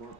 Line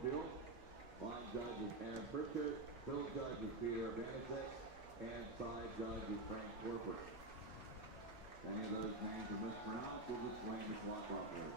judge is Aaron Pritchard, field judge is Peter Benedict, and side judge is Frank Corporate. Any of those names are mispronounced, we'll just blame the clock operator.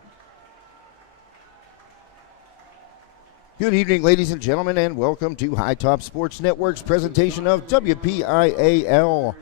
Good evening, ladies and gentlemen, and welcome to High Top Sports Network's presentation of WPIAL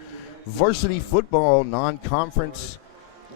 Varsity Football Non-Conference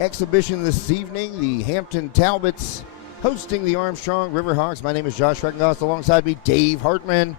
Exhibition this evening. The Hampton Talbots hosting the Armstrong Riverhawks. My name is Josh Reckengast, alongside me, Dave Hartman.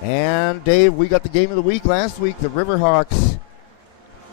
And Dave, we got the game of the week last week. The Riverhawks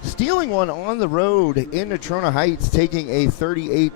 stealing one on the road in Natrona Heights, taking a 38-37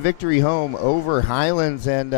victory home over Highlands. And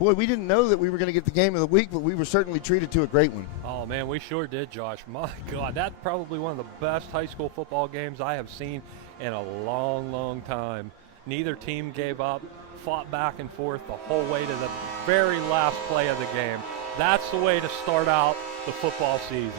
boy, we didn't know that we were going to get the game of the week, but we were certainly treated to a great one. Oh, man, we sure did, Josh. My God, that's probably one of the best high school football games I have seen in a long, long time. Neither team gave up, fought back and forth the whole way to the very last play of the game. That's the way to start out the football season.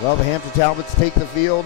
Well, the Hampton Talbots take the field.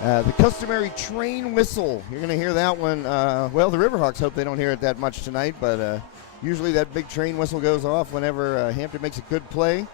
The customary train whistle. You're going to hear that one. Well, the Riverhawks hope they don't hear it that much tonight, but usually that big train whistle goes off whenever Hampton makes a good play.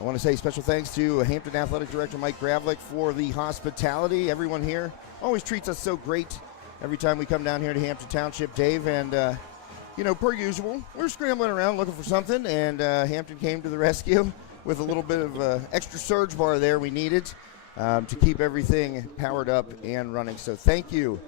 I want to say special thanks to Hampton Athletic Director Mike Gravlick for the hospitality. Everyone here always treats us so great every time we come down here to Hampton Township, Dave. And, per usual, we're scrambling around looking for something, and Hampton came to the rescue with a little bit of extra surge bar there we needed to keep everything powered up and running. So thank you,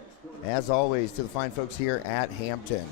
as always, to the fine folks here at Hampton.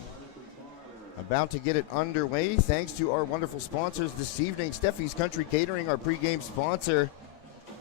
About to get it underway thanks to our wonderful sponsors this evening. Steffi's Country Catering, our pregame sponsor.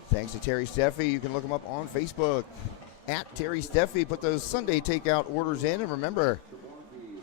Thanks to Terry Steffi. You can look him up on Facebook at Terry Steffi. Put those Sunday takeout orders in. And remember,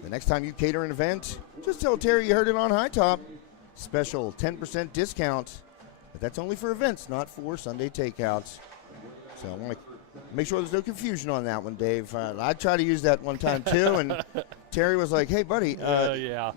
the next time you cater an event, just tell Terry you heard it on High Top. Special 10% discount. But that's only for events, not for Sunday takeouts. So I want to make sure there's no confusion on that one, Dave. I tried to use that one time, too, and Terry was like, hey, buddy,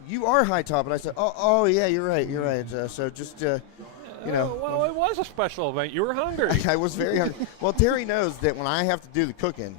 you are High Top. And I said, oh, yeah, you're right. So just, Well, it was a special event. You were hungry. I was very hungry. Well, Terry knows that when I have to do the cooking,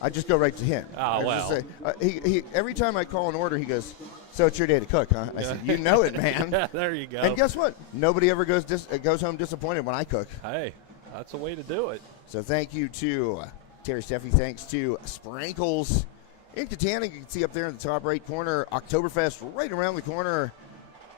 I just go right to him. Oh, well. He every time I call an order, he goes, so it's your day to cook, huh? I said, you know it, man. Yeah, there you go. And guess what? Nobody ever goes home disappointed when I cook. Hey, that's the way to do it. So thank you to Terry Steffi. Thanks to Sprankles in Katanning. You can see up there in the top right corner, Oktoberfest right around the corner.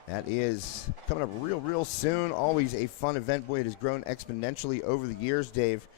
That is coming up real soon. Always a fun event. Boy, it has grown exponentially over the years, Dave.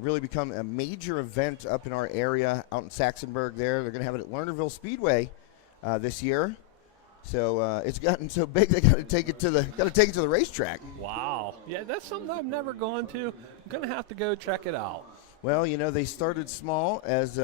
Really become a major event up in our area, out in Saxonburg there. They're going to have it at Lernerville Speedway this year. So it's gotten so big they got to take it to the racetrack. Wow. Yeah, that's something I've never gone to. I'm going to have to go check it out. Well, they started small as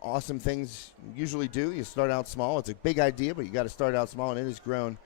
awesome things usually do. You start out small. It's a big idea, but you got to start out small, and it has grown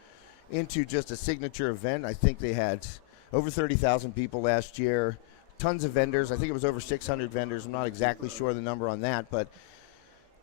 into just a signature event. I think they had over 30,000 people last year, tons of vendors. I think it was over 600 vendors. I'm not exactly sure the number on that, but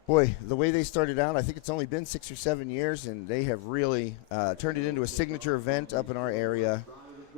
boy, the way they started out, I think it's only been 6 or 7 years, and they have really turned it into a signature event up in our area,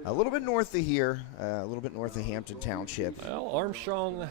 a little bit north of here, a little bit north of Hampton Township. Well, Armstrong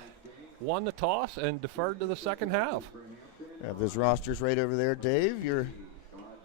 won the toss and deferred to the second half. We have those rosters right over there, Dave. You're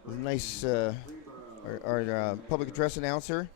nice. Our public address announcer.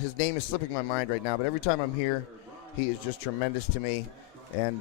His name is slipping my mind right now, but every time I'm here, he is just tremendous to me. And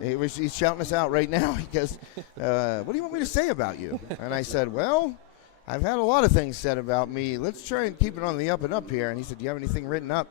he's shouting us out right now. He goes, what do you want me to say about you? And I said, well, I've had a lot of things said about me. Let's try and keep it on the up and up here. And he said, do you have anything written up?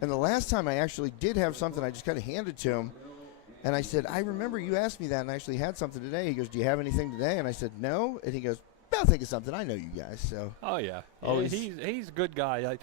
And the last time I actually did have something, I just kind of handed to him. And I said, I remember you asked me that, and I actually had something today. He goes, do you have anything today? And I said, no. And he goes, I'll think of something. I know you guys. So. Oh, yeah. He's a good guy. I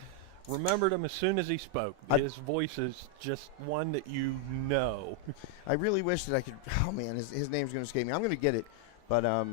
remembered him as soon as he spoke. His voice is just one that you know. I really wish that I could. Oh, man, his name's going to escape me. I'm going to get it. But I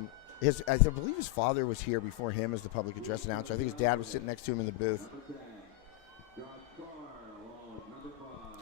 believe his father was here before him as the public address announcer. I think his dad was sitting next to him in the booth.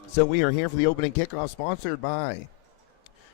So we are here for the opening kickoff, sponsored by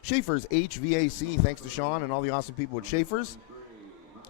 Schaefer's HVAC. Thanks to Sean and all the awesome people at Schaefer's.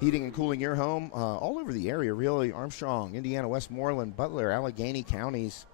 Heating and cooling your home all over the area, really. Armstrong, Indiana, Westmoreland, Butler, Allegheny counties.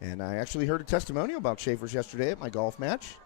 And I actually heard a testimonial about Schaefer's yesterday at my golf match.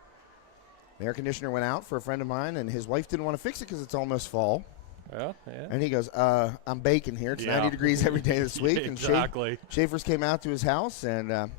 The air conditioner went out for a friend of mine, and his wife didn't want to fix it because it's almost fall. Yeah. And he goes, I'm baking here. It's 90 degrees every day this week. Exactly. And Schaefer's came out to his house, and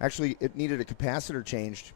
actually it needed a capacitor changed.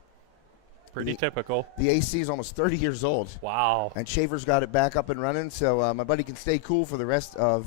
Pretty typical. The AC is almost 30 years old. Wow. And Schaefer's got it back up and running, so my buddy can stay cool for the rest of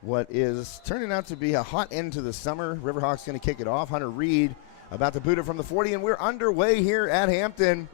what is turning out to be a hot end to the summer. Riverhawks going to kick it off. Hunter Reed about to boot it from the 40, and we're underway here at Hampton.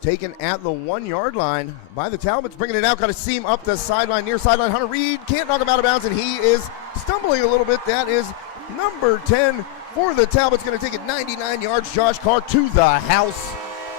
Taken at the 1-yard line by the Talbots, bringing it out, got a seam up the sideline, near sideline. Hunter Reed can't knock him out of bounds, and he is stumbling a little bit. That is number 10 for the Talbots, going to take it 99 yards. Josh Carr to the house,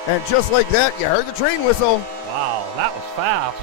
and just like that, you heard the train whistle. Wow, that was fast.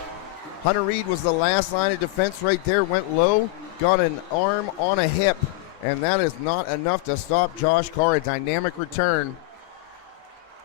Hunter Reed was the last line of defense right there, went low, got an arm on a hip, and that is not enough to stop Josh Carr. A dynamic return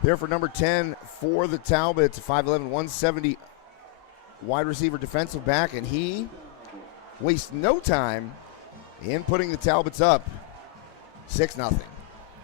there for number 10 for the Talbots, 5'11", 170 wide receiver defensive back, and he wastes no time in putting the Talbots up 6-0.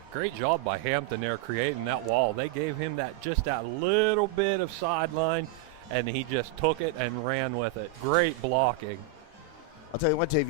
Great job by Hampton there creating that wall. They gave him that little bit of sideline, and he just took it and ran with it. Great blocking. I'll tell you what, Dave,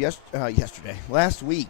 last week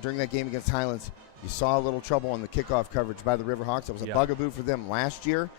during that game against Highlands, you saw a little trouble on the kickoff coverage by the Riverhawks. That was a bugaboo for them last year,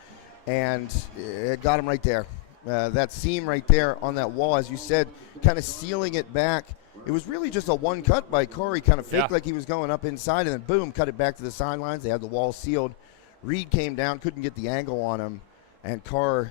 and it got them right there. That seam right there on that wall, as you said, kind of sealing it back. It was really just a one cut by Corey, kind of faked like he was going up inside, and then boom, cut it back to the sidelines. They had the wall sealed. Reed came down, couldn't get the angle on him, and Carr,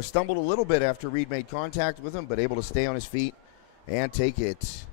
stumbled a little bit after Reed made contact with him, but able to stay on his feet and take it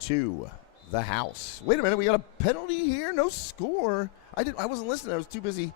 to the house. Wait a minute, we got a penalty here, no score. I wasn't listening, I was too busy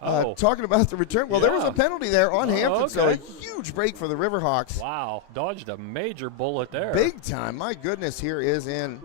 talking about the return. Well, there was a penalty there on Hampton, so a huge break for the Riverhawks. Wow, dodged a major bullet there. Big time, my goodness. Here is in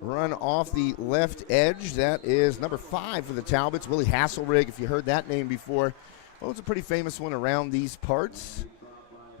run off the left edge. That is number 5 for the Talbots, Willie Hasselrig, if you heard that name before. Well, it's a pretty famous one around these parts.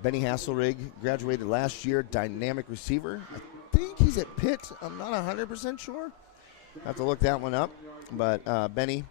Benny Hasselrig graduated last year, dynamic receiver. I think he's at Pitt. I'm not 100% sure. Have to look that one up. But Benny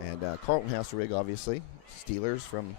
and Carlton Hasselrig, obviously, Steelers from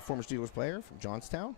former Steelers player from Johnstown.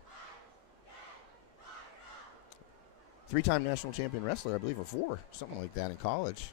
3-time national champion wrestler, I believe, or 4, something like that in college.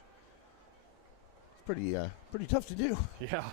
It's pretty tough to do. Yeah.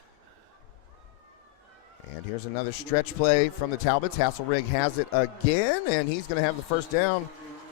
And here's another stretch play from the Talbots. Hasselrig has it again, and he's going to have the first down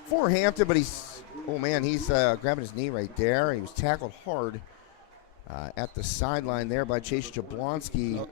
for Hampton, but he's grabbing his knee right there. He was tackled hard at the sideline there by Chase Jablonski,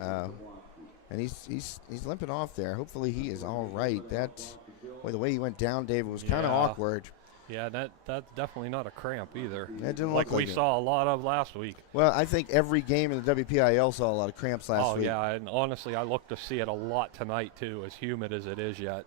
and he's limping off there. Hopefully he is all right. The way he went down, Dave, was kind of awkward. Yeah, that's definitely not a cramp either. That didn't like look like we it. saw a lot of last week. Well, I think every game in the WPIAL saw a lot of cramps last week. Oh, yeah, and honestly, I look to see it a lot tonight, too, as humid as it is yet.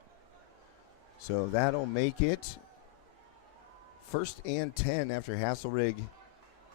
So that'll make it 1st and 10 after Hasselrig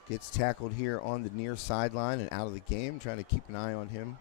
gets tackled here on the near sideline and out of the game. Trying to keep an eye on him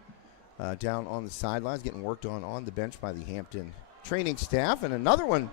down on the sidelines, getting worked on the bench by the Hampton training staff. And another one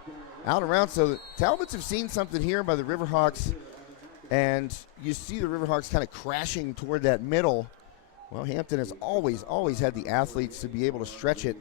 out around. So the Talbots have seen something here by the Riverhawks, and you see the Riverhawks kind of crashing toward that middle. Well, Hampton has always had the athletes to be able to stretch it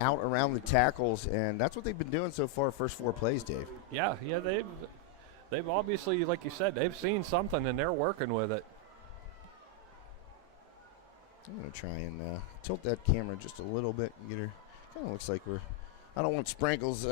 out around the tackles, and that's what they've been doing so far, first 4 plays, Dave. Yeah, they've obviously, like you said, they've seen something, and they're working with it. I'm going to try and tilt that camera just a little bit and get her. Kind of looks like I don't want sprinkles.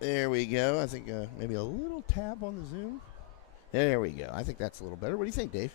There we go. I think maybe a little tab on the zoom. There we go. I think that's a little better. What do you think, Dave?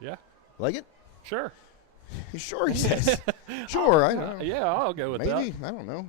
Yeah. Like it? Sure. Sure, he says. Sure, I know. Yeah, I'll go with that. Maybe. I don't know.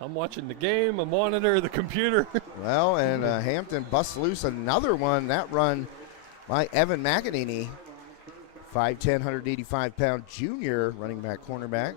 I'm watching the game, a monitor, the computer. Well, and Hampton busts loose another one. That run by Evan McEnany, 5'10", 185-pound junior running back, cornerback.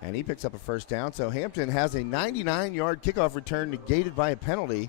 And he picks up a first down. So Hampton has a 99-yard kickoff return negated by a penalty.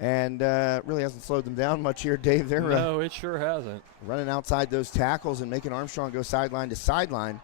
And really hasn't slowed them down much here, Dave. They're no, it sure hasn't. Running outside those tackles and making Armstrong go sideline to sideline.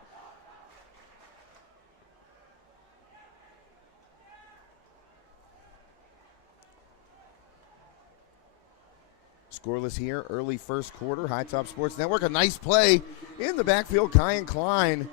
Scoreless here, early first quarter. High Top Sports Network, a nice play in the backfield, Kyan Klein.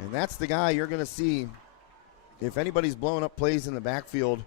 And that's the guy you're going to see. If anybody's blowing up plays in the backfield,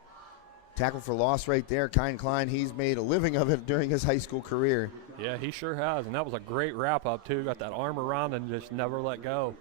tackle for loss right there, Kyan Klein, he's made a living of it during his high school career. Yeah, he sure has, and that was a great wrap-up, too. Got that arm around and just never let go.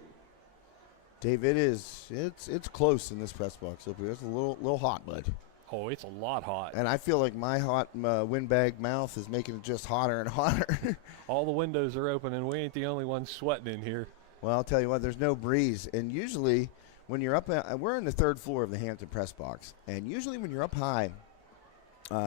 Dave, it's close in this press box up here. It's a little hot, bud. Oh, it's a lot hot. And I feel like my hot windbag mouth is making it just hotter and hotter. All the windows are open, and we ain't the only ones sweating in here. Well, I'll tell you what, there's no breeze. And usually when you're up, we're in the third floor of the Hampton press box. And usually when you're up high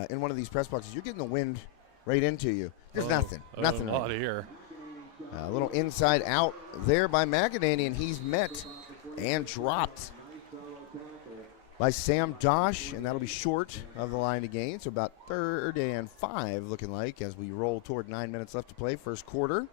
in one of these press boxes, you're getting the wind right into you. There's nothing. Nothing. Not here. A little inside out there by McEnany, and he's met and dropped by Sam Dosh, and that'll be short of the line to gain. So about 3rd and 5 looking like as we roll toward 9 minutes left to play, first quarter.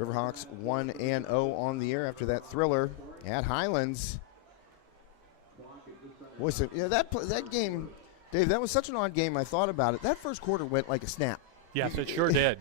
Riverhawks 1-0 on the year after that thriller at Highlands. Boy, so, yeah, that game, Dave, that was such an odd game. I thought about it. That first quarter went like a snap. Yes, it sure did.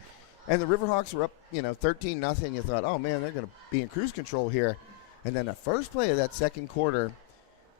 And the Riverhawks were up, 13-0. You thought, oh, man, they're going to be in cruise control here. And then the first play of that second quarter,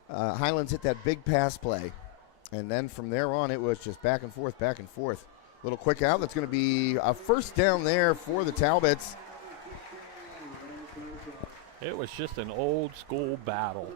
Highlands hit that big pass play. And then from there on, it was just back and forth, back and forth. Little quick out. That's going to be a first down there for the Talbots. It was just an old school battle.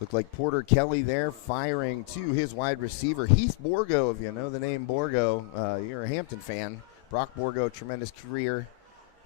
Looked like Porter Kelly there firing to his wide receiver, Heath Borgo. If you know the name Borgo, you're a Hampton fan. Brock Borgo, tremendous career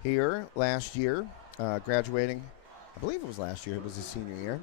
here last year, graduating. I believe it was last year. It was his senior year.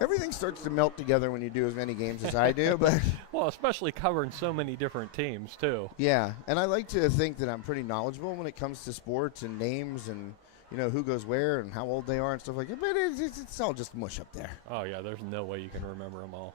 Everything starts to melt together when you do as many games as I do. But well, especially covering so many different teams, too. Yeah, and I like to think that I'm pretty knowledgeable when it comes to sports and names and, who goes where and how old they are and stuff like that. But it's all just mush up there. Oh, yeah, there's no way you can remember them all.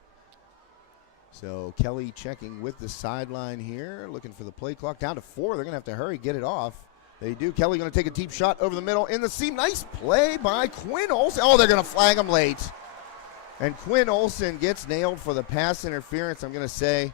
So Kelly checking with the sideline here, looking for the play clock. Down to 4. They're going to have to hurry, get it off. They do. Kelly going to take a deep shot over the middle in the seam. Nice play by Quinn Olson. Oh, they're going to flag him late. And Quinn Olson gets nailed for the pass interference. I'm going to say,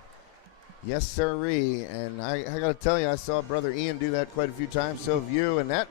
yes, sirree. And I got to tell you, I saw Brother Ian do that quite a few times. So have you. And that,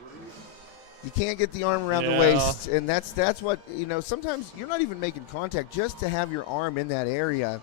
you can't get the arm around the waist. And that's what, sometimes you're not even making contact just to have your arm in that area.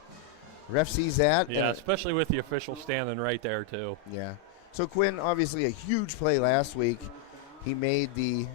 Ref sees that. Yeah, especially with the official standing right there, too. Yeah. So Quinn, obviously a huge play last week. He made the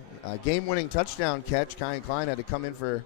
game-winning touchdown catch. Kyan Klein had to come in for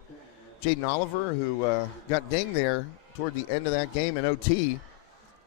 Jaden Oliver, who got dinged there toward the end of that game in OT.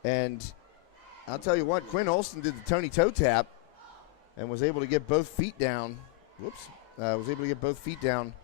And I'll tell you what, Quinn Olson did the Tony toe tap and was able to get both feet down. Was able to get both feet down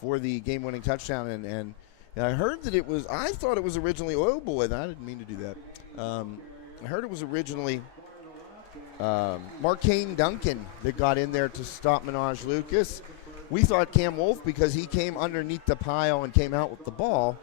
for the game-winning touchdown. And I heard that I thought it was originally, oh boy, I didn't mean to do that. I heard it was originally Marcane Duncan that got in there to stop Minaj Lucas. We thought Cam Wolf because he came underneath the pile and came out with the ball,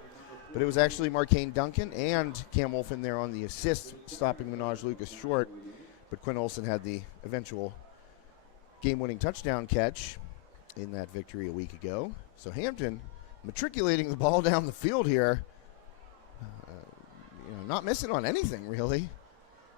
but it was actually Marcane Duncan and Cam Wolf in there on the assist, stopping Minaj Lucas short. But Quinn Olson had the eventual game-winning touchdown catch in that victory a week ago. So Hampton matriculating the ball down the field here, not missing on anything really.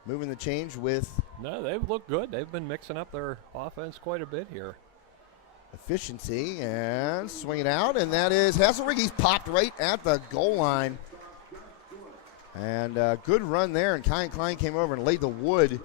Moving the change with... No, they've looked good. They've been mixing up their offense quite a bit here. Efficiency and swing it out, and that is Hasselrig. He's popped right at the goal line. And good run there, and Kyan Klein came over and laid the wood.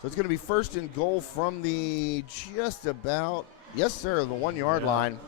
So it's going to be first and goal from the just about, yes sir, the 1 yard line.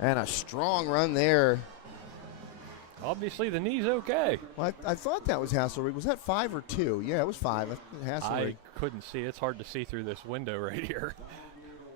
And a strong run there. Obviously, the knee's okay. Well, I thought that was Hasselrig. Was that 5 or 2? Yeah, it was 5. Hasselrig. I couldn't see. It's hard to see through this window right here.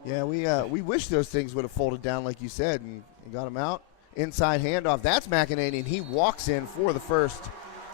Yeah, we wish those things would have folded down like you said and got him out. Inside handoff. That's McEnany, and he walks in for the first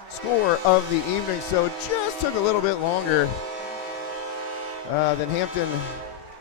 score of the evening. So it just took a little bit longer than Hampton.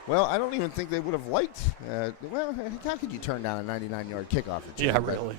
Well, I don't even think they would have liked. How could you turn down a 99-yard kickoff? Yeah, really.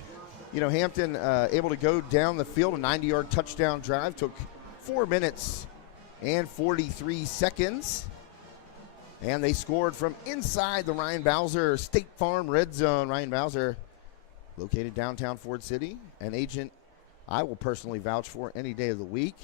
Hampton able to go down the field, a 90-yard touchdown drive. Took 4 minutes and 43 seconds. And they scored from inside the Ryan Bowser State Farm Red Zone. Ryan Bowser, located downtown Ford City, an agent I will personally vouch for any day of the week.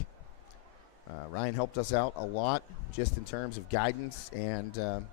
Ryan helped us out a lot just in terms of guidance and,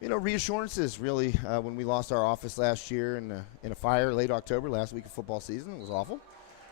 reassurances, really, when we lost our office last year in a fire late October, last week of football season. It was awful.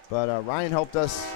But Ryan helped us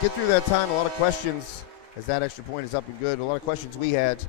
get through that time. A lot of questions, as that extra point is up and good, a lot of questions we had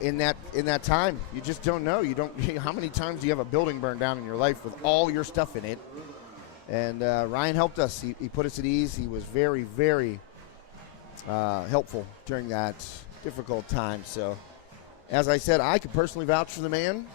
in that time. You just don't know. How many times do you have a building burn down in your life with all your stuff in it? And Ryan helped us. He put us at ease. He was very, very helpful during that difficult time. So, as I said, I could personally vouch for the man,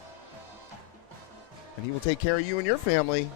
and he will take care of you and your family.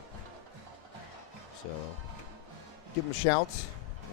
So, give him a shout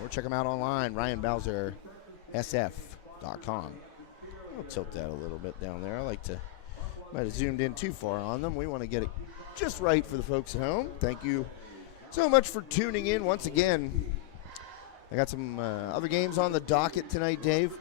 or check him out online, RyanBowserSF.com. I'll tilt that a little bit down there. Might have zoomed in too far on them. We want to get it just right for the folks at home. Thank you so much for tuning in once again. I got some other games on the docket tonight, Dave.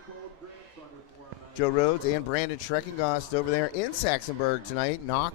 Joe Rhodes and Brandon Schreckengost over there in Saxonburg tonight. Knock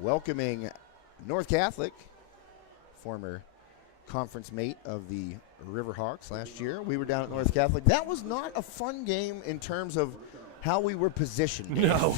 welcoming North Catholic, former conference mate of the Riverhawks last year. We were down at North Catholic. That was not a fun game in terms of how we were positioned. No.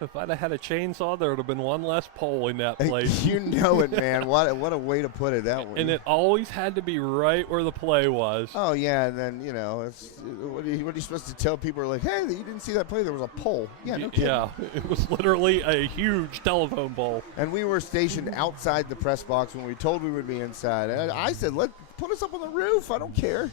If I'd have had a chainsaw, there would have been one less pole in that place. You know it, man. What a way to put it. That one. And it always had to be right where the play was. Oh, yeah, and then, what are you supposed to tell people? Like, hey, you didn't see that play? There was a pole. Yeah, no kidding. Yeah, it was literally a huge telephone pole. And we were stationed outside the press box when we told we would be inside. And I said, put us up on the roof. I don't care.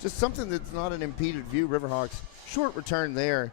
Just something that's not an impeded view. Riverhawks, short return there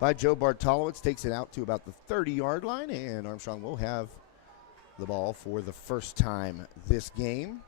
by Joe Bartolowicz, takes it out to about the 30-yard line, and Armstrong will have the ball for the first time this game.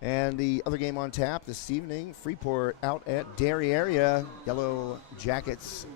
And the other game on tap this evening, Freeport out at Derry area. Yellow Jackets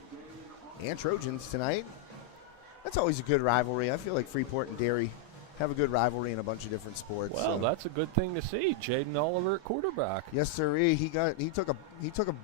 and Trojans tonight. That's always a good rivalry. I feel like Freeport and Derry have a good rivalry in a bunch of different sports. Well, that's a good thing to see. Jaden Oliver at quarterback. Yes, sir. He took a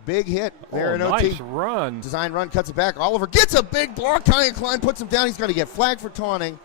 big hit there in OT. Nice run. Design run, cuts it back. Oliver gets a big block. Kyan Klein puts him down. He's going to get flagged for taunting.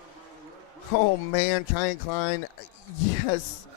Oh, man, Kyan Klein. Yes,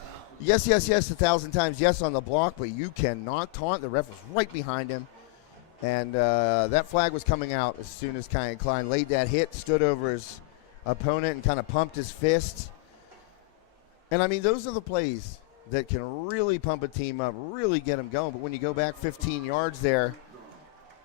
1,000 times yes on the block, but you cannot taunt. The ref was right behind him. And that flag was coming out as soon as Kyan Klein laid that hit, stood over his opponent and kind of pumped his fist. And, I mean, those are the plays that can really pump a team up, really get them going. But when you go back 15 yards there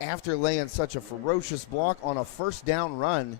after laying such a ferocious block on a first down run,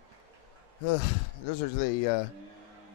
those are the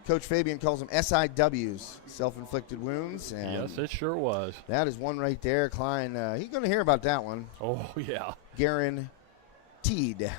Coach Fabian calls them SIWs, self-inflicted wounds. And yes, it sure was. That is one right there. Klein, he's going to hear about that one. Oh, yeah. Guaranteed.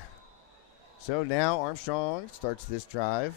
So now Armstrong starts this drive.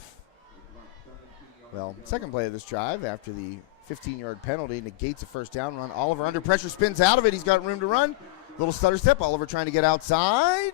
Well, second play of this drive after the 15-yard penalty negates a first down run. Oliver under pressure spins out of it. He's got room to run. Little stutter step. Oliver trying to get outside.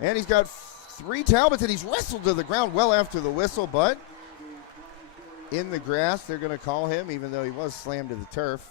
And he's got 3 Talbots, and he's wrestled to the ground well after the whistle, but in the grass they're going to call him, even though he was slammed to the turf.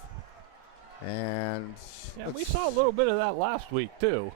And yeah, we saw a little bit of that last week, too.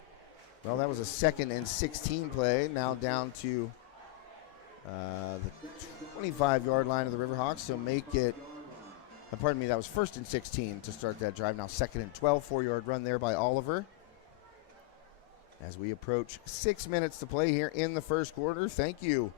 Well, that was a 2nd and 16 play. Now down to the 25-yard line of the Riverhawks. So make it, pardon me, that was 1st and 16 to start that drive. Now 2nd and 12, 4-yard run there by Oliver. As we approach 6 minutes to play here in the first quarter. Thank you,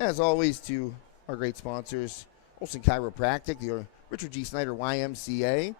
as always, to our great sponsors, Olson Chiropractic, the Richard G. Snyder YMCA.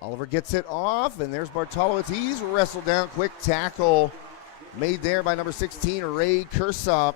Oliver gets it off, and there's Bartolowicz. He's wrestled down. Quick tackle made there by number 16, Ray Kersop.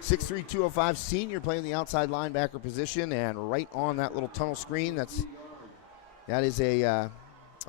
6'3", 205 senior playing the outside linebacker position, and right on that little tunnel screen. That is a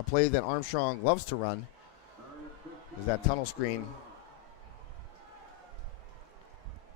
play that Armstrong loves to run, is that tunnel screen.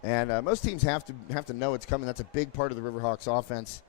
And most teams have to know it's coming. That's a big part of the Riverhawks offense.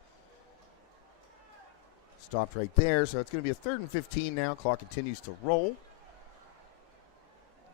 Stopped right there, so it's going to be a 3rd and 15 now. Clock continues to roll.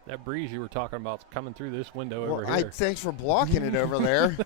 That breeze you were talking about is coming through this window over here. Thanks for blocking it over there.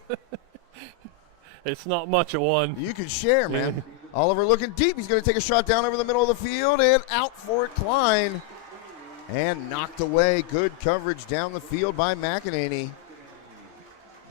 It's not much of one. You can share, man. Oliver looking deep. He's going to take a shot down over the middle of the field, and out for it, Klein. And knocked away. Good coverage down the field by McEnany.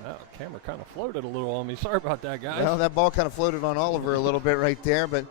Well, the camera kind of floated a little on me. Sorry about that, guys. Well, that ball kind of floated on Oliver a little bit right there, but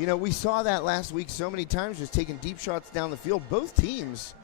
You know, we saw that last week so many times, just taking deep shots down the field. Both teams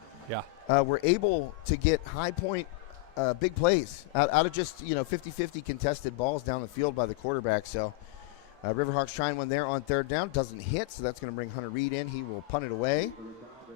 were able to get high point big plays out of just, 50-50 contested balls down the field by the quarterback. So Riverhawks trying one there on third down. Doesn't hit, so that's going to bring Hunter Reed in. He will punt it away.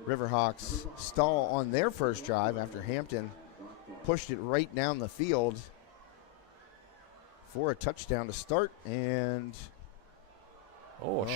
Riverhawks stall on their first drive after Hampton pushed it right down the field for a touchdown to start. And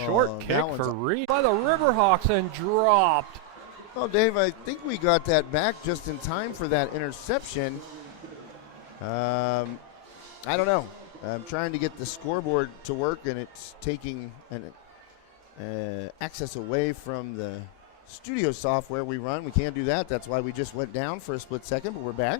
short kick for Reed by the Riverhawks and dropped. Well, Dave, I think we got that back just in time for that interception. I don't know. I'm trying to get the scoreboard to work, and it's taking access away from the studio software we run. We can't do that. That's why we just went down for a split second, but we're back.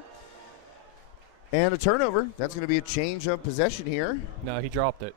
And a turnover. That's going to be a change of possession here. No, he dropped it.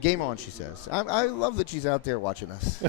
Game on, she says. I love that she's out there watching us.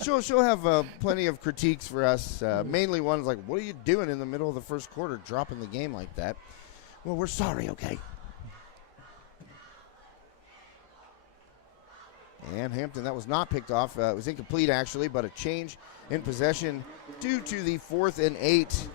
She'll have plenty of critiques for us. Mainly ones like, what are you doing in the middle of the first quarter, dropping the game like that? Well, we're sorry, okay? And Hampton, that was not picked off. It was incomplete, actually, but a change in possession due to the 4th and 8.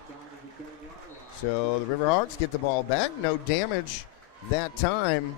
So the Riverhawks get the ball back. No damage that time.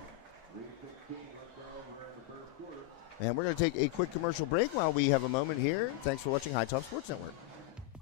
And we're going to take a quick commercial break while we have a moment here. Thanks for watching High Top Sports Network.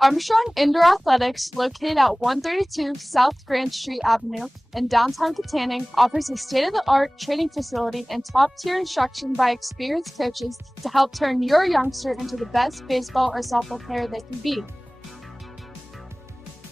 Armstrong Indoor Athletics, located at 132 South Grand Street Avenue in downtown Katanning, offers a state-of-the-art training facility and top-tier instruction by experienced coaches to help turn your youngster into the best baseball or softball player they can be.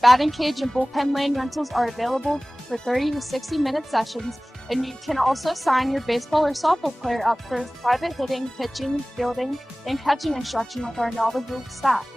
Batting cage and bullpen lane rentals are available for 30 to 60-minute sessions, and you can also sign your baseball or softball player up for private hitting, pitching, fielding, and catching instruction with our knowledgeable staff.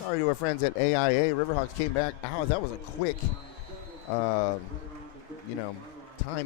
Sorry to our friends at AIA. Riverhawks came back. Oh, that was a quick, time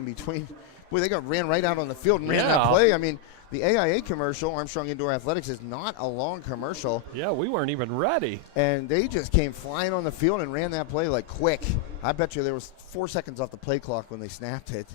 between. Boy, they ran right out on the field and ran that play. I mean, the AIA commercial, Armstrong Indoor Athletics, is not a long commercial. Yeah, we weren't even ready. And they just came flying on the field and ran that play like quick. I bet you there was 4 seconds off the play clock when they snapped it.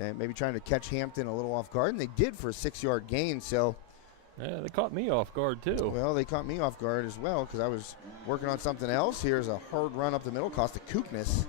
And maybe trying to catch Hampton a little off guard, and they did for a 6-yard gain. So. Yeah, they caught me off guard, too. Well, they caught me off guard as well because I was working on something else. Here's a hard run up the middle, cost a Kookness.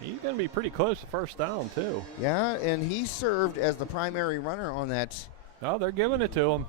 He's going to be pretty close to first down, too. Yeah, and he served as the primary runner on that. No, they're giving it to him.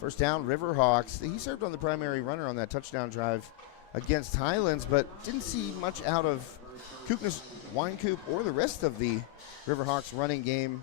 First down, Riverhawks. He served on the primary runner on that touchdown drive against Highlands, but didn't see much out of Kookness, Winecoop, or the rest of the Riverhawks running game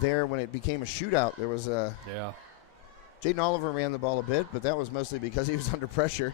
there when it became a shootout. There was a. Yeah. Jaden Oliver ran the ball a bit, but that was mostly because he was under pressure.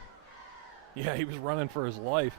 Yeah, he was running for his life.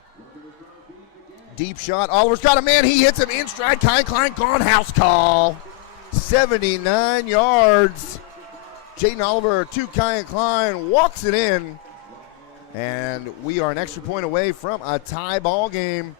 Deep shot. Oliver's got a man. He hits him in stride. Kyle Klein gone. House call. 79 yards. Jaden Oliver to Kyle Klein. Walks it in. And we are an extra point away from a tie ball game.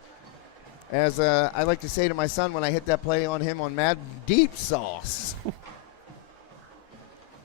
As I like to say to my son when I hit that play on him on Madden, deep sauce.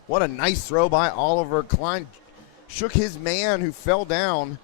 What a nice throw by Oliver. Klein shook his man who fell down.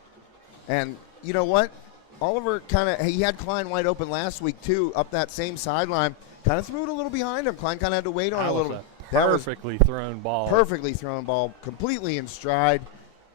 And you know what? Oliver he had Klein wide open last week too, up that same sideline. Kind of threw it a little behind him. Klein kind of had to wait on a little. Perfectly thrown ball. Perfectly thrown ball, completely in stride.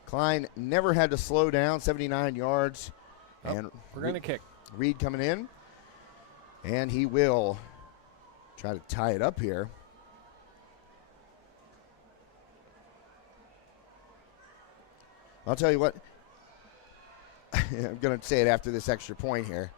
Klein never had to slow down, 79 yards. And we're going to kick. Reed coming in. And he will try to tie it up here. I'll tell you what. I'm going to say it after this extra point here.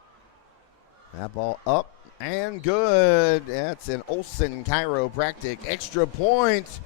That ball up and good. That's an Olsen chiropractic extra point.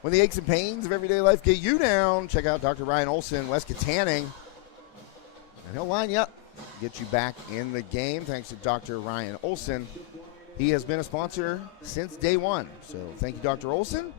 When the aches and pains of everyday life get you down, check out Dr. Ryan Olsen, West Katanning. And he'll line you up, get you back in the game. Thanks to Dr. Ryan Olsen. He has been a sponsor since day one. So thank you, Dr. Olsen.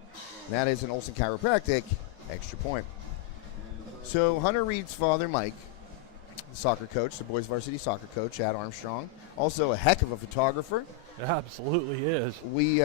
That is an Olsen chiropractic extra point. So Hunter Reed's father, Mike, the soccer coach, the boys varsity soccer coach at Armstrong, also a heck of a photographer. It absolutely is. We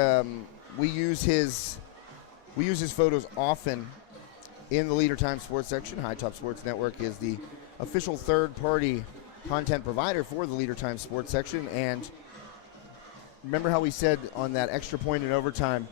use his photos often in the Leader Time Sports section. High Top Sports Network is the official third-party content provider for the Leader Time Sports section, and remember how we said on that extra point in overtime,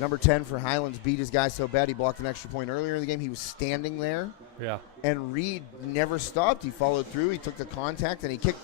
number 10 for Highlands beat his guy so bad he blocked an extra point earlier in the game. He was standing there. Yeah. And Reed never stopped. He followed through. He took the contact, and he kicked.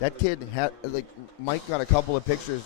That kid had, like, Mike got a couple of pictures.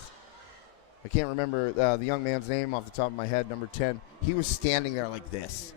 I can't remember the young man's name off the top of my head, number 10. He was standing there like this.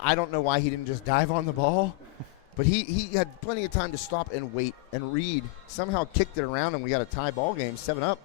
I don't know why he didn't just dive on the ball, but he had plenty of time to stop and wait. And Reed somehow kicked it around, and we got a tie ball game, 7-up.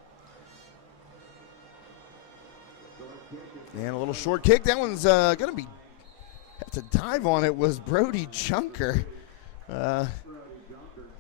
And a little short kick. That one's going to be, have to dive on it, was Brody Junker.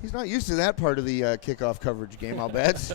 He's not used to that part of the kickoff coverage game, I'll bet.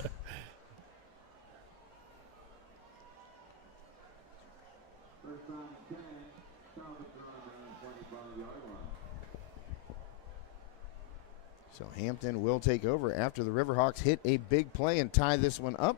So Hampton will take over after the Riverhawks hit a big play and tie this one up.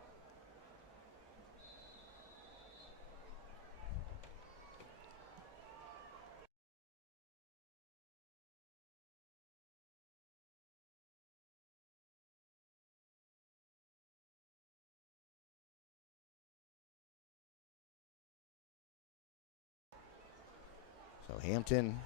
So Hampton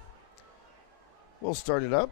will start it up.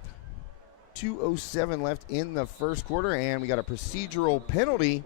2:07 left in the first quarter, and we got a procedural penalty.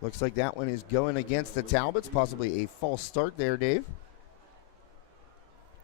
Looks like that one is going against the Talbots, possibly a false start there, Dave.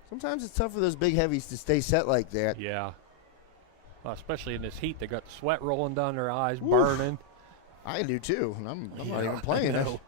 Sometimes it's tough for those big heavies to stay set like that. Yeah. Especially in this heat, they got the sweat rolling down their eyes, Oof. burning. I do too, and I'm not even playing I it. know.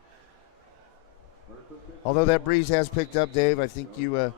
Although that breeze has picked up, Dave, I think you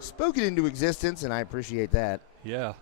spoke it into existence, and I appreciate that. Yeah.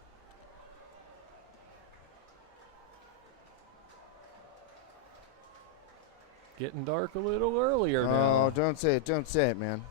Getting dark a little earlier now. Oh, don't say it, man.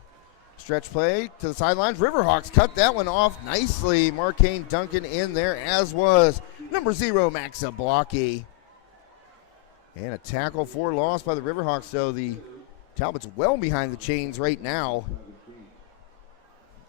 Stretch play to the sidelines. Riverhawks cut that one off nicely. Marcane Duncan in there, as was number 0, Max Zablocki. And a tackle for loss by the Riverhawks, so the Talbots well behind the chains right now.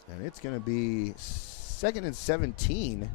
And it's going to be 2nd and 17.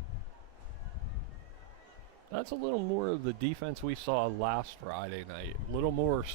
That's a little more of the defense we saw last Friday night. A little more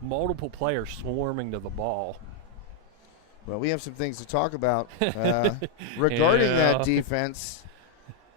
multiple players swarming to the ball. Well, we have some things to talk about regarding that defense.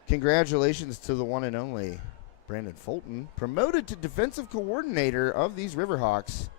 Congratulations to the one and only Brandon Fulton, promoted to defensive coordinator of these Riverhawks.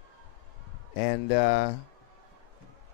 And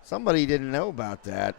somebody didn't know about that.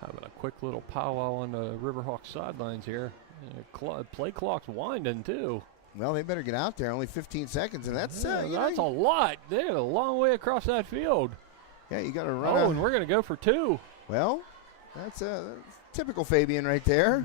Having a quick little powwow on the Riverhawks sidelines here. Play clock's winding too. Well, they better get out there. Only 15 seconds, and that's that's a lot. They're a long way across that field. Yeah, you got to run. Oh, and we're going to go for 2. Well, that's typical Fabian right there.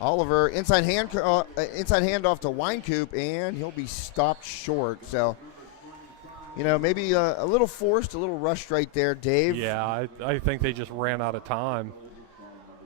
Oliver inside handoff to Winecoop, and he'll be stopped short. So, maybe a little forced, a little rushed right there, Dave. Yeah, I think they just ran out of time.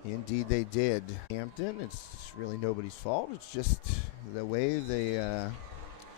Indeed they did. Hampton, it's really nobody's fault. It's just the way they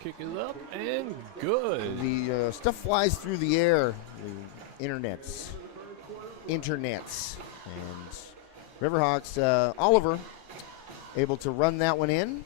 kick is up and good. The stuff flies through the air. The internets. And Riverhawks, Oliver, able to run that one in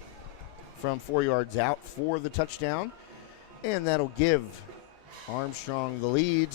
from 4 yards out for the touchdown. And that'll give Armstrong the lead.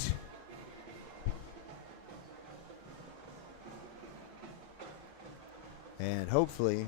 And hopefully,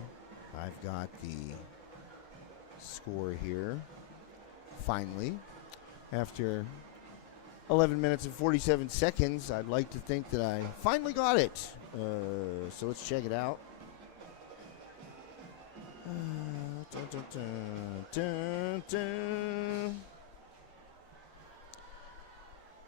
I've got the score here. Finally, after 11 minutes and 47 seconds, I'd like to think that I finally got it. So let's check it out.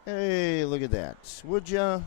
Hey, look at that. Would ya?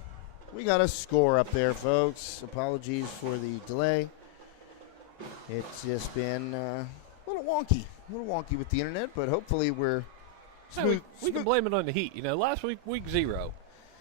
We got a score up there, folks. Apologies for the delay. It's just been a little wonky with the internet, but hopefully we're smooth. We can blame it on the heat. Last week 0.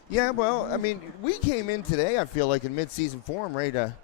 Yeah, well, I mean, we came in today, I feel like, in mid-season form, ready to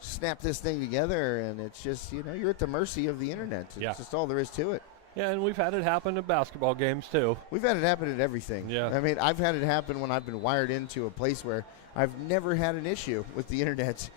snap this thing together, and it's just, you're at the mercy of the internet. It's just all there is to it. Yeah, and we've had it happen in basketball games too. We've had it happen at everything. Yeah. I mean, I've had it happen when I've been wired into a place where I've never had an issue with the internet.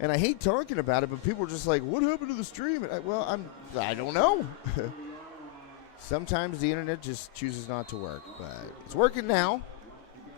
And I hate talking about it, but people are just like, what happened to the stream? And I don't know. Sometimes the internet just chooses not to work, but it's working now.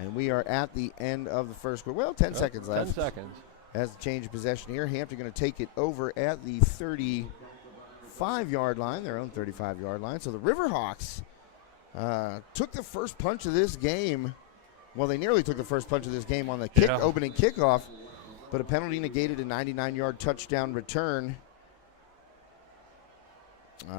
And we are at the end of the first quarter. Well, 10 seconds left. 10 seconds. As the change of possession here, Hampton going to take it over at the 35-yard line, their own 35-yard line. So the Riverhawks took the first punch of this game. Well, they nearly took the first punch of this game on the opening kickoff, but a penalty negated a 99-yard touchdown return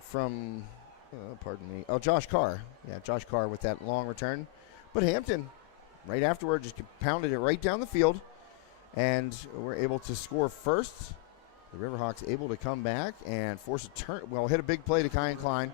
from, Josh Carr. Yeah, Josh Carr with that long return. But Hampton, right afterward, just pounded it right down the field, and were able to score first. The Riverhawks able to come back and force a hit a big play to Kyan Klein,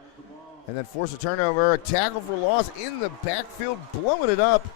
and then force a turnover, a tackle for loss in the backfield, blowing it up.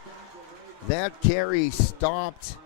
That carry stopped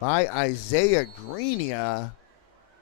by Isaiah Greenia.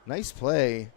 Nice play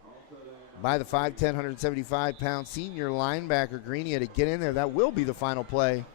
by the 5'10", 175-pound senior linebacker Greenia to get in there. That will be the final play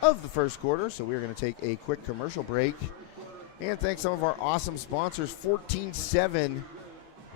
of the first quarter. So we're going to take a quick commercial break and thank some of our awesome sponsors. 14-7,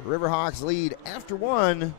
Riverhawks lead after one.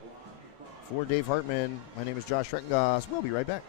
For Dave Hartman, my name is Josh Rettengoss. We'll be right back.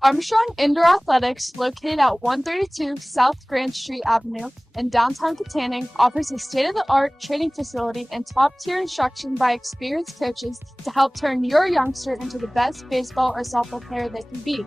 Armstrong Indoor Athletics, located at 132 South Grand Street Avenue in downtown Katanning, offers a state-of-the-art training facility and top-tier instruction by experienced coaches to help turn your youngster into the best baseball or softball player they can be.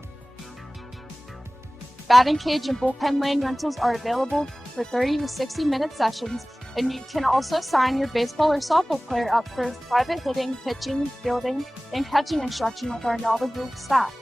Batting cage and bullpen lane rentals are available for 30 to 60-minute sessions, and you can also sign your baseball or softball player up for private hitting, pitching, fielding, and catching instruction with our knowledgeable staff.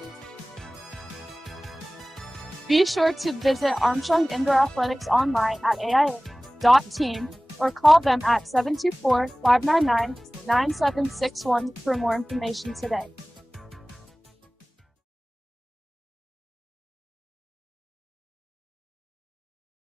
Be sure to visit Armstrong Indoor Athletics online at AIA.team or call them at 724-599-9761 for more information today.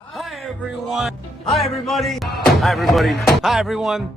Hi everyone. Hi everybody. Hi everybody. Hi everyone.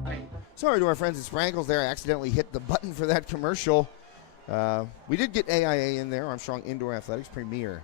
Sorry to our friends at Sprankles there. I accidentally hit the button for that commercial. We did get AIA in there, Armstrong Indoor Athletics, premier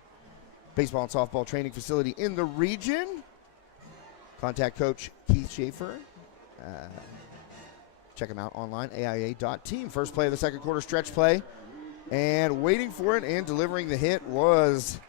baseball and softball training facility in the region. Contact Coach Keith Schaefer. Check him out online, AIA.team. First play of the second quarter, stretch play. And waiting for it and delivering the hit was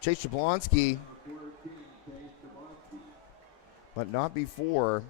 Chase Jablonski. But not before.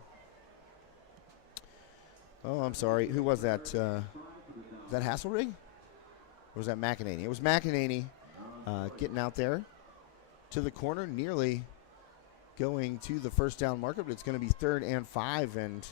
Oh, I'm sorry. Who was that? Was that Hasselrig? Or was that McEnany? It was McEnany. Getting out there to the corner, nearly going to the first down marker, but it's going to be 3rd and 5. And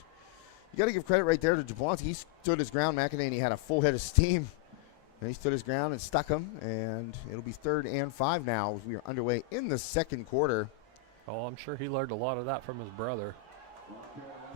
you got to give credit right there to Jablonski. He stood his ground. McEnany had a full head of steam, and he stood his ground and stuck him. And it'll be 3rd and 5 now. We are underway in the second quarter. Oh, I'm sure he learned a lot of that from his brother.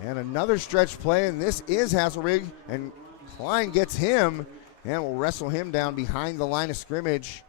And another stretch play, and this is Hasselrig, and Klein gets him and will wrestle him down behind the line of scrimmage.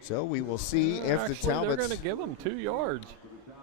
So we will see if the Talbots. They're going to give him 2 yards.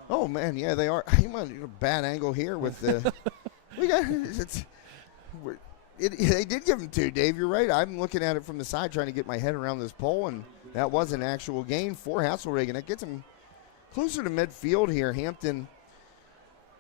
Oh man, yeah, they are. You might a bad angle here with the. They did give him 2, Dave. You're right. I'm looking at it from the side, trying to get my head around this pole, and that was an actual gain for Hasselrig, and it gets him closer to midfield here. Hampton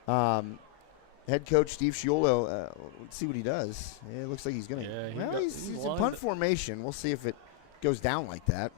head coach Steve Sciullo. Let's see what he does. Yeah, it looks like he's going to. Yeah, he's in punt formation. We'll see if it goes down like that.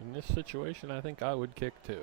In this situation, I think I would kick 2.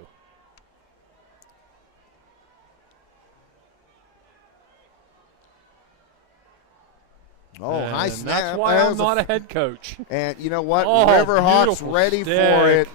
Oh, and high snap. That's why I'm not a head coach. And you know what? Oh, Riverhawks ready stick. for it.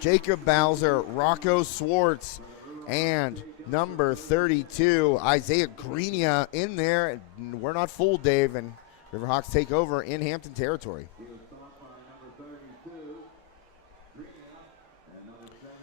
Jacob Bowser, Rocco Swartz, and number 32, Isaiah Greenia in there. We're not fooled, Dave, and Riverhawks take over in Hampton territory.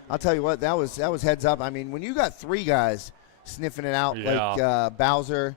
I'll tell you what, that was heads up. I mean, when you got 3 guys sniffing it out like Bowser,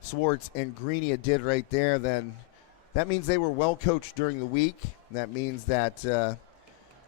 Swartz, and Greenia did right there, then that means they were well coached during the week. That means that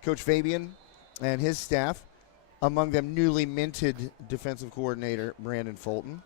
Coach Fabian and his staff, among them newly minted defensive coordinator Brandon Fulton,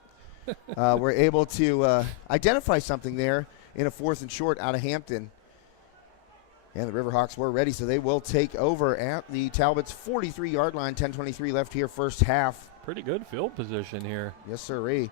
were able to identify something there in a 4th and short out of Hampton. And the Riverhawks were ready, so they will take over at the Talbots 43-yard line. 10:23 left here, first half. Pretty good field position here. Yes, sirree.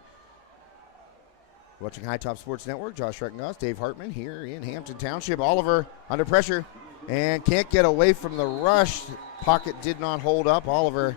Watching High Top Sports Network, Josh Reckengoss, Dave Hartman here in Hampton Township. Oliver under pressure and can't get away from the rush. Pocket did not hold up. Oliver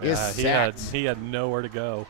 is sacked. He had nowhere to go.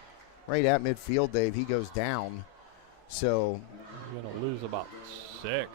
Right at midfield, Dave. He goes down. So He's going to lose about 6.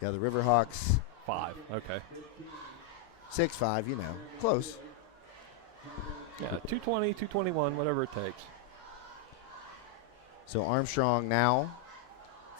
yeah, the Riverhawks 5, okay. 6'5", you know, close. Yeah, 220, 221, whatever it takes. So Armstrong now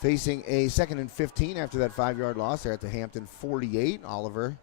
facing a 2nd and 15 after that 5-yard loss. They're at the Hampton 48. Oliver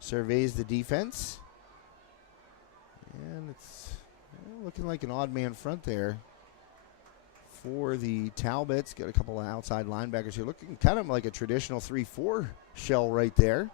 surveys the defense. And it's looking like an odd man front there for the Talbots. Got a couple of outside linebackers here. Looking kind of like a traditional 3-4 shell right there.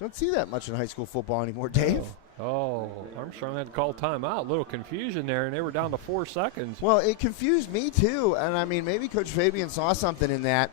Don't see that much in high school football anymore, Dave. Oh, Armstrong had to call timeout. A little confusion there, and they were down to 4 seconds. Well, it confused me too. And I mean, maybe Coach Fabian saw something in that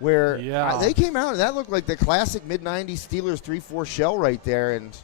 where they came out and that looked like the classic mid-90s Steelers 3-4 shell right there. And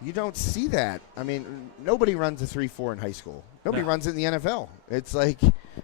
you don't see that. I mean, nobody runs a 3-4 in high school. Nobody runs it in the NFL. It's like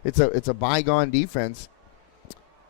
it's a bygone defense.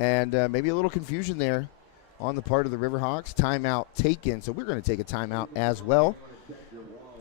And maybe a little confusion there on the part of the Riverhawks. Timeout taken. So we're going to take a timeout as well.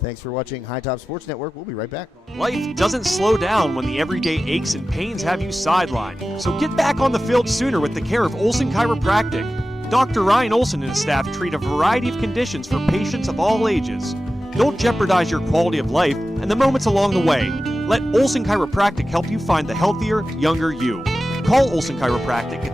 Thanks for watching High Top Sports Network. We'll be right back. Life doesn't slow down when the everyday aches and pains have you sidelined. So get back on the field sooner with the care of Olson Chiropractic. Dr. Ryan Olson and his staff treat a variety of conditions for patients of all ages. Don't jeopardize your quality of life and the moments along the way. Let Olson Chiropractic help you find the healthier, younger you. Call Olson Chiropractic at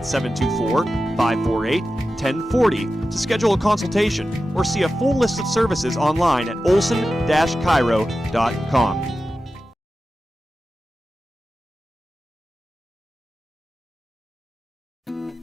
724-548-1040 to schedule a consultation or see a full list of services online at olson-chiro.com.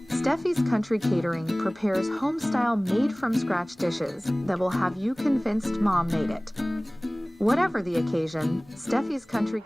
Steffi's Country Catering prepares home-style made-from-scratch dishes that will have you convinced Mom made it. Whatever the occasion, Steffi's Country...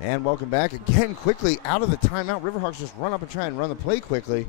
And welcome back again quickly out of the timeout. Riverhawks just run up and try and run the play quickly.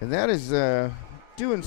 And that is doing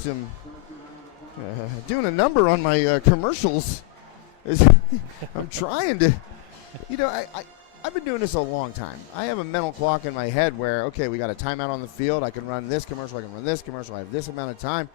a number on my commercials. I'm trying to, I've been doing this a long time. I have a mental clock in my head where, okay, we got a timeout on the field. I can run this commercial. I can run this commercial. I have this amount of time.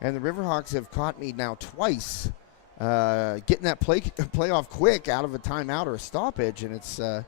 And the Riverhawks have caught me now twice getting that play off quick out of a timeout or a stoppage. And it's, I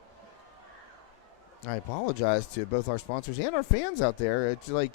apologize to both our sponsors and our fans out there. It's like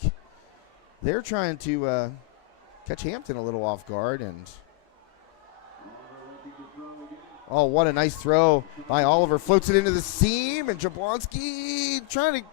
they're trying to catch Hampton a little off guard. And oh, what a nice throw by Oliver. Floats it into the seam, and Jablonski trying to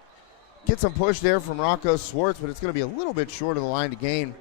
get some push there from Rocco Swartz, but it's going to be a little bit short of the line to gain.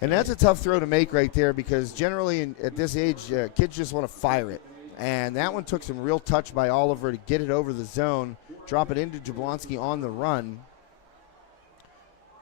And that's a tough throw to make right there because generally at this age, kids just want to fire it. And that one took some real touch by Oliver to get it over the zone, drop it into Jablonski on the run.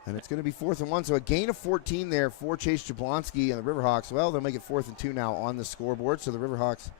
And it's going to be 4th and 1. So a gain of 14 there for Chase Jablonski and the Riverhawks. Well, they'll make it 4th and 2 now on the scoreboard. So the Riverhawks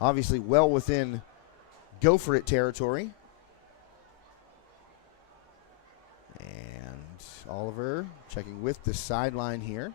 obviously well within go for it territory. And Oliver checking with the sideline here.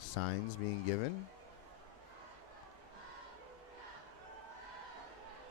Signs being given.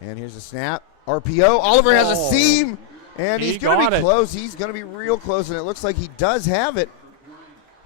And here's a snap. RPO. Oliver has a seam. And he's going to be close. He's going to be real close. And it looks like he does have it.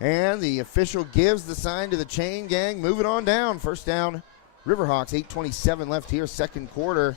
And the official gives the sign to the chain gang. Move it on down. First down. Riverhawks. 8:27 left here. Second quarter.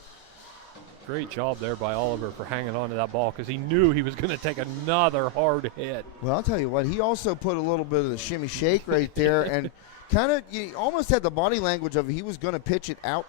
Great job there by Oliver for hanging on to that ball because he knew he was going to take another hard hit. Well, I'll tell you what, he also put a little bit of the shimmy shake right there and kind of almost had the body language of he was going to pitch it out.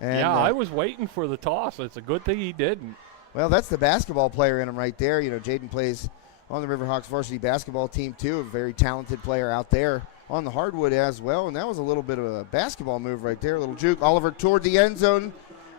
And, yeah, I was waiting for the toss. It's a good thing he didn't. Well, that's the basketball player in him right there. Jaden plays on the Riverhawks varsity basketball team too, a very talented player out there on the hardwood as well. And that was a little bit of a basketball move right there, a little juke. Oliver toward the end zone.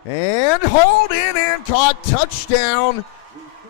And hold in and caught. Touchdown,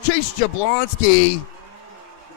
Chase Jablonski.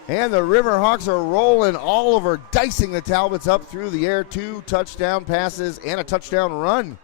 And the Riverhawks are rolling. Oliver dicing the Talbots up through the air. 2 touchdown passes and a touchdown run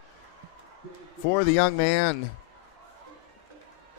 for the young man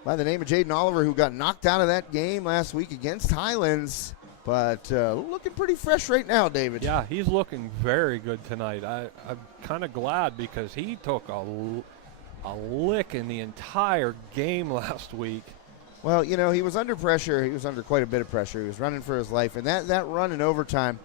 by the name of Jaden Oliver, who got knocked out of that game last week against Highlands, but looking pretty fresh right now, David. Yeah, he's looking very good tonight. I'm kind of glad because he took a lick in the entire game last week. Well, you know, he was under pressure. He was under quite a bit of pressure. He was running for his life, and that run in overtime,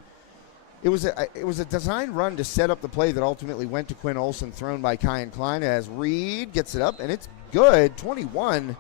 it was a designed run to set up the play that ultimately went to Quinn Olson, thrown by Kyan Klein as Reed gets it up, and it's good. 21-7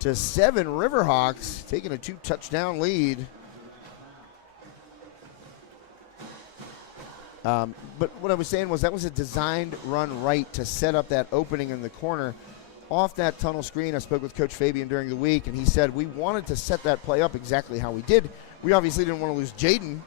Riverhawks taking a 2-touchdown lead. But what I was saying was that was a designed run right to set up that opening in the corner. Off that tunnel screen, I spoke with Coach Fabian during the week, and he said we wanted to set that play up exactly how we did. We obviously didn't want to lose Jaden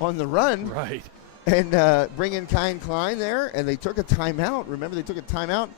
on the run. Right. And bring in Kyan Klein there, and they took a timeout. Remember, they took a timeout,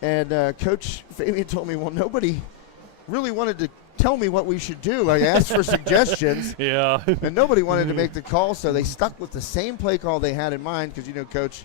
and Coach Fabian told me, well, nobody really wanted to tell me what we should do. I asked for suggestions. Yeah. And nobody wanted to make the call, so they stuck with the same play call they had in mind because, you know, Coach,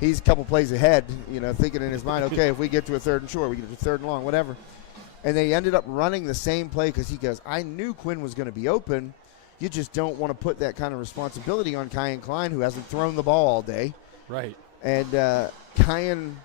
he's a couple plays ahead, you know, thinking in his mind, okay, if we get to a 3rd and short, we get to a 3rd and long, whatever. And they ended up running the same play because he goes, I knew Quinn was going to be open. You just don't want to put that kind of responsibility on Kyan Klein, who hasn't thrown the ball all day. Right. And Kyan,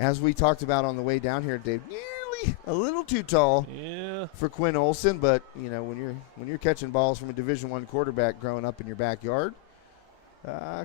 as we talked about on the way down here, Dave, nearly a little too tall for Quinn Olson. But, you know, when you're catching balls from a Division I quarterback growing up in your backyard,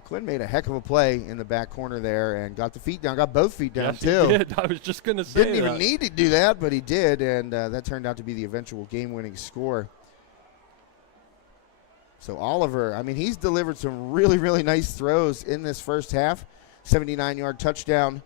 Quinn made a heck of a play in the back corner there and got the feet down, got both feet down, yes, too. He did. I was just going to say Didn't even need to do that, but he did, and that turned out to be the eventual game-winning score. So Oliver, I mean, he's delivered some really, really nice throws in this first half. 79-yard touchdown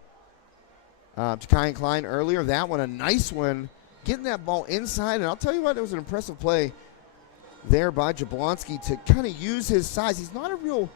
to Kyan Klein earlier. That one, a nice one, getting that ball inside. And I'll tell you what, it was an impressive play there by Jablonski to kind of use his size. He's not a real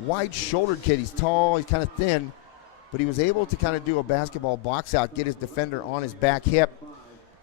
wide-shouldered kid. He's tall, he's kind of thin, but he was able to kind of do a basketball box out, get his defender on his back hip,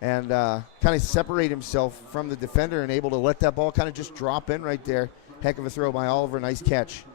and kind of separate himself from the defender and able to let that ball kind of just drop in right there. Heck of a throw by Oliver. Nice catch.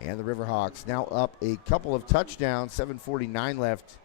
And the Riverhawks now up a couple of touchdowns, 7:49 left.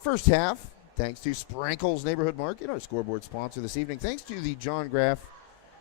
First half, thanks to Sprankle's Neighborhood Market, our scoreboard sponsor this evening. Thanks to the John Graff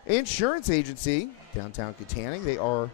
Insurance Agency, downtown Katanning. They are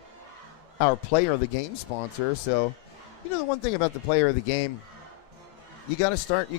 our player of the game sponsor. So, you know, the one thing about the player of the game, you got to start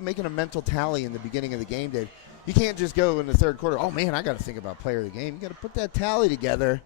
making a mental tally in the beginning of the game, Dave. You can't just go in the third quarter, oh man, I got to think about player of the game. You got to put that tally together,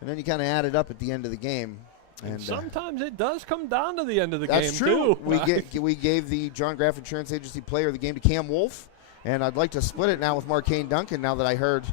and then you kind of add it up at the end of the game. And sometimes it does come down to the end of the that's game true. too. We gave the John Graff Insurance Agency player of the game to Cam Wolf, and I'd like to split it now with Marcane Duncan now that I heard,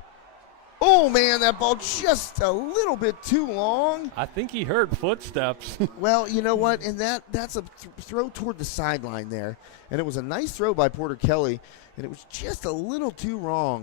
oh, man, that ball just a little bit too long. I think he heard footsteps. Well, you know what? And that's a throw toward the sideline there. And it was a nice throw by Porter Kelly, and it was just a little too a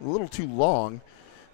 little too long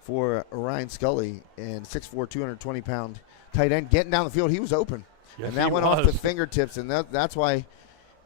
for Ryan Scully, and 6'4", 220-pound tight end getting down the field. He was open. Yes, and that went off the fingertips, and that's why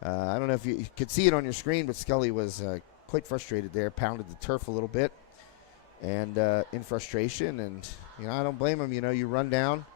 I don't know if you could see it on your screen, but Scully was quite frustrated there, pounded the turf a little bit. And in frustration, and, you know, I don't blame him. You know, you run down.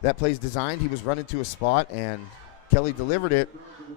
That play's designed. He was running to a spot, and Kelly delivered it.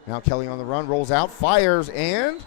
Now Kelly on the run, rolls out, fires, and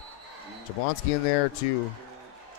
Jablonski in there to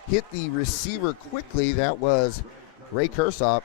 hit the receiver quickly. That was Ray Kersop.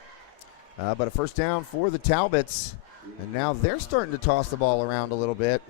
But a first down for the Talbots, and now they're starting to toss the ball around a little bit.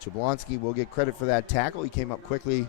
Jablonski will get credit for that tackle. He came up quickly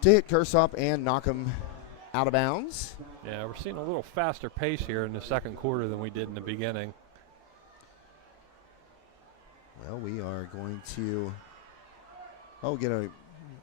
to hit Kersop and knock him out of bounds. Yeah, we're seeing a little faster pace here in the second quarter than we did in the beginning. Well, we are going to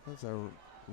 that's a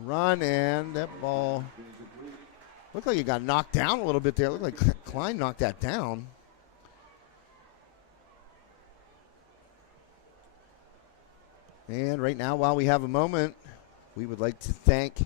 run, and that ball looked like it got knocked down a little bit there. It looked like Klein knocked that down. And right now, while we have a moment, we would like to thank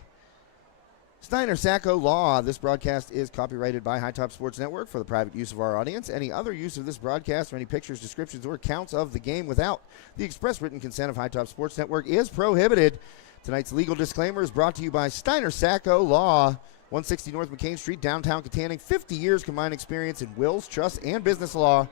Steiner Sacco Law. This broadcast is copyrighted by High Top Sports Network for the private use of our audience. Any other use of this broadcast or any pictures, descriptions, or accounts of the game without the express written consent of High Top Sports Network is prohibited. Tonight's legal disclaimer is brought to you by Steiner Sacco Law, 160 North McCain Street, downtown Katanning. 50 years combined experience in wills, trusts, and business law.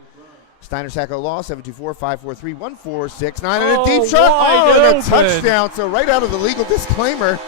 Steiner Sacco Law, 724-543-1469. And a deep shot. Wide And a open. touchdown. So right out of the legal disclaimer,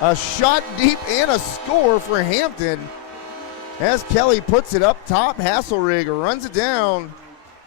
a shot deep and a score for Hampton. As Kelly puts it up top, Hasselrig runs it down.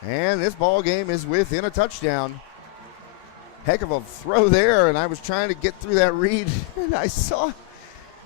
And this ball game is within a touchdown. Heck of a throw there, and I was trying to get through that read, and I saw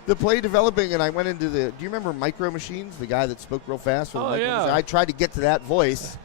the play developing, and I went into do you remember Micro Machines, the guy that spoke real fast? For the Micro Machines? I tried to get to that voice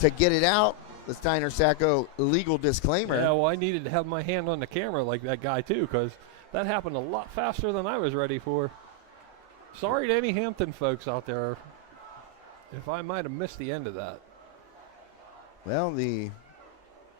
to get it out. The Steiner Sacco legal disclaimer. Yeah, well, I needed to have my hand on the camera like that guy, too, because that happened a lot faster than I was ready for. Sorry to any Hampton folks out there if I might have missed the end of that. Well, the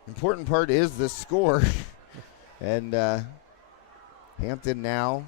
important part is the score. And Hampton now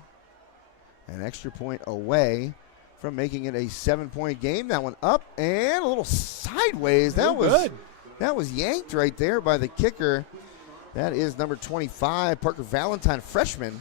an extra point away from making it a 7-point game. That one up and a little sideways. That was yanked right there by the kicker. That is number 25, Parker Valentine, freshman.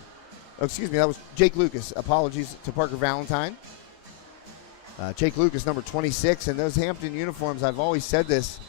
Oh, excuse me, that was Jake Lucas. Apologies to Parker Valentine. Jake Lucas, number 26, and those Hampton uniforms, I've always said this,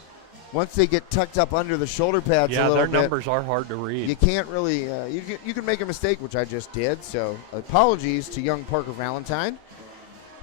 once they get tucked up under the shoulder pads a little bit. Yeah, their numbers are hard to read. You can't really, you can make a mistake, which I just did. So apologies to young Parker Valentine,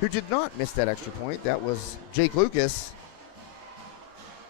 who did not miss that extra point. That was Jake Lucas,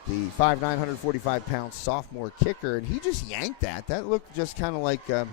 the 5'9", 145-pound sophomore kicker, and he just yanked that. That looked just kind of like, kind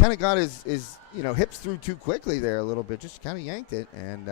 of got his hips through too quickly there a little bit. Just kind of yanked it, and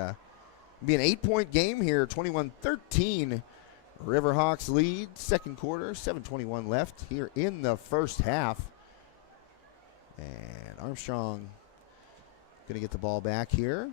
be an 8-point game here, 21-13. Riverhawks lead, second quarter, 7:21 left here in the first half. And Armstrong going to get the ball back here.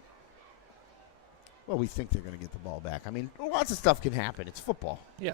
Well, we think they're going to get the ball back. I mean, lots of stuff can happen. It's football. Yeah,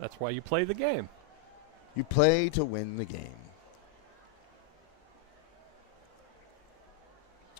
that's why you play the game. You play to win the game.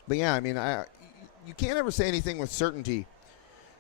But, yeah, I mean, you can't ever say anything with certainty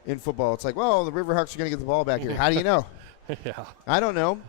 in football. It's like, well, the Riverhawks are going to get the ball back here. How do you know? Yeah. I don't know.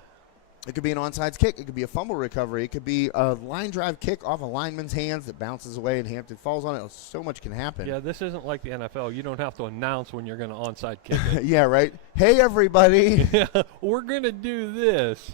It could be an onside kick. It could be a fumble recovery. It could be a line drive kick off a lineman's hands that bounces away and Hampton falls on it. So much can happen. Yeah, this isn't like the NFL. You don't have to announce when you're going to onside kick it. Yeah, right. Hey, everybody. Yeah, we're going to do this.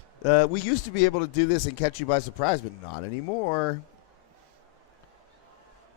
We used to be able to do this and catch you by surprise, but not anymore.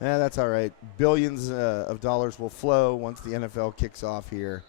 Yeah, that's all right. Billions of dollars will flow once the NFL kicks off here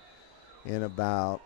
in about,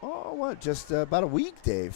just about a week, Dave.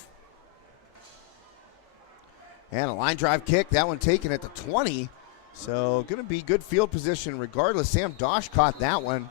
And a line drive kick, that one taken at the 20. So going to be good field position regardless. Sam Dosh caught that one,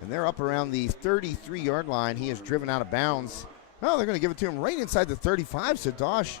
and they're up around the 33-yard line. He is driven out of bounds. Well, they're going to give it to him right inside the 35, so Dosh,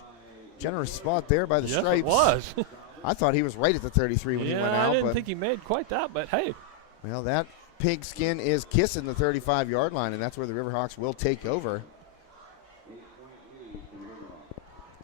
generous spot there by the stripes. Yes, it was. I thought he was right at the 33 when he went out. I didn't think he made quite that, but hey. Well, that pigskin is kissing the 35-yard line, and that's where the Riverhawks will take over.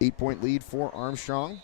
8-point lead for Armstrong.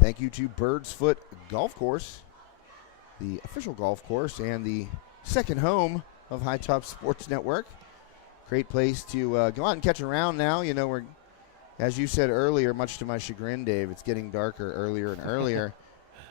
Thank you to Bird's Foot Golf Course, the official golf course and the second home of High Top Sports Network. Great place to go out and catch a round now. You know, we're, as you said earlier, much to my chagrin, Dave, it's getting darker earlier and earlier.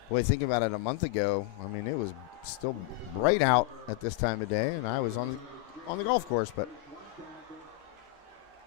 Boy, think about it, a month ago, I mean, it was still bright out at this time of day, and I was on the golf course, but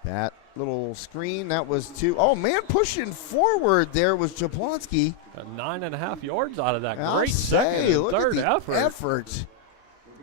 that little screen, that was pushing forward there was Jablonski. 9.5 yards out of that. I'll Great say, second and look third at the effort.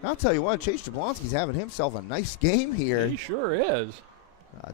I'll tell you what, Chase Jablonski's having himself a nice game here. He sure is.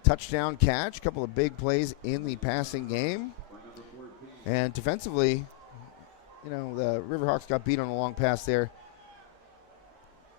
Touchdown catch, a couple of big plays in the passing game. And defensively, you know, the Riverhawks got beat on a long pass there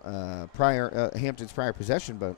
Hampton's prior possession, but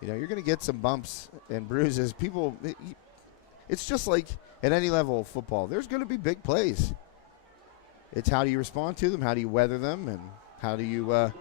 you know, you're going to get some bumps and bruises. It's just like at any level of football. There's going to be big plays. It's how do you respond to them? How do you weather them? And how do you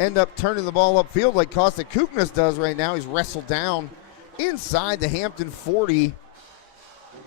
end up turning the ball upfield like Costa Kuknas does right now? He's wrestled down inside the Hampton 40.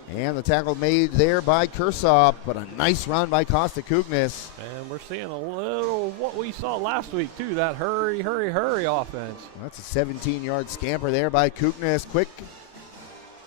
And the tackle made there by Kershaw, but a nice run by Costa Kuknas. And we're seeing a little what we saw last week, too, that hurry offense. That's a 17-yard scamper there by Kuknas. Quick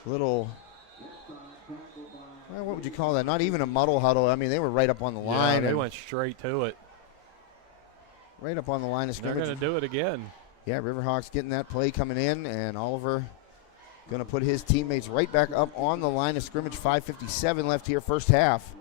little, what would you call that? Not even a muddle huddle. I mean, they were right up on the line. Yeah, they went straight to it. right up on the line of They're scrimmage. going to do it again. Yeah, Riverhawks getting that play coming in, and Oliver going to put his teammates right back up on the line of scrimmage. 5:57 left here, first half.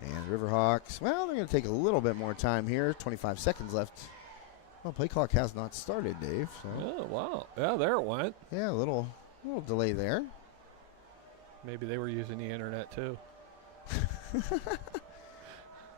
And Riverhawks, well, they're going to take a little bit more time here. 25 seconds left. Well, play clock has not started, Dave. So. Oh, wow. Yeah, there it went. Yeah, a little delay there. Maybe they were using the internet, too.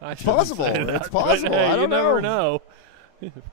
It's possible. It's possible. Hey, I don't you know. never know.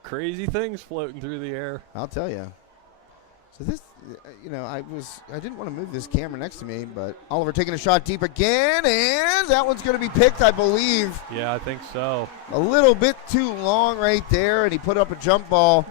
Crazy things floating through the air. I'll tell you. So this, I didn't want to move this camera next to me, but Oliver taking a shot deep again, and that one's going to be picked, I believe. Yeah, I think so. A little bit too long right there, and he put up a jump ball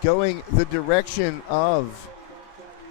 going the direction of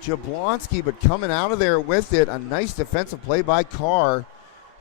Jablonski, but coming out of there with it. A nice defensive play by Carr,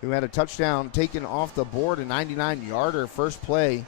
who had a touchdown taken off the board, a 99-yarder, first play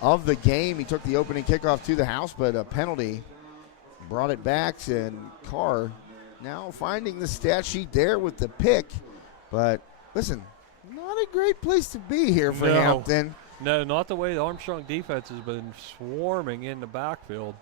of the game. He took the opening kickoff to the house, but a penalty brought it back, and Carr now finding the stat sheet there with the pick. But listen, not a great place to be here for Hampton. No, not the way the Armstrong defense has been swarming in the backfield.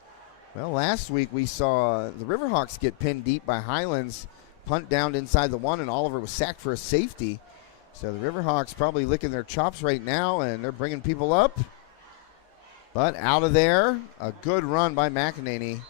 Well, last week we saw the Riverhawks get pinned deep by Highlands, punt down inside the 1, and Oliver was sacked for a safety. So the Riverhawks probably licking their chops right now, and they're bringing people up. But out of there, a good run by McEnany.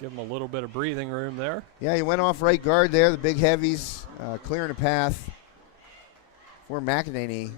Give him a little bit of breathing room there. Yeah, he went off right guard there. The big heavies clearing a path for McEnany.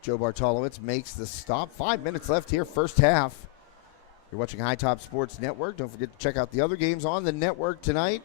Joe Bartolowicz makes the stop. 5 minutes left here, first half. You're watching High Top Sports Network. Don't forget to check out the other games on the network tonight.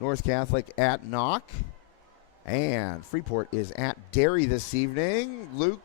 North Catholic at Knock. And Freeport is at Derry this evening. Luke,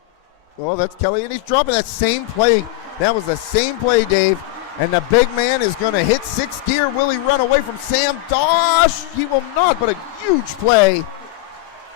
oh, that's Kelly, and he's dropping that same play. That was the same play, Dave. And the big man is going to hit sixth gear. Will he run away from Sam Dosh? He will not, but a huge play.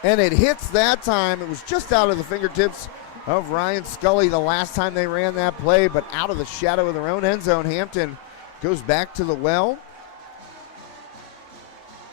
And it hits that time. It was just out of the fingertips of Ryan Scully the last time they ran that play, but out of the shadow of their own end zone. Hampton goes back to the well.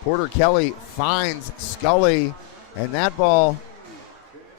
Porter Kelly finds Scully, and that ball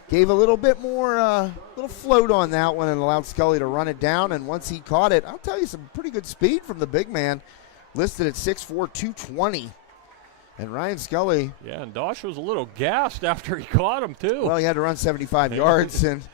gave a little bit more, little float on that one and allowed Scully to run it down. And once he caught it, I'll tell you, some pretty good speed from the big man, listed at 6'4", 220. And Ryan Scully. Yeah, and Dosh was a little gassed after he caught him, too. Well, he had to run 75 yards, and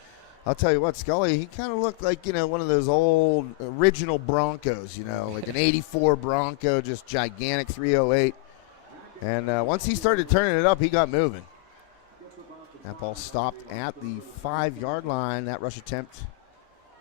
I'll tell you what, Scully, he kind of looked like, one of those old original Broncos, like an 84 Bronco, just gigantic 308. And once he started turning it up, he got moving. That ball stopped at the 5-yard line. That rush attempt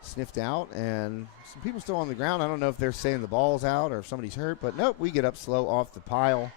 sniffed out, and some people still on the ground. I don't know if they're saying the ball's out or if somebody's hurt, but nope, we get up slow off the pile.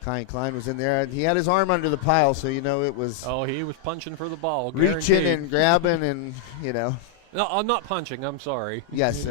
Kai Klein was in there. He had his arm under the pile, so it was. Oh, he was punching for the ball. Reaching and grabbing and, No, I'm not punching. I'm sorry. Yes,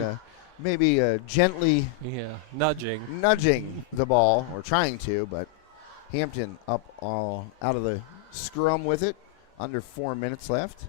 maybe gently. Yeah, nudging the ball, or trying to, but Hampton up all out of the scrum with it. Under 4 minutes left.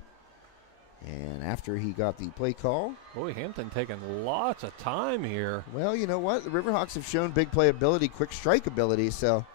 And after he got the play call. Boy, Hampton taking lots of time here. Well, you know what? The Riverhawks have shown big play ability, quick strike ability, so.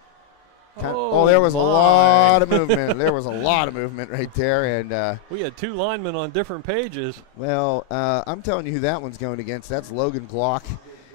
Oh, there was a lot of movement. There was a lot of movement right there. And we had two linemen on different pages. Well, I'm telling you who that one's going against. That's Logan Glock.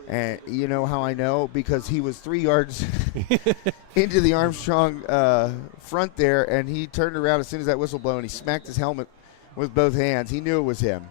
And you know how I know? Because he was 3 yards into the Armstrong front there, and he turned around as soon as that whistle blew, and he smacked his helmet with both hands. He knew it was him.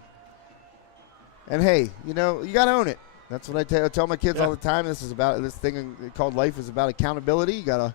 And, hey, you got to own it. That's what I tell my kids all the time. This thing called life is about accountability. You got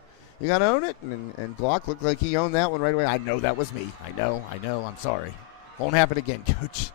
to own it. And Glock looked like he owned that one right away. I know that was me. I know. I'm sorry. Won't happen again, Coach.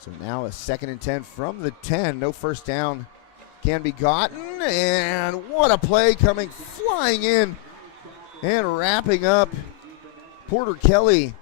So now a 2nd and 10 from the 10. No first down can be gotten. And what a play coming flying in and wrapping up. Porter Kelly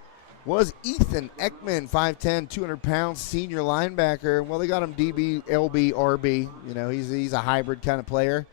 was Ethan Ekman, 5'10", 200 pounds, senior linebacker. Well, they got him DB, LB, RB. He's a hybrid kind of player.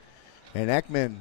And Ekman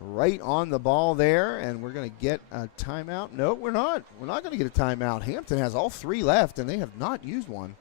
right on the ball there, and we're going to get a timeout. No, we're not. We're not going to get a timeout. Hampton has all 3 left, and they have not used one.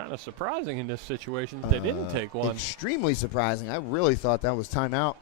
kind of surprising in this situation that they didn't take one. Extremely surprising. I really thought that was timeout.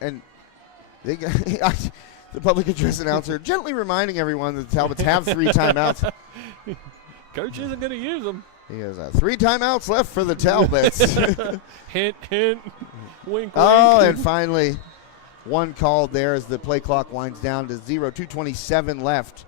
And they got, the public address announcer gently reminding everyone that the Talbots have 3 timeouts. Coach isn't going to use them. He has 3 timeouts left for the Talbots. Hint, hint, wink, Oh, wink. and finally, one called there as the play clock winds down to 0, 2:27 left.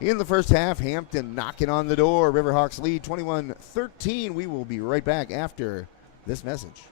In the first half, Hampton knocking on the door. Riverhawks lead 21-13. We will be right back after this message.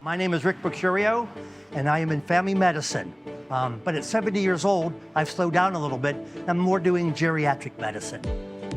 My name is Rick Mercurio, and I am in family medicine. But at 70 years old, I've slowed down a little bit. I'm more doing geriatric medicine.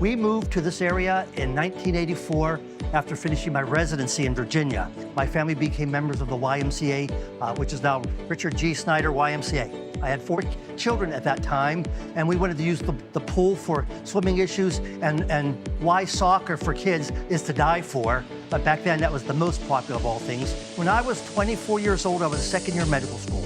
We moved to this area in 1984 after finishing my residency in Virginia. My family became members of the YMCA, which is now Richard G. Snyder YMCA. I had 4 children at that time, and we wanted to use the pool for swimming issues, and why soccer for kids is to die for. But back then, that was the most popular of all things. When I was 24 years old, I was a second year medical school.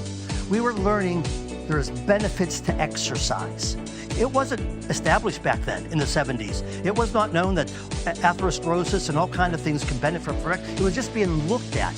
We were learning there's benefits to exercise. It wasn't established back then in the 70s. It was not known that atherosclerosis and all kinds of things can benefit from it. It was just being looked at.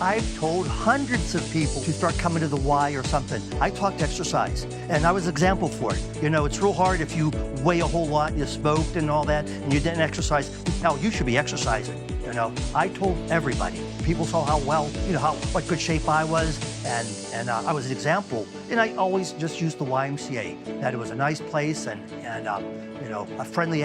I've told hundreds of people to start coming to the Y or something. I talked exercise, and I was an example for it. You know, it's real hard if you weigh a whole lot, you smoked and all that, and you didn't exercise. Hell, you should be exercising. You know, I told everybody. People saw how well, you know, what good shape I was, and I was an example. And I always just used the YMCA, that it was a nice place and you know, a friendly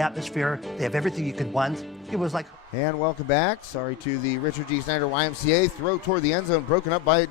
atmosphere. They have everything you could want. It was like. And welcome back. Sorry to the Richard G. Snyder YMCA. Throw toward the end zone, broken up by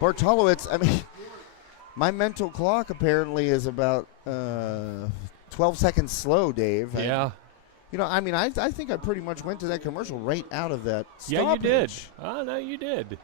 Bartolowicz. I mean, my mental clock apparently is about 12 seconds slow, Dave. Yeah. You know, I mean, I think I pretty much went to that commercial right out of that stoppage. Yeah, you did. Oh, no, you did.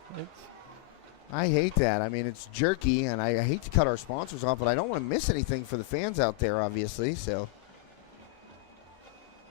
I hate that. I mean, it's jerky, and I hate to cut our sponsors off, but I don't want to miss anything for the fans out there, obviously. So,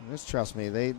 just trust me.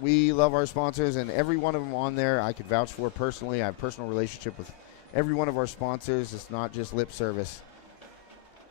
We love our sponsors, and every one of them on there I could vouch for personally. I have a personal relationship with every one of our sponsors. It's not just lip service.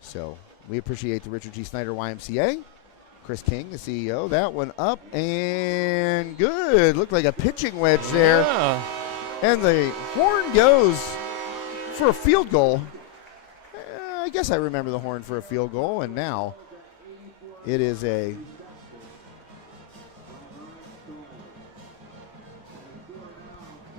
So, we appreciate the Richard G. Snyder YMCA. Chris King, the CEO. That one up and good. Looked like a pitching wedge there. Yeah. And the horn goes for a field goal. I guess I remember the horn for a field goal, and now it is a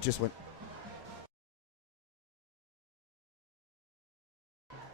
just went.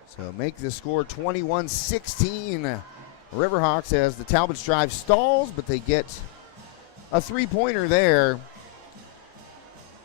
So make the score 21-16. Riverhawks as the Talbots drive stalls, but they get a 3-pointer there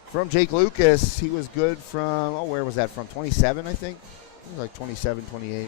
from Jake Lucas. He was good from, where was that from? 27, I think? It was like 27, 28. Yeah.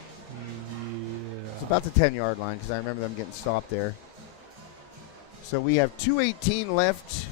It's about the 10-yard line because I remember them getting stopped there. So we have 2:18 left.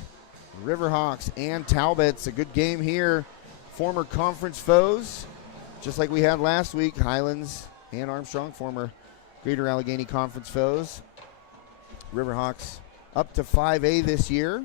Riverhawks and Talbots. A good game here. Former conference foes, just like we had last week. Highlands and Armstrong, former Greater Allegheny Conference foes. Riverhawks up to 5A this year.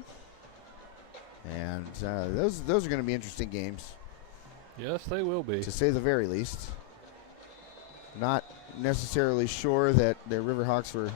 And those are going to be interesting games. Yes, they will be. To say the very least. Not necessarily sure that the Riverhawks were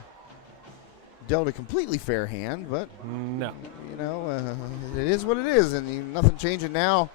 dealt a completely fair hand, but no. You know, it is what it is, and nothing changing now.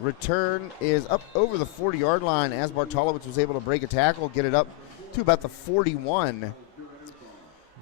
Return is up over the 40-yard line as Bartolowicz was able to break a tackle, get it up to about the 41.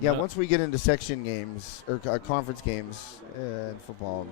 Yeah, once we get into section games or conference games in football,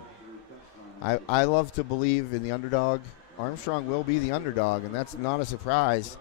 I love to believe in the underdog. Armstrong will be the underdog, and that's not a surprise.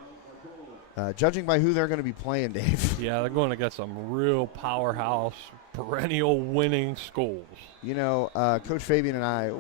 Judging by who they're going to be playing, Dave. Yeah, they're going to get some real powerhouse, perennial winning schools. You know, Coach Fabian and I,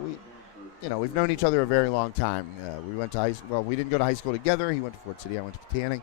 we've known each other a very long time. We went to high school. Well, we didn't go to high school together. He went to Fort City. I went to Katanning.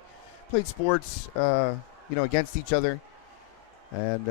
Played sports, against each other. And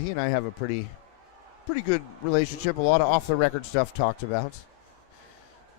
he and I have a pretty good relationship. A lot of off-the-record stuff talked about.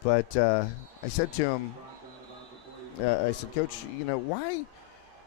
But I said to him, Coach, why?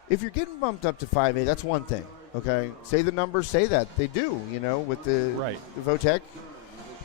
If you're getting bumped up to 5A, that's one thing, okay? Say the numbers, say that. They do, with the VOTEC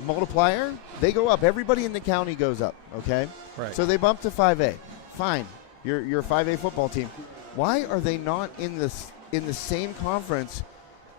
multiplier, they go up. Everybody in the county goes up, okay? Right. So they bump to 5A. Fine. your 5A football team. Why are they not in the same conference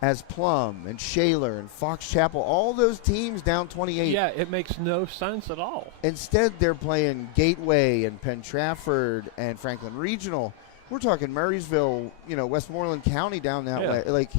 as Plum and Shaler and Fox Chapel, all those teams down 28? Yeah, it makes no sense at all. Instead, they're playing Gateway and Penn Trafford and Franklin Regional. We're talking Murraysville, Westmoreland County down that way. Like,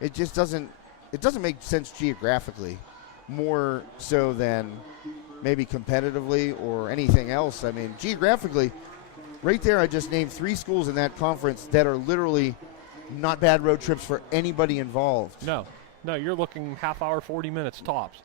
it just doesn't make sense geographically, more so than maybe competitively or anything else. I mean, geographically, right there, I just named 3 schools in that conference that are literally not bad road trips for anybody involved. No, you're looking half hour, 40 minutes tops.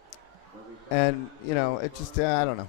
And it just I don't know.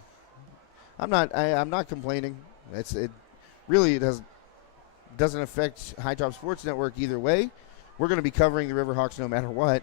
I'm not complaining. It really doesn't affect High Top Sports Network either way. We're going to be covering the Riverhawks no matter what.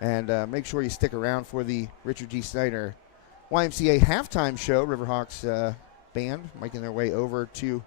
And make sure you stick around for the Richard G. Snyder YMCA halftime show. Riverhawks band making their way over to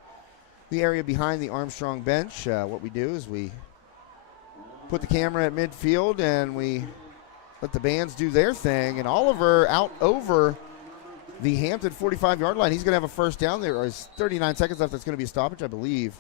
the area behind the Armstrong bench. What we do is we put the camera at midfield and we let the bands do their thing. And Oliver out over the Hampton 45-yard line. He's going to have a first down. There is 39 seconds left. That's going to be a stoppage, I believe.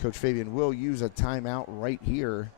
Coach Fabian will use a timeout right here.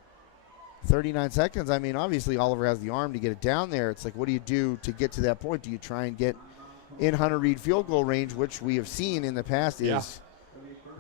39 seconds. I mean, obviously Oliver has the arm to get it down there. It's like, what do you do to get to that point? Do you try and get in Hunter Reed field goal range, which we have seen in the past is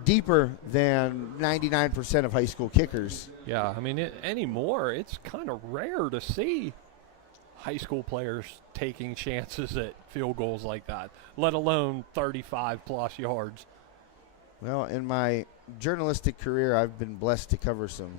deeper than 99% of high school kickers? Yeah, I mean, anymore, it's kind of rare to see high school players taking chances at field goals like that, let alone 35-plus yards. Well, in my journalistic career, I've been blessed to cover some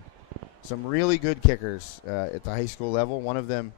really good kickers at the high school level. One of them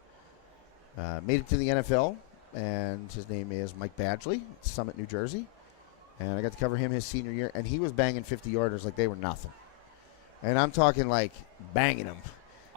made it to the NFL, and his name is Mike Badgley, Summit, New Jersey. And I got to cover him his senior year, and he was banging 50-yarders like they were nothing. And I'm talking like banging them.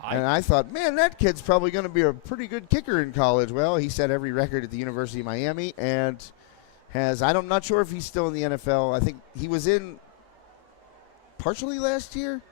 And I thought, man, that kid's probably going to be a pretty good kicker in college. Well, he set every record at the University of Miami and I'm not sure if he's still in the NFL. I think he was in partially last year.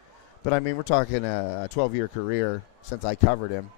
But, I mean, we're talking a 12-year career since I covered him.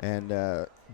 And,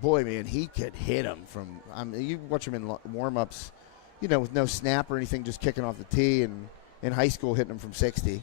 boy, man, he could hit him from you watch him in warm-ups, with no snap or anything, just kicking off the tee, and in high school hitting him from 60.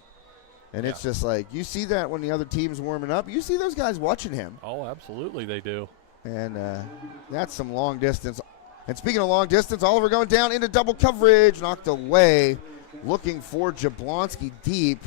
And it's just like, you see that when the other team's warming up. You see those guys watching him. Oh, absolutely they do. And that's some long distance. And speaking of long distance, Oliver going down into double coverage, knocked away, looking for Jablonski deep.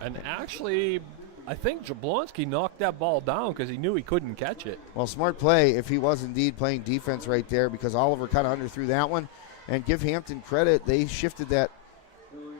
And actually, I think Jablonski knocked that ball down because he knew he couldn't catch it. Well, smart play if he was indeed playing defense right there, because Oliver kind of underthrew that one. And give Hampton credit, they shifted that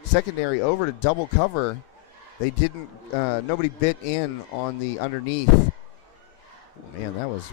secondary over to double cover. They didn't, nobody bit in on the underneath. Oh, man, that was,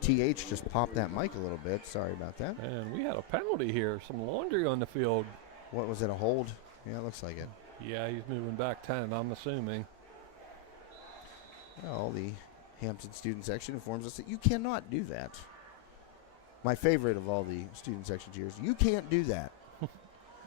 TH just popped that mic a little bit. Sorry about that. And we had a penalty here, some laundry on the field. What was it, a hold? Yeah, it looks like it. Yeah, he's moving back 10, I'm assuming. Well, the Hampton student section informs us that you cannot do that. My favorite of all the student section cheers, you can't do that.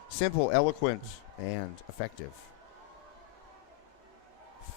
Simple, eloquent, and effective.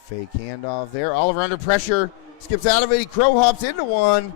Fake handoff there. Oliver under pressure. Skips out of it. He crow hops into one.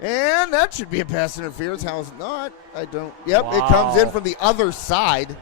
And that should be a pass interference. How is it not? I don't. Yep, wow. It comes in from the other side.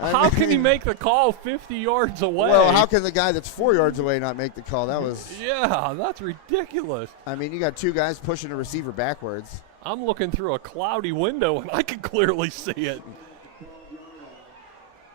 How can he make the call 50 yards away? Well, how can the guy that's 4 yards away not make the call? That was. Yeah, that's ridiculous. I mean, you got two guys pushing a receiver backwards. I'm looking through a cloudy window, and I can clearly see it.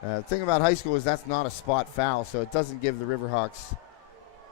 The thing about high school is that's not a spot foul, so it doesn't give the Riverhawks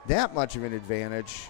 that much of an advantage.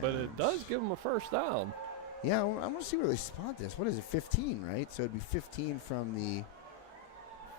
But it does give them a first down. Yeah, I want to see where they spot this. What is it, 15, right? So it'd be 15 from the –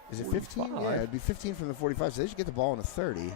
is it 15? 45. Yeah, it'd be 15 from the 45, so they should get the ball in the 30.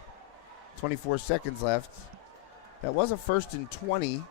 24 seconds left. That was a 1st and 20.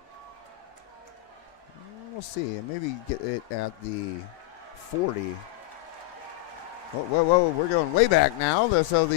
We'll see. Maybe get it at the 40. Whoa, we're going way back now. They got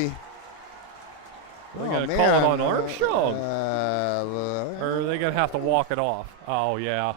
to call it on Armstrong. Or are they going to have to walk it off? Oh, yeah.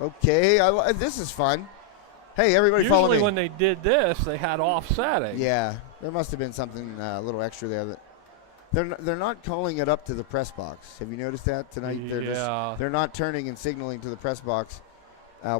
Okay, this is fun. Hey, everybody follow me. Usually when they did this, they had offsetting. Yeah, there must have been something a little extra there that They're not calling it up to the press box. Have you noticed that tonight? They're not turning and signaling to the press box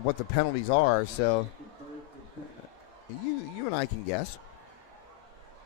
what the penalties are. So you and I can guess.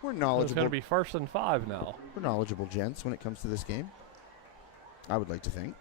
We're knowledgeable. It's going to be 1st and 5 now. We're knowledgeable gents when it comes to this game. I would like to think.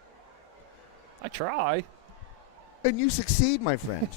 I try. And you succeed, my friend.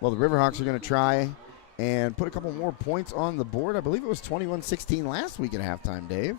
Well, the Riverhawks are going to try and put a couple more points on the board. I believe it was 21-16 last week at halftime, Dave,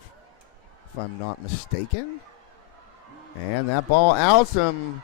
if I'm not mistaken. And that ball out, some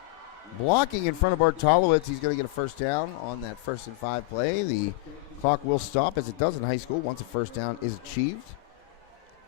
blocking in front of our Talbots. He's going to get a first down on that 1st and 5 play. The clock will stop, as it does in high school, once a first down is achieved.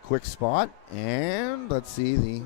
Quick spot, and let's see, the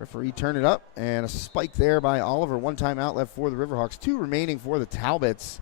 referee turn it up, and a spike there by Oliver. 1 timeout left for the Riverhawks, 2 remaining for the Talbots,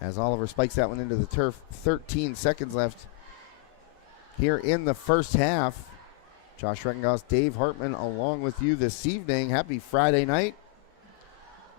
as Oliver spikes that one into the turf. 13 seconds left here in the first half. Josh Rettengoss, Dave Hartman along with you this evening. Happy Friday night.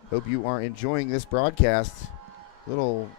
Hope you are enjoying this broadcast. A little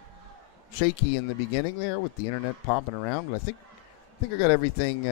shaky in the beginning there with the internet popping around, but I think I got everything.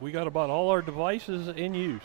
We got about all our devices in use.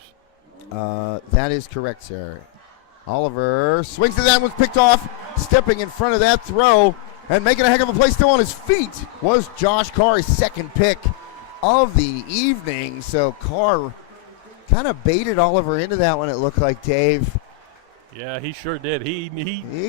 That is correct, sir. Oliver swings to that, one's picked off. Stepping in front of that throw and making a heck of a play still on his feet was Josh Carr, his 2nd pick of the evening. So Carr kind of baited Oliver into that one, it looked like, Dave. Yeah, he sure did. He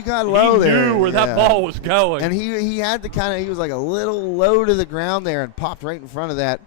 got low there. He knew where that ball was going. And he had to he was like a little low to the ground there and popped right in front of that.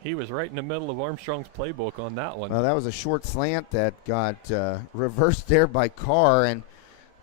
He was right in the middle of Armstrong's playbook on that one. Well, that was a short slant that got reversed there by Carr, and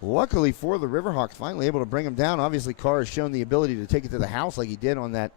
luckily for the Riverhawks, finally able to bring him down. Obviously, Carr has shown the ability to take it to the house like he did on that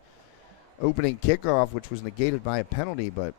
opening kickoff, which was negated by a penalty, but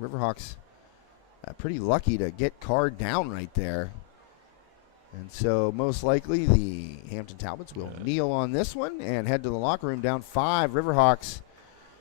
Riverhawks pretty lucky to get Carr down right there. And so most likely the Hampton Talbots will kneel on this one and head to the locker room down 5. Riverhawks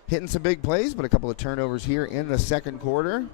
hitting some big plays, but a couple of turnovers here in the 2nd quarter.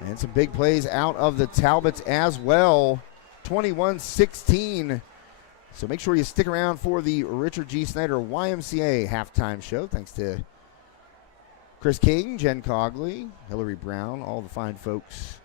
And some big plays out of the Talbots as well. 21-16. So make sure you stick around for the Richard G. Snyder YMCA halftime show. Thanks to Chris King, Jen Cogley, Hillary Brown, all the fine folks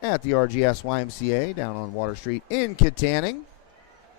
at the RGS YMCA down on Water Street in Kittanning.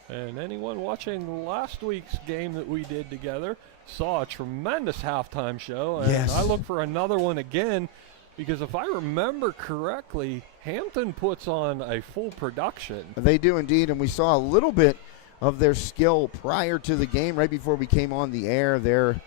And anyone watching last week's game that we did together saw a tremendous halftime show. And yes. I look for another one again because if I remember correctly, Hampton puts on a full production. They do indeed, and we saw a little bit of their skill prior to the game, right before we came on the air. Their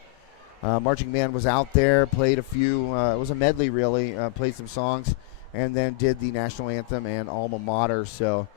marching band was out there, played a few, it was a medley really, played some songs, and then did the national anthem and alma mater. So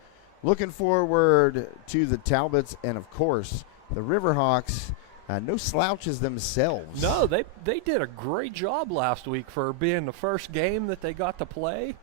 looking forward to the Talbots and, of course, the Riverhawks. No slouches themselves. No, they did a great job last week for being the first game that they got to play.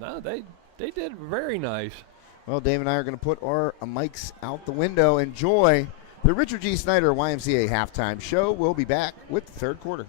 No, they did very nice. Well, Dave and I are going to put our mics out the window. Enjoy the Richard G. Snyder YMCA halftime show. We'll be back with the 3rd quarter.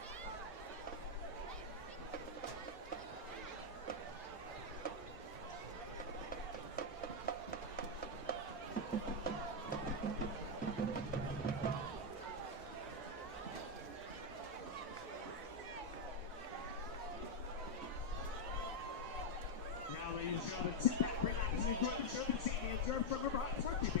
Now, ladies and gentlemen, sit back, relax, and enjoy the show this evening. It's Armstrong Riverhawks Rugby Band.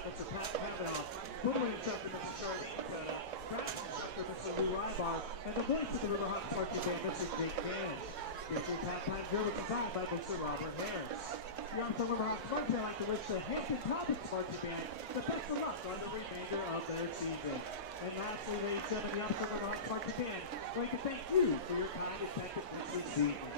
Mr. Pat Kavanaugh, football instructor Mr. Charlie Antonio, practice instructor Mr. Lou Rybar, and the voice of the Riverhawks marching band, Mr. Jake Gans. This is halftime drill designed by Mr. Robert Harris. The Armstrong Riverhawks marching, I'd like to wish the Hampton Talbots marching band the best of luck on the remainder of their season. And lastly, ladies and gentlemen, the Armstrong Riverhawks marching band would like to thank you for your kind attendance this season.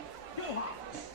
Go Hawks!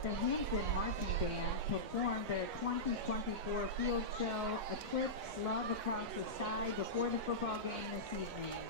The Hampton Marching Band performed their 2024 field show, Eclipse Love Across the Sky, before the football game this evening.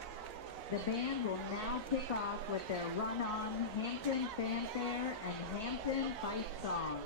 The band will now kick off with their run-on Hampton Fanfare and Hampton Fight Song.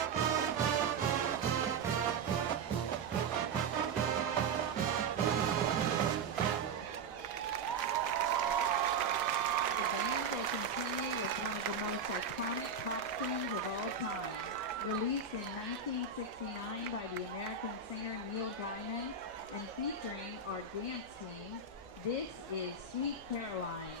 Released in 1969 by the American singer Neil Diamond and featuring our dance team, this is Sweet Caroline.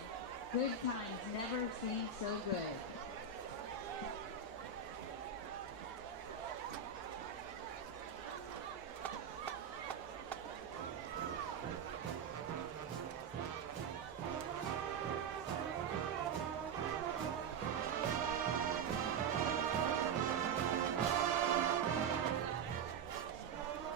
Good times never seem so good.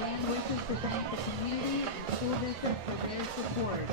band wishes to thank the community and school district for their support.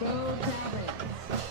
Go Talbots!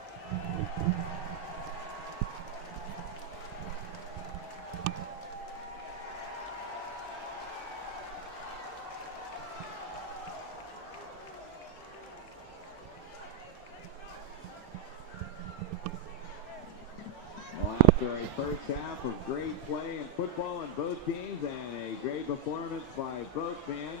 After a first half of great play in football on both teams and a great performance by both fans,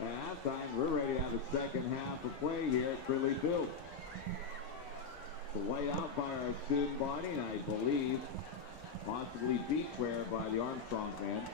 at halftime we're ready to have a second half of play here at Fridley Field. The way out by our student body, and I believe possibly beachwear by the Armstrong fans,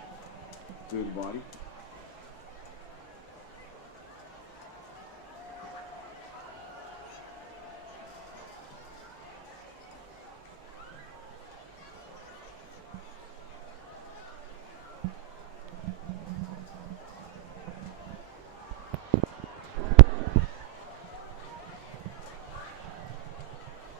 student body.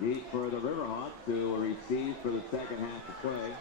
Deep for the Riverhawks, who will receive for the second half of play.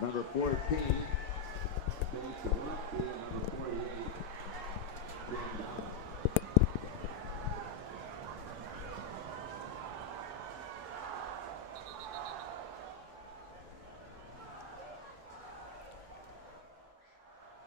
Number 14. Number 48.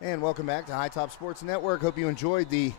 And welcome back to High Top Sports Network. Hope you enjoyed the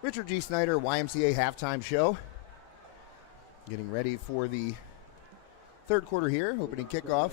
Richard G. Snyder YMCA halftime show. Getting ready for the third quarter here, opening kickoff.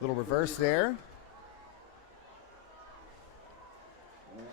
Little reverse there.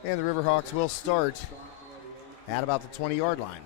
And the Riverhawks will start at about the 20-yard line.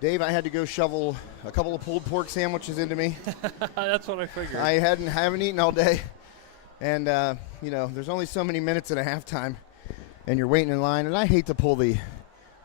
Dave, I had to go shovel a couple of pulled pork sandwiches into me. That's what I figured. I haven't eaten all day. And, there's only so many minutes at a halftime, and you're waiting in line. And I hate to pull the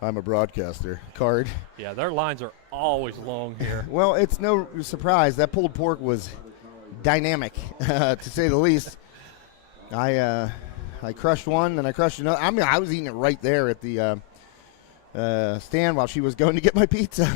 I'm a broadcaster card. Yeah, their lines are always long here. Well, it's no surprise. That pulled pork was dynamic, to say the least. I crushed one, and I crushed another. I mean, I was eating it right there at the stand while she was going to get my pizza.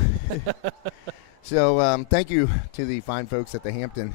So thank you to the fine folks at the Hampton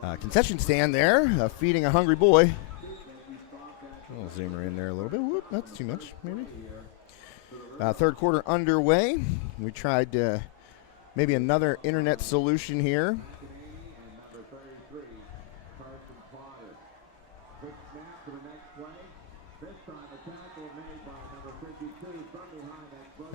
concession stand there, feeding a hungry boy. I'll zoom her in there a little bit. Whoop, that's too much, maybe. Third quarter underway. We tried maybe another internet solution here.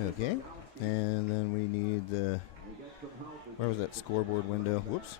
Okay, and then we need the, where was that scoreboard window? Whoops.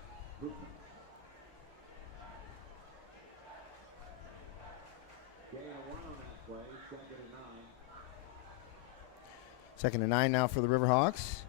Second and 9 now for the Riverhawks.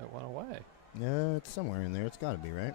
It went away. Yeah, it's somewhere in there. It's got to be, right?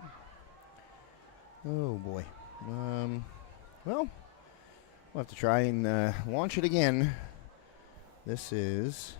Oh, boy. Well, we'll have to try and launch it again. This is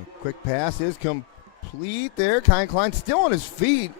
a quick pass is complete there. Kyle Klein still on his feet,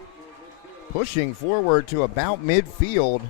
pushing forward to about midfield.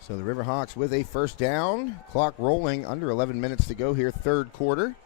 So the Riverhawks with a first down. Clock rolling, under 11 minutes to go here, third quarter.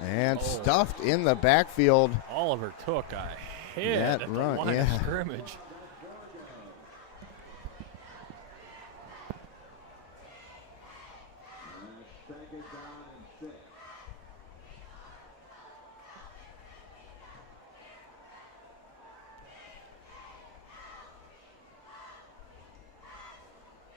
And stuffed in the backfield. Oliver took a hit at the line of scrimmage.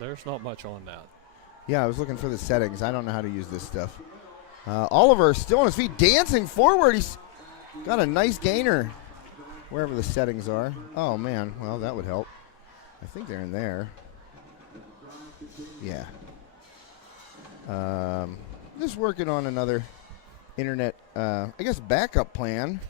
There's not much on that. Yeah, I was looking for the settings. I don't know how to use this stuff. Oliver still on his feet, dancing forward. He's got a nice gainer wherever the settings are. Oh, man. Well, that would help. I think they're in there. Yeah. Just working on another internet, I guess, backup plan.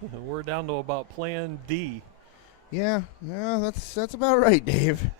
We're down to about plan D. Yeah, that's about right, Dave.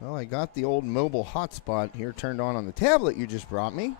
Well, I got the old mobile hotspot here turned on the tablet you just brought me.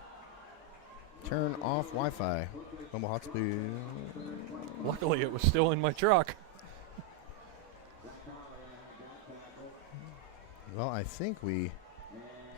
Turn off Wi-Fi. Mobile hotspot. Luckily, it was still in my truck. Well, I think we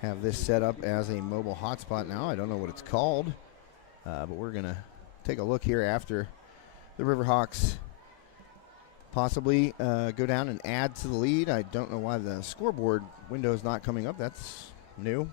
have this set up as a mobile hotspot now. I don't know what it's called, but we're going to take a look here after the Riverhawks possibly go down and add to the lead. I don't know why the scoreboard window is not coming up. That's new.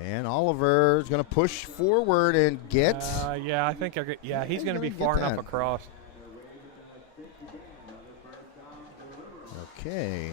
And Oliver's going to push forward and get. Yeah, I think. He's going to be far enough across. Okay.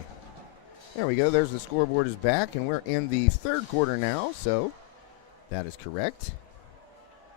There we go. There's the scoreboard is back, and we're in the third quarter now, so that is correct.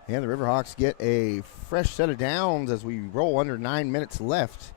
And the Riverhawks get a fresh set of downs as we roll under 9 minutes left.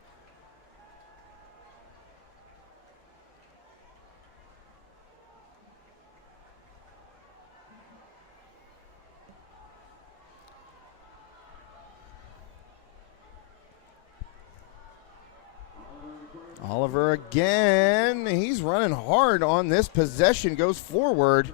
Oliver again. He's running hard on this possession, goes forward.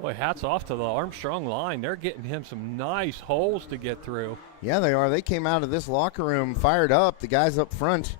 Boy, hats off to the Armstrong line. They're getting him some nice holes to get through. Yeah, they are. They came out of this locker room fired up. The guys up front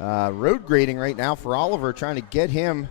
road grading right now for Oliver, trying to get him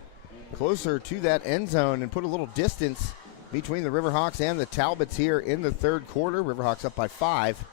closer to that end zone and put a little distance between the Riverhawks and the Talbots here in the third quarter. Riverhawks up by 5.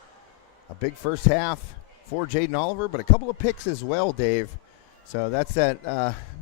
A big first half for Jaden Oliver, but a couple of picks as well, Dave. So that's that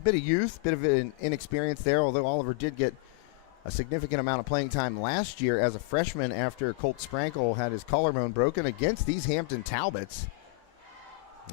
bit of youth, bit of an inexperience there, although Oliver did get a significant amount of playing time last year as a freshman after Colt Sprankle had his collarbone broken against these Hampton Talbots.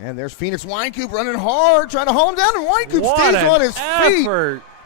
And there's Phoenix Winecoop running hard, trying to haul him down, and Winecoop stays on his feet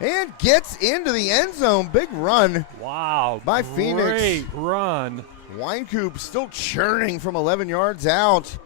and gets into the end zone. Big run. Wow. By Phoenix. Great run. Winecoop still churning from 11 yards out.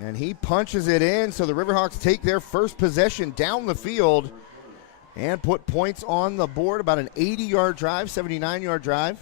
And he punches it in, so the Riverhawks take their first possession down the field and put points on the board. About an 80-yard drive, 79-yard drive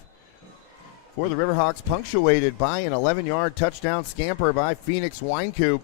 for the Riverhawks, punctuated by an 11-yard touchdown scamper by Phoenix Winecoop.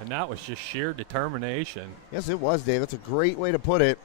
And that was just sheer determination. Yes, it was, Dave. That's a great way to put it.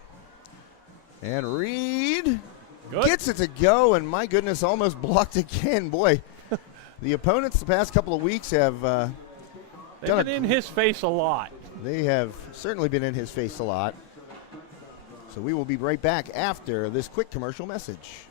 And Reed gets it to go, and my goodness, almost blocked again. Boy, the opponents the past couple of weeks have They've been in his face a lot. They have certainly been in his face a lot. So we will be right back after this quick commercial message.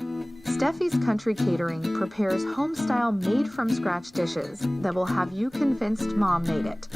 Steffi's Country Catering prepares home-style made-from-scratch dishes that will have you convinced Mom made it.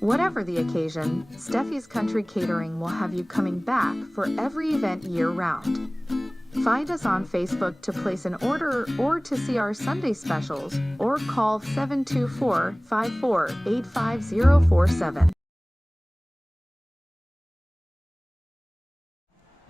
Whatever the occasion, Steffi's Country Catering will have you coming back for every event year-round. Find us on Facebook to place an order or to see our Sunday specials, or call 724-54-85047.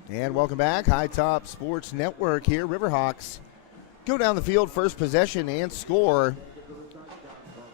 And welcome back. High Top Sports Network here. Riverhawks go down the field, first possession, and score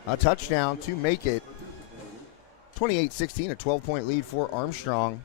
a touchdown to make it 28-16, a 12-point lead for Armstrong.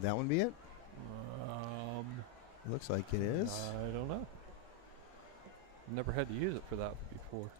That one be it? Looks like it is. I don't know. Never had to use it for that before.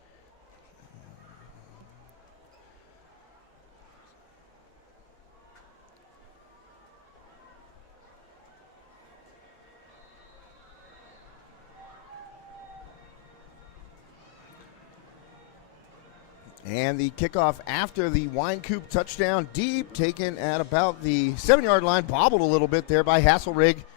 And the kickoff after the Winecoop touchdown, deep, taken at about the 7-yard line, bobbled a little bit there by Hasselrig.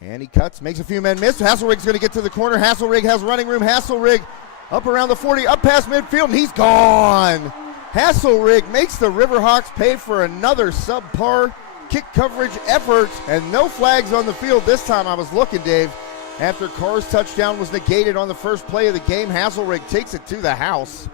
And he cuts, makes a few men miss. Hasselrig's going to get to the corner. Hasselrig has running room. Hasselrig up around the 40, up past midfield, and he's gone. Hasselrig makes the Riverhawks pay for another subpar kick coverage effort, and no flags on the field this time. I was looking, Dave. After Carr's touchdown was negated on the first play of the game, Hasselrig takes it to the house.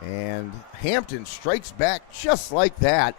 And Hampton strikes back just like that.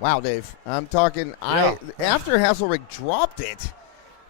Wow, Dave. I'm talking, after Hasselrig dropped it,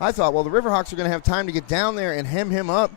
I thought, well, the Riverhawks are going to have time to get down there and hem him up.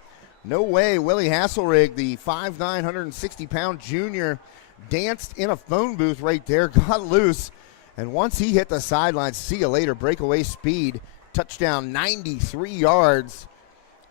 No way. Willie Hasselrig, the 5'9", 160-pound junior, danced in a phone booth right there, got loose. And once he hit the sidelines, see you later, breakaway speed, touchdown, 93 yards.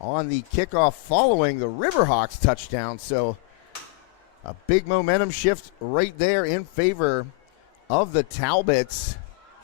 On the kickoff following the Riverhawks touchdown. So a big momentum shift right there in favor of the Talbots.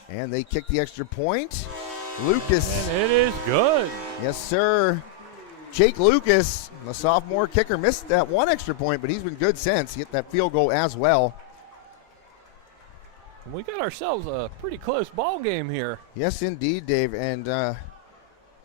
And they kick the extra point. Lucas. And it is good. Yes, sir. Jake Lucas, the sophomore kicker, missed that one extra point, but he's been good since. He hit that field goal as well. We got ourselves a pretty close ball game here. Yes, indeed, Dave. And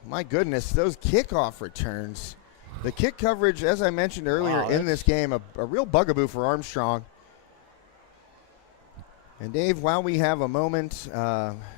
my goodness, those kickoff returns. The kick coverage, as I mentioned earlier in this game, a real bugaboo for Armstrong. And Dave, while we have a moment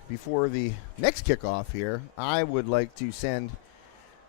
before the next kickoff here, I would like to send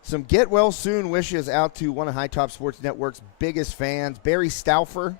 some get well soon wishes out to one of High Top Sports Network's biggest fans, Barry Stauffer.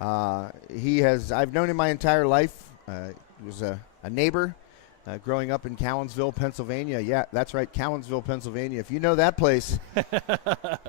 I've known him my entire life. He was a neighbor. Growing up in Cowansville, Pennsylvania. Yeah, that's right, Cowansville, Pennsylvania. If you know that place,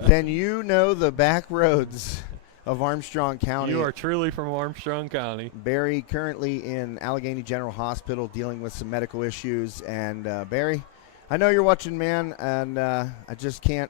then you know the back roads of Armstrong County. You are truly from Armstrong County. Barry currently in Allegheny General Hospital dealing with some medical issues. And Barry, I know you're watching, man, and I just can't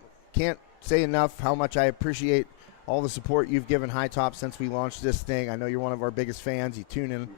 say enough how much I appreciate all the support you've given High Top since we launched this thing. I know you're one of our biggest fans. You tune in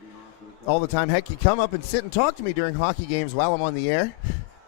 all the time. Heck, you come up and sit and talk to me during hockey games while I'm on the air.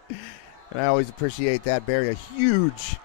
And I always appreciate that. Barry, a huge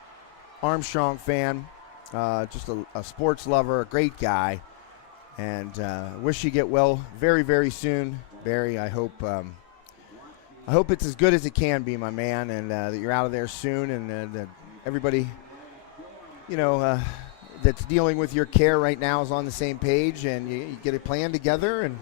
Armstrong fan, just a sports lover, a great guy. And wish you get well very, very soon, Barry. I hope it's as good as it can be, my man, and that you're out of there soon, and that everybody, that's dealing with your care right now is on the same page, and you get a plan together, and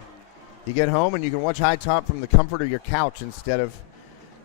you get home, and you can watch High Top from the comfort of your couch instead of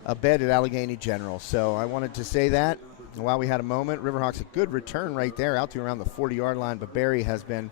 a bed at Allegheny General. So I wanted to say that while we had a moment. Riverhawks, a good return right there, out to around the 40-yard line, but Barry has been,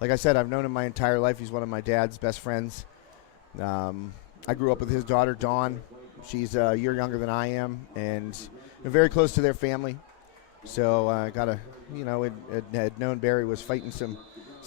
like I said, I've known him my entire life. He's one of my dad's best friends. I grew up with his daughter, Dawn. She's a year younger than I am, and very close to their family. So I had known Barry was fighting some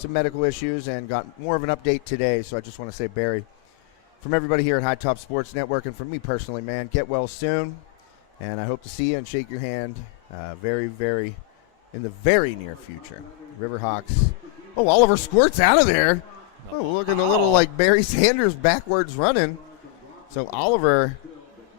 medical issues and got more of an update today. So I just want to say, Barry, from everybody here at High Top Sports Network and from me personally, man, get well soon. And I hope to see you and shake your hand very, very in the very near future. Riverhawks. Oh, Oliver squirts out of there. Oh, looking a little like Barry Sanders backwards running. So Oliver,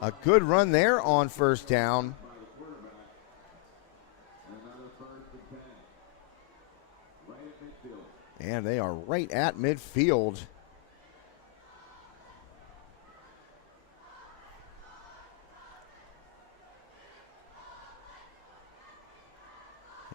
a good run there on first down. And they are right at midfield.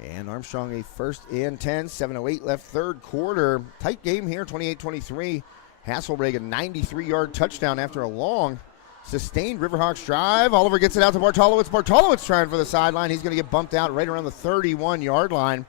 And Armstrong a 1st and 10, 7:08 left, third quarter. Tight game here, 28-23. Hasselbreg a 93-yard touchdown after a long, sustained Riverhawks drive. Oliver gets it out to Bartolowicz. Bartolowicz trying for the sideline. He's going to get bumped out right around the 31-yard line.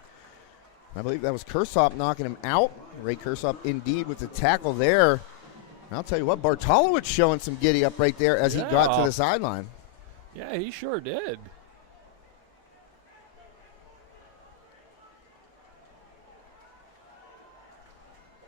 I believe that was Kersop knocking him out. Ray Kersop indeed with the tackle there. And I'll tell you what, Bartolowicz showing some giddy up right there as he got to the sideline. Yeah, he sure did.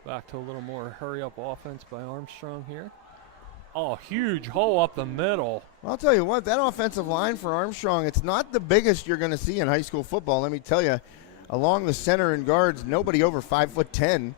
Back to a little more hurry-up offense by Armstrong here. Oh, huge hole up the middle. Well, I'll tell you what, that offensive line for Armstrong, it's not the biggest you're going to see in high school football. Let me tell you, along the center and guards, nobody over 5'10",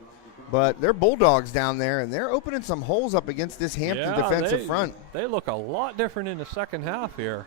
but they're Bulldogs down there, and they're opening some holes up against this Hampton defensive front. They look a lot different in the second half here.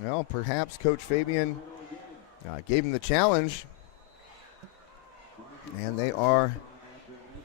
Well, perhaps Coach Fabian gave him the challenge, and they are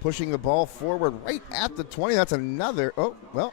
pushing the ball forward right at the 20. That's another. Oh, well,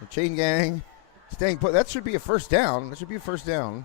the chain gang staying put. That should be a first down. That should be a first down.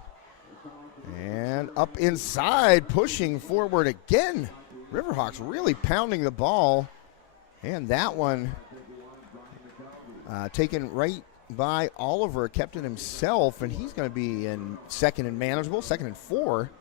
And up inside, pushing forward again. Riverhawks really pounding the ball. And that one taken right by Oliver, kept it himself, and he's going to be in second and manageable, 2nd and 4.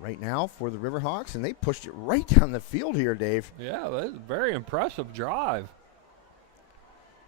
Right now for the Riverhawks, and they pushed it right down the field here, Dave. Yeah, that's a very impressive drive.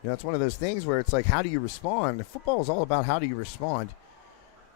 You know, it's one of those things where it's like, how do you respond? Football is all about how do you respond.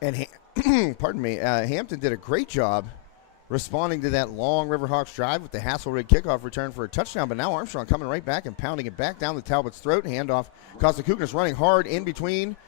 And, pardon me, Hampton did a great job responding to that long Riverhawks drive with the Hasselbreg kickoff return for a touchdown, but now Armstrong coming right back and pounding it back down the Talbot's throat. Handoff. Kostakukis running hard in between.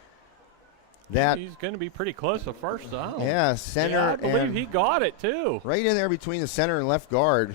He's going to be pretty close to first down. Yeah, center. Yeah, I believe he got it, too. Right in there between the center and left guard.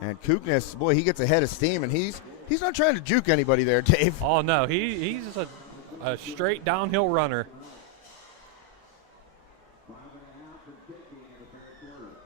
And Kuknis, boy, he gets ahead of steam, and he's not trying to juke anybody there, Dave. Oh, no, he's a straight downhill runner.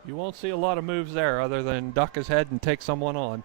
You won't see a lot of moves there other than duck his head and take someone on.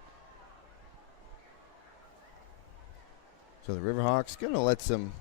So the Riverhawks going to let some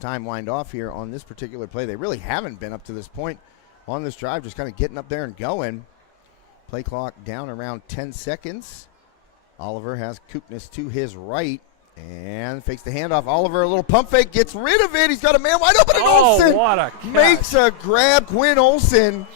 time wind off here on this particular play. They really haven't been up to this point on this drive, just kind of getting up there and going. Play clock down around 10 seconds. Oliver has Kuknis to his right and fakes the handoff. Oliver, a little pump fake, gets rid of it. He's got a man wide open, and Olsen what a catch. Makes a grab. Quinn Olsen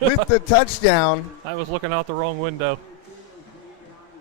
with the touchdown. I was looking out the wrong window.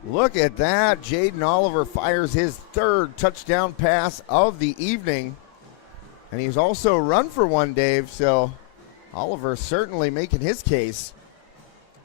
Look at that. Jaden Oliver fires his 3rd touchdown pass of the evening. And he's also run for one, Dave. So Oliver certainly making his case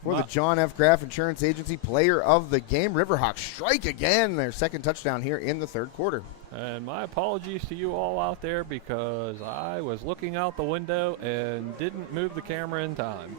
for the John F. Graff Insurance Agency Player of the Game. Riverhawks strike again. Their 2nd touchdown here in the 3rd quarter. And my apologies to you all out there because I was looking out the window and didn't move the camera in time.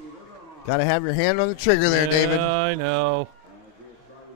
Got to have your hand on the trigger there, David. I know.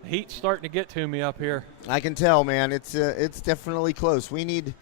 Heat's starting to get to me up here. I can tell, man. It's definitely close. We need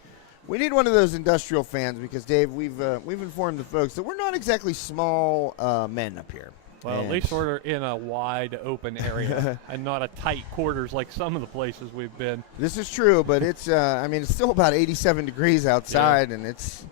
one of those industrial fans because, Dave, we've informed the folks that we're not exactly small men up here. Well, at least we're in a wide open area and not a tight quarters like some of the places we've been. This is true, but it's it's still about 87 degrees outside, and it's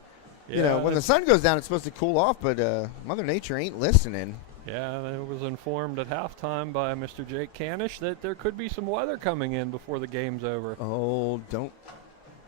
when the sun goes down, it's supposed to cool off, but Mother Nature ain't listening. Yeah, I was informed at halftime by Mr. Jake Canish that there could be some weather coming in before the game's over. Oh, don't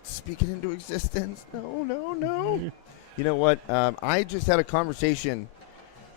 speak it into existence. No. You know what? I just had a conversation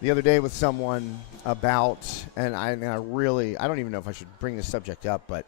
the other day with someone about, and I don't even know if I should bring this subject up, but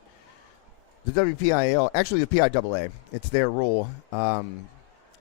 the WPIAL, actually the PIAA, it's their rule.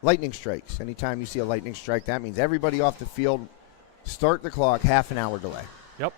Lightning strikes. Anytime you see a lightning strike, that means everybody off the field start the clock, half an hour delay. Yep.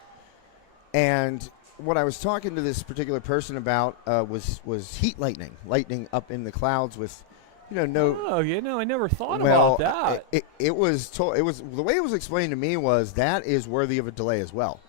And what I was talking to this particular person about was heat lightning up in the clouds with, no. Oh, I never thought about that. It was the way it was explained to me was that is worthy of a delay as well.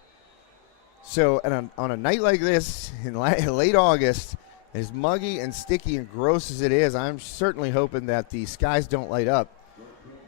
So, and on a night like this in late August, as muggy and sticky and gross as it is, I'm certainly hoping that the skies don't light up,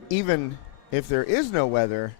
even if there is no weather.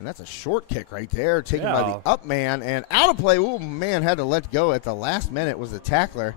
And that's a short kick right there, taken by the up man and out of play. Oh, man, had to let go at the last minute was the tackler.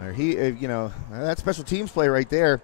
That special teams play right there.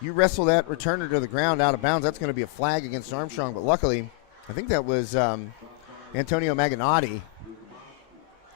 You wrestle that returner to the ground out of bounds, that's going to be a flag against Armstrong. But luckily, I think that was Antonio Maganotti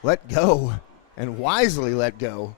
let go and wisely let go.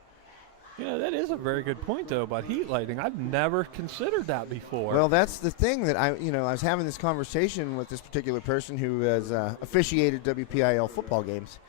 Yeah, that is a very good point, though, about heat lightning. I've never considered that before. Well, that's the thing that I was having this conversation with this particular person who has officiated WPIAL football games.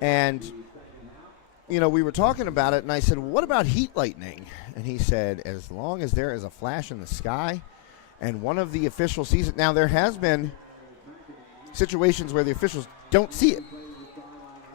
And, we were talking about it, and I said, well, what about heat lightning? And he said, as long as there is a flash in the sky and one of the officials sees it. Now, there has been situations where the officials don't see it.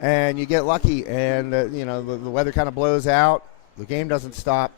And you get lucky, and the weather kind of blows out. The game doesn't stop,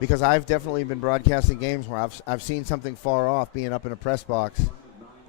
because I've definitely been broadcasting games where I've seen something far off, being up in a press box,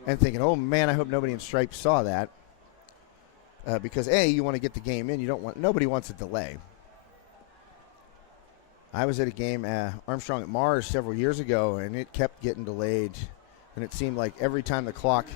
and thinking, oh man, I hope nobody in stripes saw that, because you want to get the game in. Nobody wants a delay. I was at a game Armstrong at Mars several years ago, and it kept getting delayed, and it seemed like every time the clock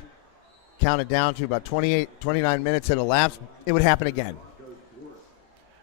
counted down to about 29 minutes had elapsed, it would happen again.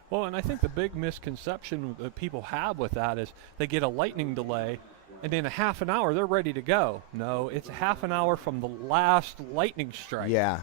Well, and I think the big misconception that people have with that is they get a lightning delay, and in a half an hour they're ready to go. No, it's half an hour from the last lightning strike. Yeah.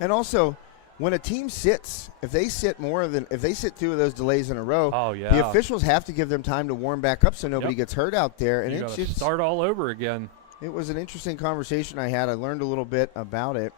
And also, when a team sits, if they sit two of those delays in a row, the officials have to give them time to warm back up so nobody gets hurt out there. And it's just start all over again. It was an interesting conversation I had. I learned a little bit about it,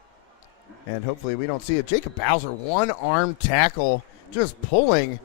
and hopefully we don't see it. Jacob Bowser, one-arm tackle, just pulling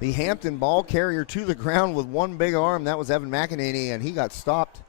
the Hampton ball carrier to the ground with one big arm. That was Evan McEnany, and he got stopped.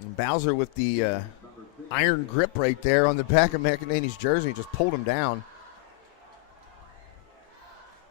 And Bowser with the iron grip right there on the back of McEnany's jersey just pulled him down.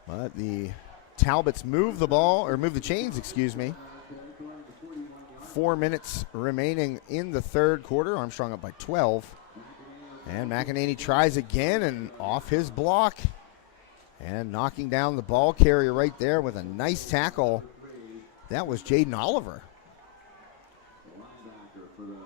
But the Talbots move the chains, 4 minutes remaining in the third quarter. Armstrong up by 12. And McEnany tries again and off his block. And knocking down the ball carrier right there with a nice tackle. That was Jaden Oliver.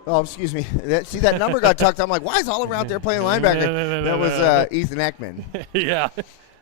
Oh, excuse me. That number got tucked. I'm like, why is Oliver out there playing linebacker? That was Ethan Ekman. Yeah,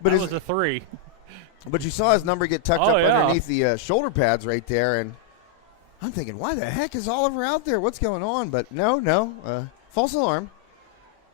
but that was a 3. But you saw his number get tucked up underneath the shoulder pads right there, and I'm thinking, why the heck is Oliver out there? What's going on? But no, false alarm.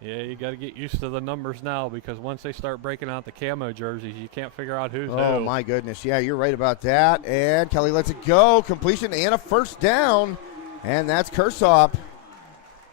Yeah, you got to get used to the numbers now, because once they start breaking out the camo jerseys, you can't figure out who's who. Oh, my goodness. Yeah, you're right about that. And Kelly lets it go. Completion and a first down. And that's Kersop.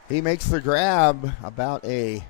He makes the grab about a,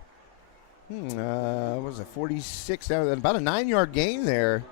46, about a 9-yard gain there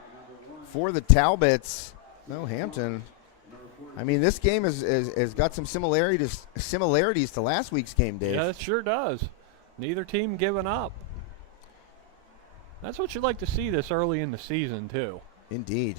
for the Talbots. No, Hampton. I mean, this game has got some similarities to last week's game, Dave. Yeah, it sure does. Neither team giving up. That's what you like to see this early in the season, too. Indeed.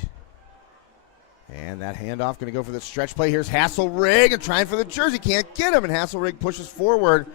And that handoff going to go for the stretch play. Here's Hasselrig and trying for the jersey. Can't get him, and Hasselrig pushes forward.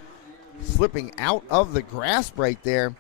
slipping out of the grasp right there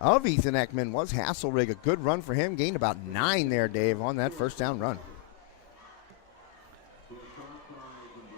of Ethan Ekman was Hasselrig. A good run for him. Gained about 9 there, Dave, on that first down run.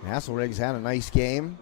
Hasselrig's had a nice game.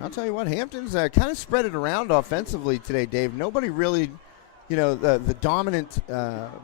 I'll tell you what, Hampton's kind of spread it around offensively today, Dave. Nobody really, the dominant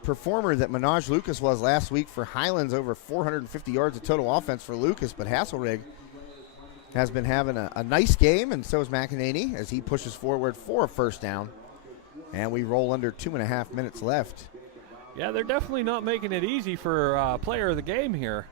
performer that Minaj Lucas was last week for Highlands, over 450 yards of total offense for Lucas, but Hasselrig has been having a nice game, and so is McEnany as he pushes forward for a first down. And we roll under 2.5 minutes left. Yeah, they're definitely not making it easy for player of the game here.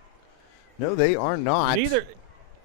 No, they are not.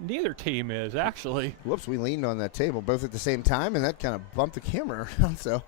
Neither team is, actually. Whoops, we leaned on that table both at the same time, and that kind of bumped the camera around. So,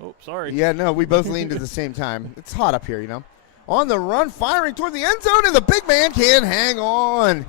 oh, sorry. Yeah, no, we both leaned at the same time. It's hot up here, On the run, firing toward the end zone, and the big man can't hang on.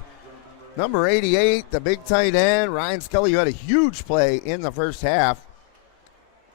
Number 88, the big tight end, Ryan Scully, who had a huge play in the first half.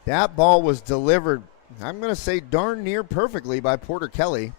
That ball was delivered, I'm going to say darn near perfectly by Porter Kelly.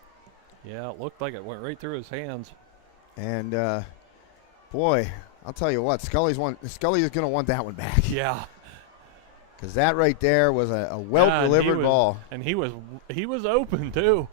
Yeah, it looked like it went right through his hands. And, boy, I'll tell you what, Scully is going to want that one back. Yeah. Because that right there was a well-delivered ball. And he was open, too.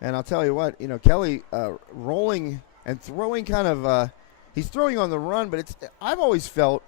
And I'll tell you what, Kelly rolling and throwing kind of he's throwing on the run, but I've always felt,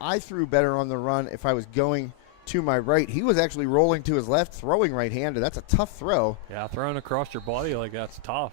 I threw better on the run if I was going to my right. He was actually rolling to his left, throwing right-handed. That's a tough throw. Yeah, throwing across your body like that's tough.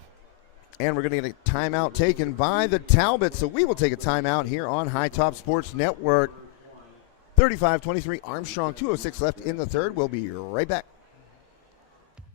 And we're going to get a timeout taken by the Talbots, so we will take a timeout here on High Top Sports Network. 35-23 Armstrong, 2:06 left in the third. We'll be right back.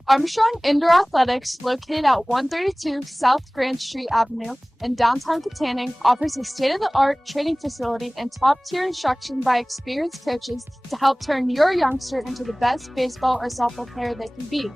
Armstrong Indoor Athletics, located at 132 South Grand Street Avenue in downtown Katanning, offers a state-of-the-art training facility and top-tier instruction by experienced coaches to help turn your youngster into the best baseball or softball player they can be.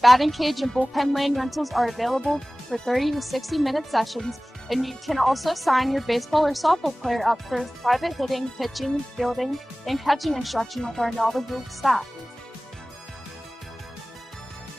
Batting cage and bullpen lane rentals are available for 30 to 60-minute sessions, and you can also sign your baseball or softball player up for private hitting, pitching, fielding, and catching instruction with our knowledgeable staff.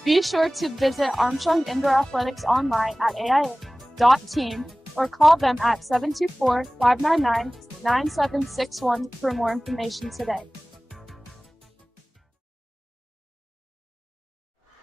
Be sure to visit Armstrong Indoor Athletics online at aia.team or call them at 724-599-9761 for more information today.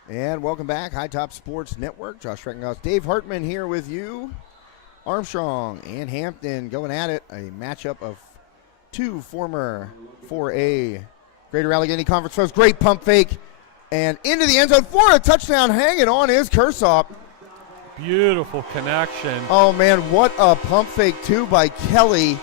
And welcome back, High Top Sports Network. Josh Reckenhaus, Dave Hartman here with you. Armstrong and Hampton going at it. A matchup of two former 4A Greater Allegheny Conference foes. Great pump fake. And into the end zone for a touchdown. Hanging on is Kersop. Beautiful connection. Oh, man, what a pump fake, too, by Kelly.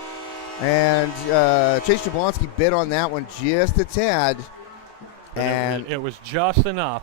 And Chase Jablonski bit on that one just a tad. And it was just enough.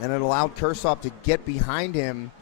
And it allowed Kersop to get behind him.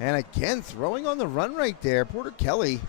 And again, throwing on the run right there. Porter Kelly,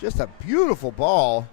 just a beautiful ball.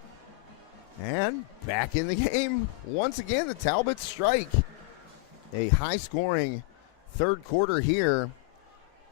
And back in the game. Once again, the Talbots strike. A high-scoring third quarter here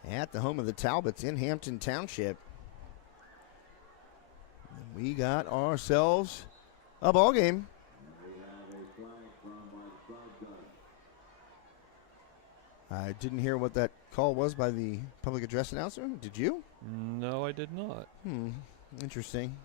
at the home of the Talbots in Hampton Township. And we got ourselves a ball game. I didn't hear what that call was by the public address announcer. Did you? No, I did not. Interesting.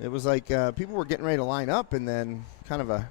It was like people were getting ready to line up, and then kind of a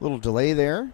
little delay there.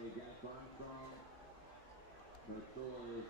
Against Armstrong, the score is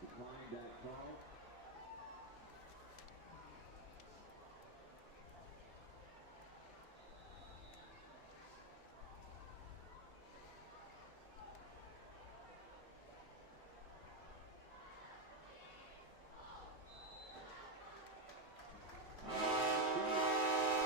declined that call.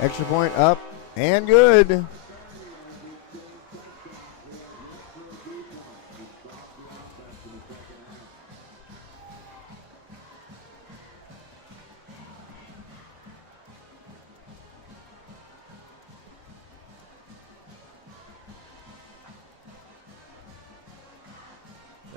Extra point up and good.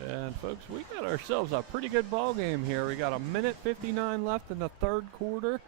And folks, we got ourselves a pretty good ball game here. We got 1:59 left in the third quarter.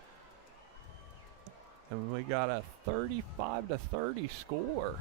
And we got a 35-30 score.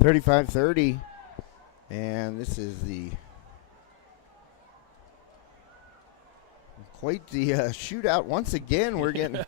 35-30. And this is quite the shootout once again. We're getting,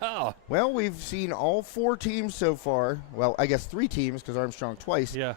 well, we've seen all 4 teams so far. Well, I guess 3 teams because Armstrong twice. Yeah.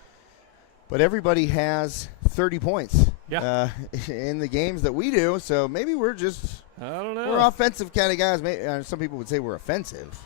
But everybody has 30 points in the games that we do. So maybe we're just, I don't know. We're offensive kind of guys. Maybe, some people would say we're offensive.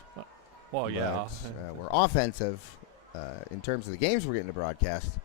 Well, yeah. But, we're offensive in terms of the games we're getting to broadcast.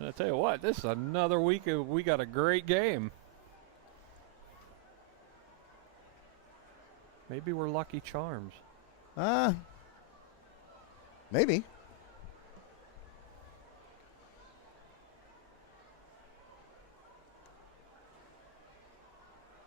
And I tell you what, this is another week we got a great game. Maybe we're Lucky Charms. Maybe.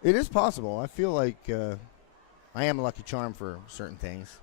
It is possible. I feel like I am a lucky charm for certain things.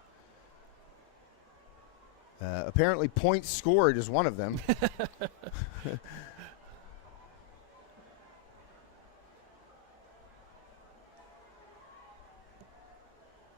Apparently points scored is one of them.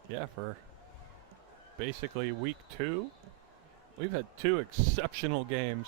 Yeah, for basically week 2, we've had 2 exceptional games.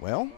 Well,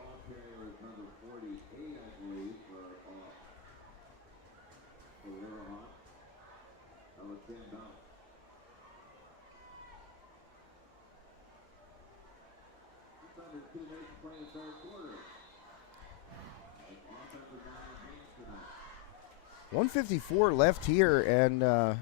$154 left here, and I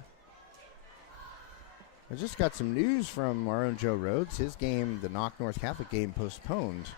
just got some news from our own Joe Rhodes. His game, the Knock North Catholic game, postponed.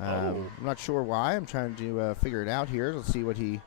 I'm not sure why. I'm trying to figure it out here. Let's see what he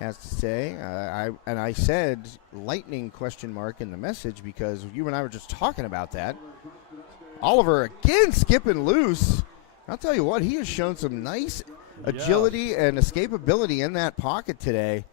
has to say. I said lightning question mark in the message because you and I were just talking about that. Oliver again skipping loose. I'll tell you what, he has shown some nice agility and escapability in that pocket today.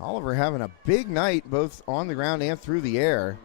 Oliver having a big night both on the ground and through the air.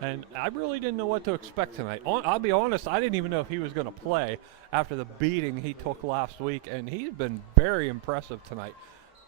And I really didn't know what to expect tonight. I'll be honest, I didn't even know if he was going to play after the beating he took last week, and he's been very impressive tonight.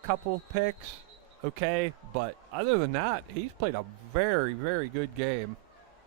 Couple picks, okay, but other than that, he's played a very, very good game.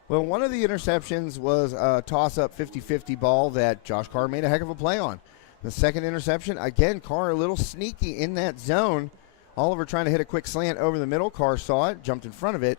Well, one of the interceptions was a toss-up 50-50 ball that Josh Carr made a heck of a play on. The second interception, again, Carr a little sneaky in that zone. Oliver trying to hit a quick slant over the middle. Carr saw it, jumped in front of it.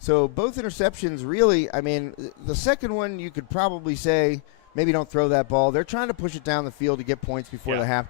So both interceptions really, I mean, the second one you could probably say maybe don't throw that ball. They're trying to push it down the field to get points before the half.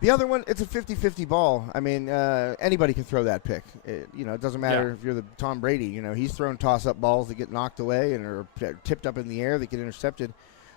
The other one, it's a 50-50 ball. I mean, anybody can throw that pick. It doesn't matter if you're the Tom Brady. He's thrown toss-up balls that get knocked away and are tipped up in the air that get intercepted.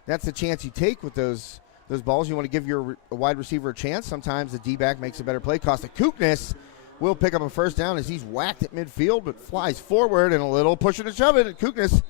That's the chance you take with those balls. You want to give your wide receiver a chance. Sometimes the D-back makes a better play. Costa Kuknis will pick up a first down as he's whacked at midfield, but flies forward and a little push it and shove it. Kuknis,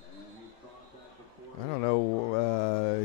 I don't know.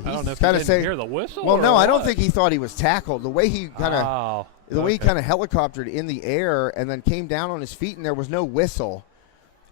I don't know if he didn't hear the whistle. Well, no, I don't what? think he thought he was tackled. The way he kind of, way he kind of helicoptered in the air and then came down on his feet, and there was no whistle.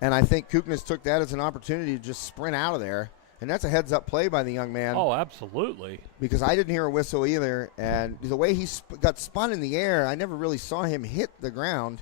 And I think Kuknis took that as an opportunity to just sprint out of there. And that's a heads-up play by the young man. Oh, absolutely. Because I didn't hear a whistle either. And the way he got spun in the air, I never really saw him hit the ground.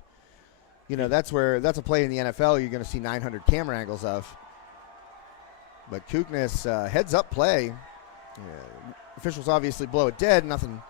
That's a play in the NFL you're going to see 900 camera angles of. But Kuknis, heads-up play. Officials obviously blow it dead. Nothing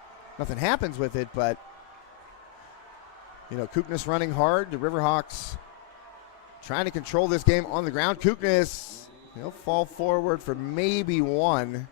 happens with it. But, Kuknis running hard. The Riverhawks trying to control this game on the ground. Kuknis, he'll fall forward for maybe one.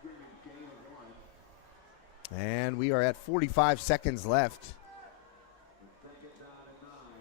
And we are at 45 seconds left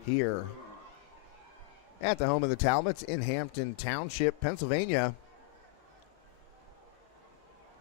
here at the home of the Talbots in Hampton Township, Pennsylvania.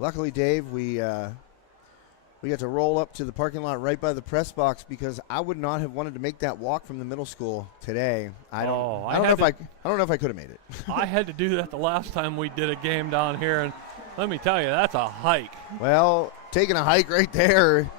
Luckily, Dave, we got to roll up to the parking lot right by the press box because I would not have wanted to make that walk from the middle school today. I don't know if I could have made it. I had to do that the last time we did a game down here, and let me tell you, that's a hike. Well, taking a hike right there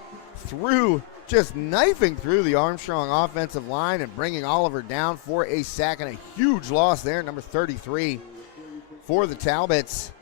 just knifing through the Armstrong offensive line and bringing Oliver down for a sack and a huge loss there, number 33 for the Talbots.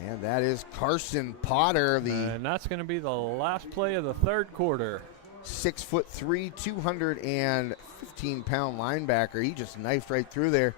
And that is Carson Potter, and that's going to be the last play of the third quarter. 6'3", 215-pound linebacker. He just knifed right through there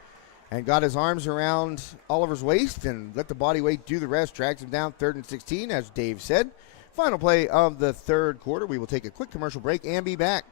and got his arms around Oliver's waist and let the body weight do the rest. Drags him down 3rd and 16, as Dave said. Final play of the third quarter. We will take a quick commercial break and be back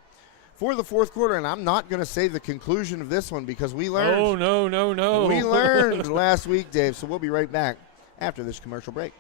for the fourth quarter. And I'm not going to say the conclusion of this one because we learned. Oh, no. We learned last week, Dave. So we'll be right back after this commercial break.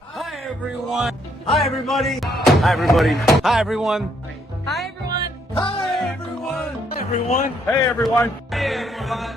Hi, everyone. Hi, everybody. Hi, everybody. Hi, everyone. Hi, everyone. Hi, everyone. Hi, everyone. Hey, everyone. Hey, everyone.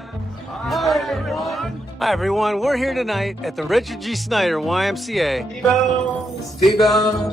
Hi, everyone. Hi, everyone. We're here tonight at the Richard G. Snyder YMCA. T-Bone.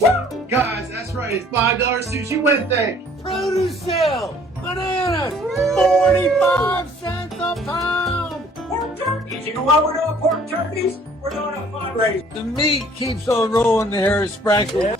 Woo! Guys, that's right. It's $5 Sushi Wednesday. Produce sale. Bananas. 45 cents a pound. Pork turkeys. You know why we're doing pork turkeys? We're doing a fundraiser. The meat keeps on rolling the Harris Sprankle. Yeah.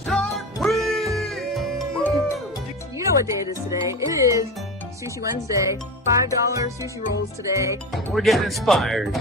You know what day it is today. It is Sushi Wednesday. $5 sushi rolls today. We're getting inspired.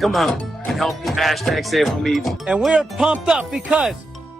Come on and help me hashtag Save on Meat. And we're pumped up because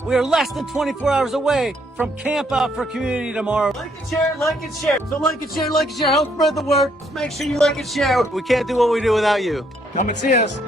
we are less than 24 hours away from Camp Out for Community tomorrow. Like and share, like and share. So like and share, like and share. Help spread the word. Just make sure you like and share. We can't do what we do without you. Come and see us.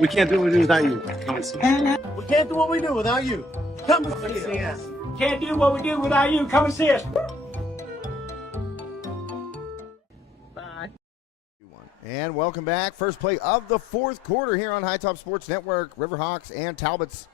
We can't do what we do without you. Come and see us. We can't do what we do without you. Come and see us. Can't do what we do without you. Come and see us. Bye. And welcome back. First play of the fourth quarter here on High Top Sports Network. Riverhawks and Talbots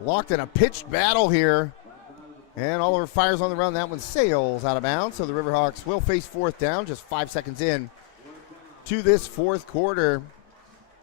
locked in a pitched battle here. And Oliver fires on the run. That one sails out of bounds. So the Riverhawks will face fourth down just 5 seconds in to this fourth quarter.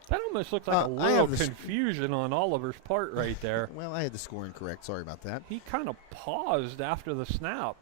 That almost looks like a little confusion on Oliver's part right there. Well, I had the score incorrect. Sorry about that. He kind of paused after the snap.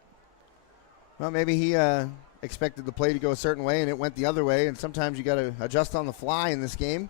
Well, maybe he expected the play to go a certain way and it went the other way. And sometimes you got to adjust on the fly in this game.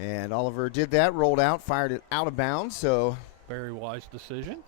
And Oliver did that, rolled out, fired it out of bounds. So very wise decision.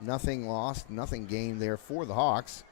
Nothing lost, nothing gained there for the Hawks.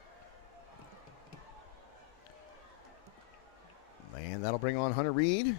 And that'll bring on Hunter Reed.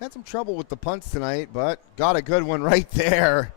Had some trouble with the punts tonight, but got a good one right there.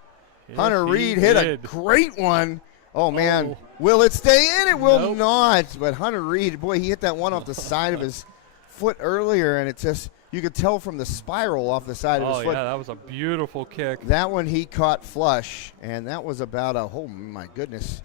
Yes, Hunter Reed hit a great one. Oh, man. Will it stay in? It will not. But Hunter Reed, boy, he hit that one off the side of his foot earlier, and it just, you could tell from the spiral off the side of his foot. Oh, yeah, that was a beautiful kick. That one he caught flush, and that was about a, oh, my goodness.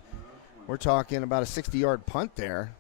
We're talking about a 60-yard punt there.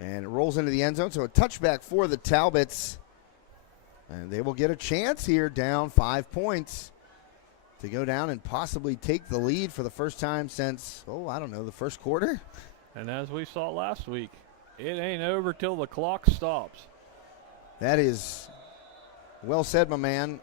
And it rolls into the end zone, so a touchback for the Talbots. And they will get a chance here, down 5 points, to go down and possibly take the lead for the first time since, the first quarter. And as we saw last week, it ain't over till the clock stops. That is well said, my man.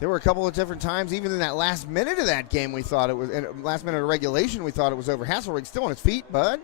There were a couple of different times, even in that last minute of that game, we thought it was, in last minute of regulation, we thought it was over. Hasselrig still on his feet, but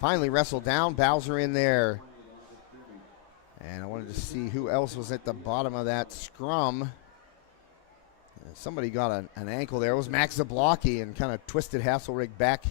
finally wrestled down. Bowser in there. And I wanted to see who else was at the bottom of that scrum. Somebody got an ankle there. It was Max Zablocki and kind of twisted Hasselrig back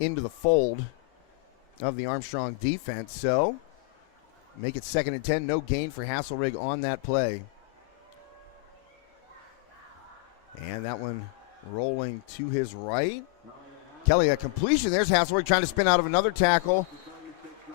into the fold of the Armstrong defense. So make it 2nd and 10. No gain for Hasselrig on that play. And that one rolling to his right. Kelly, a completion. There's Hasselrig trying to spin out of another tackle.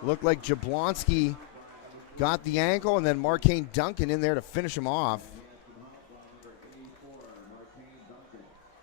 Looked like Jablonski got the ankle, and then Marcane Duncan in there to finish him off.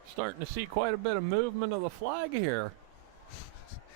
Starting to see quite a bit of movement of the flag here.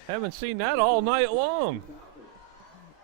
Haven't seen that all night long.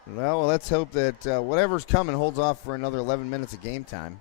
Well, let's hope that whatever's coming holds off for another 11 minutes of game time.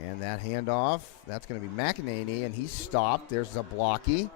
And that handoff, that's going to be McEnany, and he's stopped. There's Zablocki.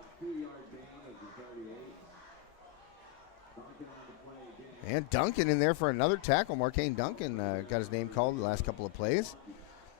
And Duncan in there for another tackle. Marcane Duncan got his name called the last couple of plays.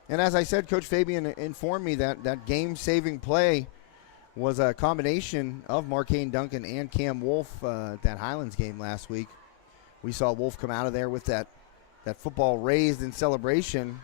And as I said, Coach Fabian informed me that that game-saving play was a combination of Marcane Duncan and Cam Wolf at that Highlands game last week. We saw Wolf come out of there with that football raised in celebration.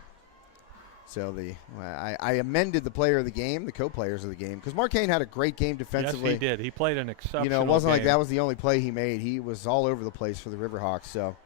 So I amended the player of the game, the co-players of the game, because Marcaine had a great game defensively. Yes, he did. He played an exceptional it wasn't game. like that was the only play he made. He was all over the place for the Riverhawks. So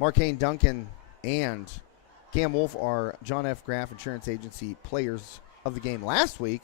Marcaine Duncan and Cam Wolf are John F. Graff Insurance Agency players of the game last week.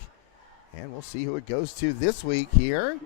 And we'll see who it goes to this week here.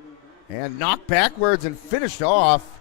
And knocked backwards and finished off.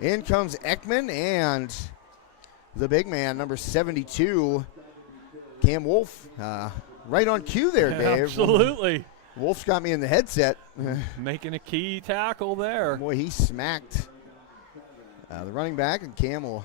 In comes Ekman and the big man, number 72, Cam Wolf. Right on cue there, Dave. Absolutely. Wolf's got me in the headset. Making a key tackle there. Boy, he smacked the running back, and Cam will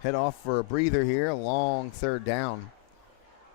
head off for a breather here, a long third down.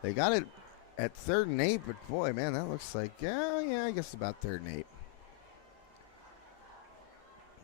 They got it at 3rd and 8, but boy, man, that looks like, I guess about 3rd and 8.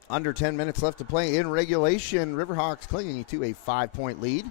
Under 10 minutes left to play in regulation. Riverhawks clinging to a 5-point lead.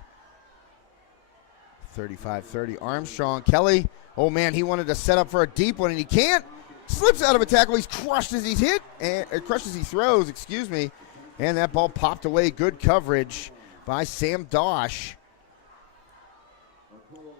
35-30 Armstrong. Kelly, oh man, he wanted to set up for a deep one and he can't. Slips out of a tackle. He's crushed as he's hit, and crushed as he throws, excuse me. And that ball popped away. Good coverage by Sam Dosh.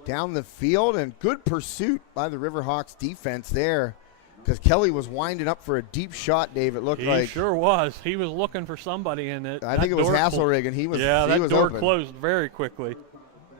Down the field, and good pursuit by the Riverhawks defense there, because Kelly was winding up for a deep shot, Dave. It looked like. He sure was. He was looking for somebody in it. I think it was Hasselrig, and he was that door open. Closed very quickly.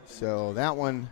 So that one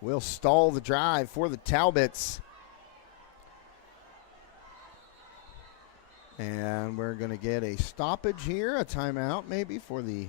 will stall the drive for the Talbots. And we're going to get a stoppage here, a timeout maybe for the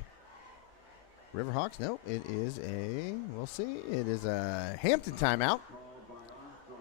Riverhawks. Nope, it is we'll see. It is a Hampton timeout.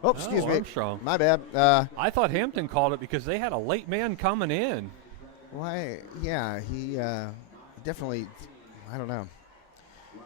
Oh, excuse me. Armstrong. My bad. I thought Hampton called it because they had a late man coming in. Why? Yeah, he definitely, I don't know.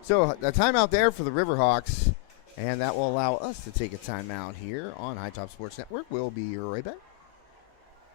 So a timeout there for the Riverhawks, and that will allow us to take a timeout here on High Top Sports Network. We'll be right back.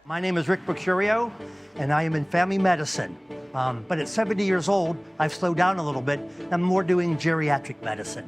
My name is Rick Mercurio, and I am in family medicine. But at 70 years old, I've slowed down a little bit. I'm more doing geriatric medicine.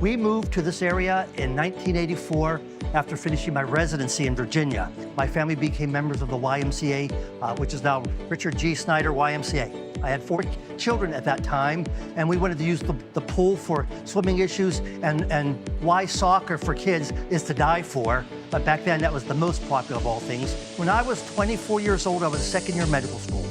We moved to this area in 1984 after finishing my residency in Virginia. My family became members of the YMCA, which is now Richard G. Snyder YMCA. I had 4 children at that time, and we wanted to use the pool for swimming issues, and why soccer for kids is to die for. But back then, that was the most popular of all things. When I was 24 years old, I was second year medical school.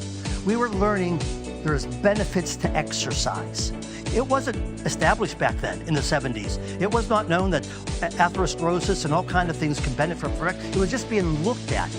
We were learning there's benefits to exercise. It wasn't established back then in the 70s. It was not known that atherosclerosis and all kinds of things can benefit from it. It was just being looked at.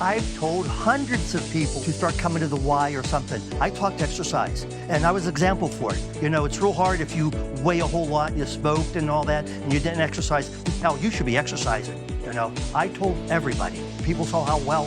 I've told hundreds of people to start coming to the Y or something. I talked exercise, and I was an example for it. You know, it's real hard if you weigh a whole lot, you smoked and all that, and you didn't exercise. Hell, you should be exercising. You know, I told everybody. People saw how well,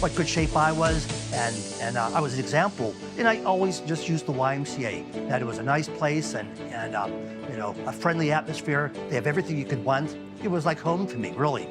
what good shape I was, and I was an example. And I always just used the YMCA. That it was a nice place and a friendly atmosphere. They have everything you could want. It was like home to me, really.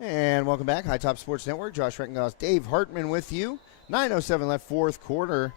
And welcome back, High Top Sports Network. Josh Rettengoss, Dave Hartman with you. 9:07 left, 4th quarter.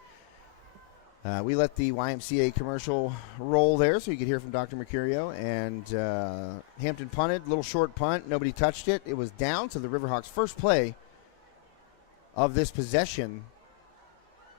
We let the YMCA commercial roll there so you could hear from Dr. Mercurio. And Hampton punted, little short punt. Nobody touched it. It was down to the Riverhawks' first play of this possession.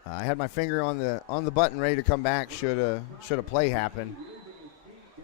I had my finger on the button ready to come back should a play happen.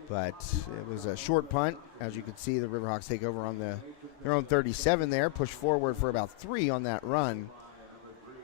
But it was a short punt. As you can see, the Riverhawks take over on their own 37 there, push forward for about 3 on that run.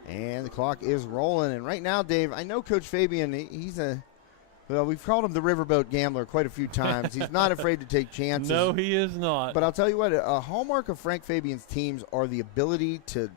And the clock is rolling. And right now, Dave, I know Coach Fabian, we've called him the riverboat gambler quite a few times. He's not afraid to take chances. No, he is not. But I'll tell you what, a hallmark of Frank Fabian's teams are the ability to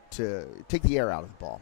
take the air out of the ball.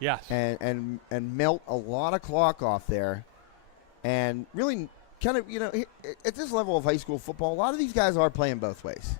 Yes. And melt a lot of clock off there. And really kind of, at this level of high school football, a lot of these guys are playing both ways.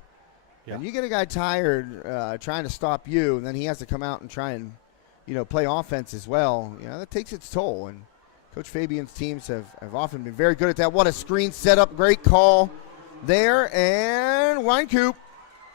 Yeah. And you get a guy tired trying to stop you, and then he has to come out and try and play offense as well. That takes its toll. And Coach Fabian's teams have often been very good at that. What a screen setup. Great call there. And Wynkoop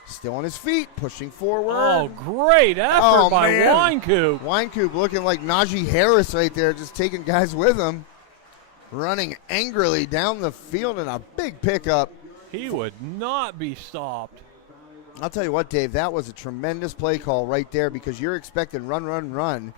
still on his feet, pushing forward. Oh, great effort by Wynkoop. Wynkoop looking like Najee Harris right there, just taking guys with him. Running angrily down the field in a big pickup. He would not be stopped. I'll tell you what, Dave, that was a tremendous play call right there because you're expecting run.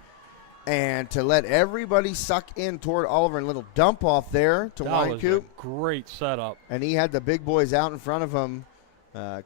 And to let everybody suck in toward Oliver, and a little dump off there to Wine Coop. Great setup. And he had the big boys out in front of him,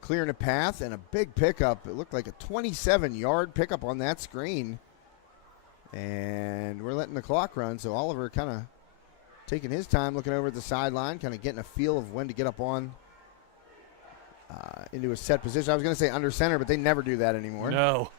clearing a path, and a big pickup. It looked like a 27-yard pickup on that screen. And we're letting the clock run, so Oliver kind of taking his time, looking over at the sideline, kind of getting a feel of when to get up on into a set position. I was going to say under center, but they never do that anymore. No.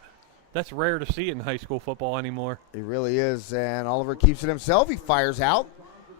That's rare to see in high school football anymore. It really is, and Oliver keeps it himself. He fires out,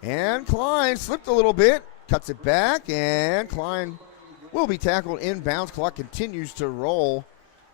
and Klein slipped a little bit, cuts it back, and Klein will be tackled inbounds. Clock continues to roll.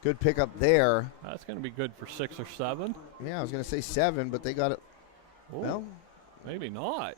Good pickup there. That's going to be good for 6 or 7. Yeah, I was going to say 7, but they got it. Ooh, well, maybe not.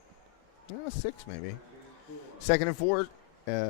6 maybe. 2nd and 4,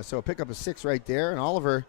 so a pickup of 6 right there, and Oliver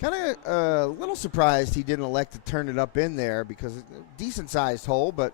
kind of a little surprised he didn't elect to turn it up in there because it's a decent-sized hole, but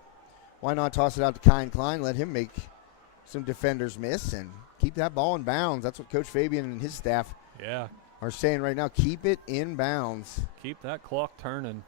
why not toss it out to Kyle Klein, let him make some defenders miss, and keep that ball in bounds. That's what Coach Fabian and his staff are saying right now. Keep it in bounds. Keep that clock turning.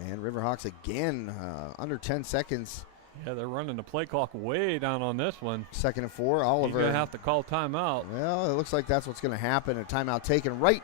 And Riverhawks again, under 10 seconds. Yeah, they're running the play clock way down on this one. 2nd and 4, Oliver. He's going to have to call timeout. Well, it looks like that's what's going to happen. A timeout taken right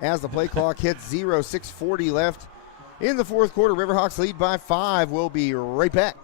as the play clock hits 0, 6:40 left in the 4th quarter. Riverhawks lead by 5. We'll be right back.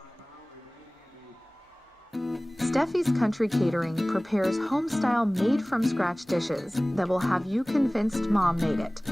Steffi's Country Catering prepares home-style made-from-scratch dishes that will have you convinced Mom made it.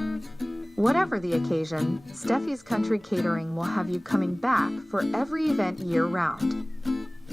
Whatever the occasion, Steffi's Country Catering will have you coming back for every event year-round.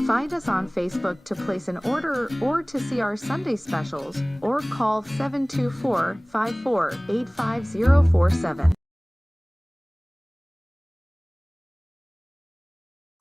Find us on Facebook to place an order or to see our Sunday specials, or call 724-54-85047.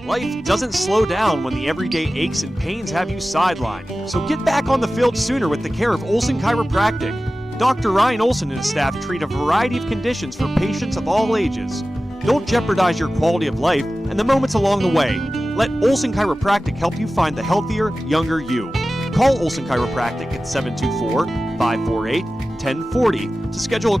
Life doesn't slow down when the everyday aches and pains have you sidelined. So get back on the field sooner with the care of Olson Chiropractic. Dr. Ryan Olson and his staff treat a variety of conditions for patients of all ages. Don't jeopardize your quality of life and the moments along the way. Let Olson Chiropractic help you find the healthier, younger you. Call Olson Chiropractic at 724-548-1040 to schedule a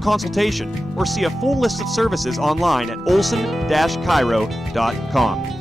consultation or see a full list of services online at olson-chiro.com.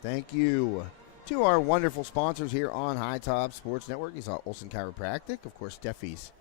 Thank you to our wonderful sponsors here on High Top Sports Network. You saw Olson Chiropractic, of course, Steffi's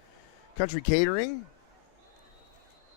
Country Catering.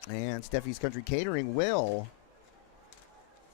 And Steffi's Country Catering will,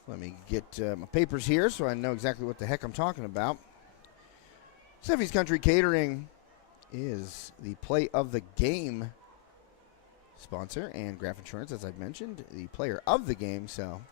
let me get my papers here so I know exactly what the heck I'm talking about. Steffi's Country Catering is the play of the game sponsor, and Graph Insurance, as I've mentioned, the player of the game. So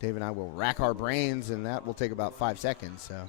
Dave and I will rack our brains, and that will take about 5 seconds. So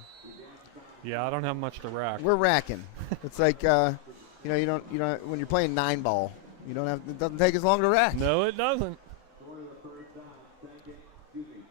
yeah, I don't have much to rack. we're racking. It's like you don't when you're playing 9-ball, you don't have, it doesn't take as long to rack. No, it doesn't.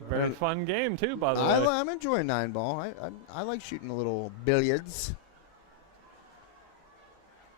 Very fun game too, by the way. I'm enjoying 9-ball. I like shooting a little billiards.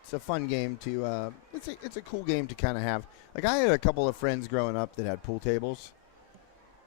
It's a fun game to. It's a cool game to kind of have. Like, I had a couple of friends growing up that had pool tables.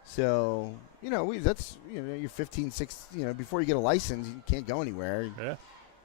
So, you're 15, 16, before you get a license, you can't go anywhere. Yeah.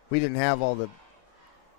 We didn't have all the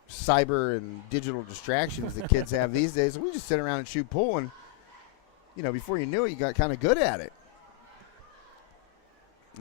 cyber and digital distractions that kids have these days. So we just sit around and shoot pool, and, before you knew it, you got kind of good at it.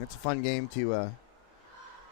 It's a fun game to,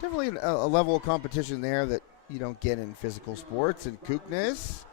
definitely a level of competition there that you don't get in physical sports. And Kookness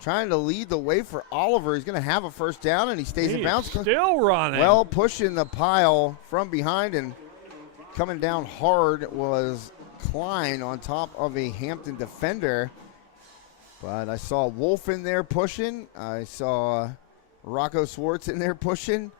trying to lead the way for Oliver. He's going to have a first down, and he stays in bounds. Still running. Well, pushing the pile from behind and coming down hard was Klein on top of a Hampton defender. But I saw Wolf in there pushing. I saw Rocco Swartz in there pushing.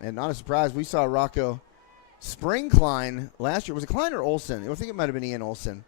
And not a surprise, we saw Rocco spring Klein last year. Was it Klein or Olson? I think it might have been Ian Olson.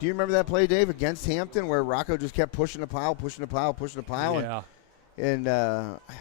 Do you remember that play, Dave, against Hampton where Rocco just kept pushing the pile? Yeah. And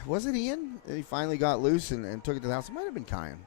was it Ian? He finally got loose and took it to the house. It might have been Kyan.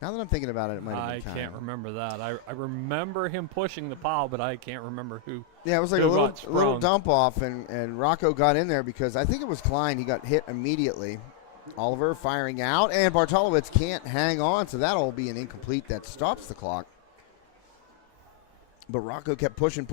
Now that I'm thinking about it, it might have been Kyan. I can't remember that. I remember him pushing the pile, but I can't remember who. Yeah, it was like a little dump off, and Rocco got in there because I think it was Klein. He got hit immediately. Oliver firing out, and Bartolowicz can't hang on, so that'll be an incomplete that stops the clock. But Rocco kept pushing.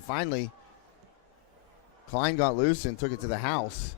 Finally, Klein got loose and took it to the house.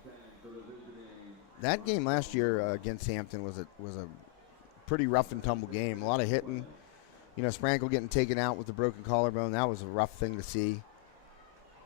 that game last year against Hampton was a pretty rough and tumble game. A lot of hitting. You know, Sprankle getting taken out with the broken collarbone. That was a rough thing to see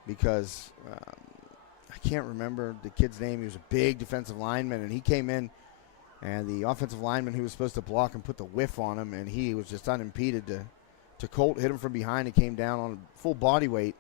because I can't remember the kid's name. He was a big defensive lineman, and he came in, and the offensive lineman who was supposed to block and put the whiff on him, and he was just unimpeded to Colt, hit him from behind and came down on full body weight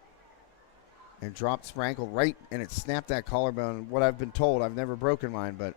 and dropped Sprankle right, and it snapped that collarbone. What I've been told, I've never broken mine, but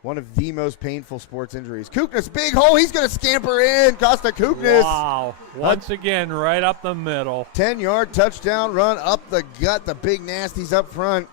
one of the most painful sports injuries. Kuknis, big hole. He's going to scamper in. Costa Kuknis. Wow. Once again, right up the middle. 10-yard touchdown run up the gut. The big nasties up front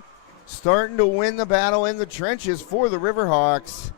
starting to win the battle in the trenches for the Riverhawks.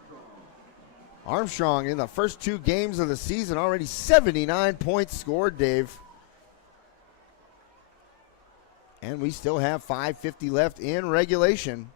Armstrong in the first 2 games of the season, already 79 points scored, Dave. And we still have 5:50 left in regulation.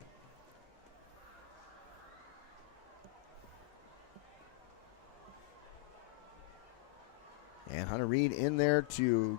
And Hunter Reed in there to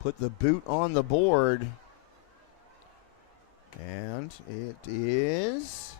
put the boot on the board. And it is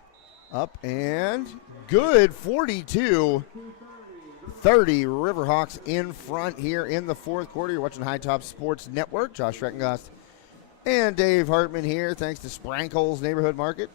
up and good. 42-30. Riverhawks in front here in the fourth quarter. You're watching High Top Sports Network. Josh Reckengast and Dave Hartman here, thanks to Sprankle's Neighborhood Market.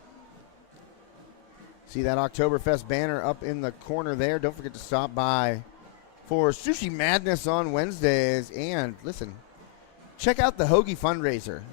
See that Oktoberfest banner up in the corner there. Don't forget to stop by for Sushi Madness on Wednesdays. And listen, check out the Hoagie fundraiser.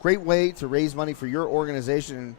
Great way to raise money for your organization.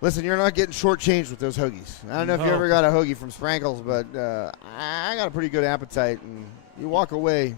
Listen, you're not getting shortchanged with those hoagies. I don't know if you ever got a hoagie from Sprankles, but I got a pretty good appetite, and you walk away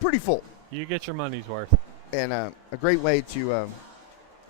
pretty full. You get your money's worth. And a great way to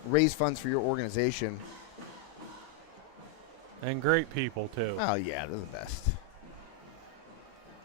raise funds for your organization. And great people, too. Oh, yeah, they're the best.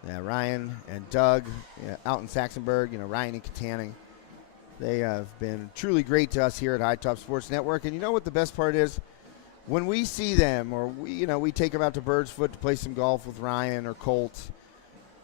Yeah, Ryan and Doug out in Saxonburg, Ryan and Katanning. They have been truly great to us here at High Top Sports Network. And you know what the best part is? When we see them, or we take them out to Birdsfoot to play some golf with Ryan or Colt,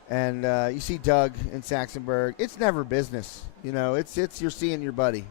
and you see Doug in Saxonburg, it's never business. It's you're seeing your buddy,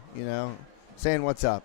saying what's up.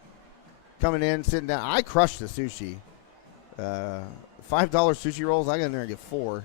Coming in, sitting down. I crushed the sushi. $5 sushi rolls, I got in there and get 4.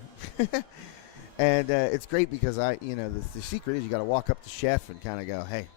And it's great because the secret is you got to walk up to chef and kind of go, hey,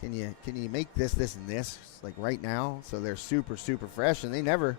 can you make this, and this, like right now? So they're super, super fresh, and they never,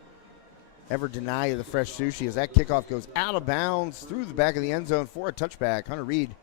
ever deny you the fresh sushi as that kickoff goes out of bounds through the back of the end zone for a touchback. Hunter Reed.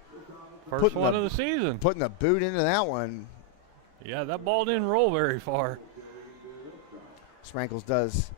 First one of the season. Putting the boot into that one. Yeah, that ball didn't roll very far. Sprankles does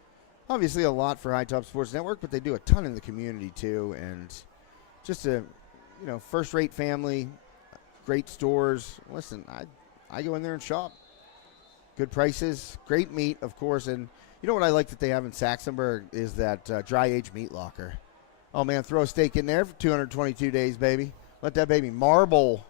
obviously a lot for High Top Sports Network, but they do a ton in the community too, and just a first-rate family, great stores. Listen, I go in there and shop. Good prices, great meat, of course. And you know what I like that they have in Saxonburg is that dry-aged meat locker. Oh, man, throw a steak in there for 222 days, baby. Let that baby marble.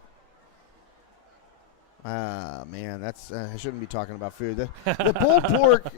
Man, that's I shouldn't be talking about food. The pulled pork.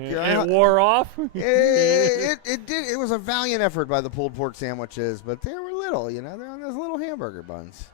It wore off? It did. It was a valiant effort by the pulled pork sandwiches, but they were little, they're on those little hamburger buns.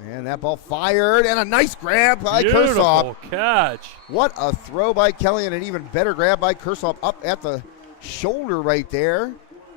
And that ball fired, and a nice grab by Kershaw. Beautiful catch. What a throw by Kelly, and an even better grab by Kershaw up at the shoulder right there.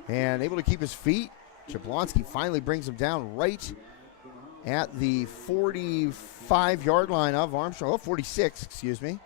And able to keep his feet. Jablonski finally brings him down right at the 45-yard line of Armstrong. 46, excuse me.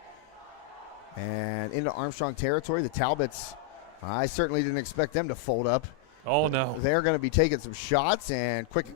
And into Armstrong territory. The Talbots, I certainly didn't expect them to fold up. Oh, no. They're going to be taking some shots, and quick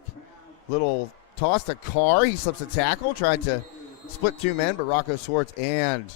little toss to Carr. He slips a tackle, tried to split 2 men, but Rocco Swartz and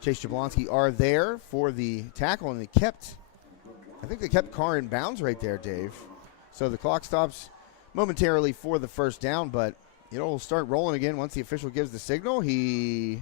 Chase Jablonski are there for the tackle, and I think they kept Carr in bounds right there, Dave. So the clock stops momentarily for the first down, but it'll start rolling again once the official gives the signal. Yeah,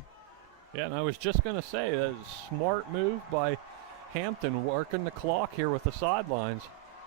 and I was just going to say, that is a smart move by Hampton, working the clock here with the sidelines.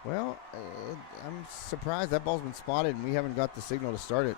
Well, I'm surprised that ball's been spotted and we haven't got the signal to start it.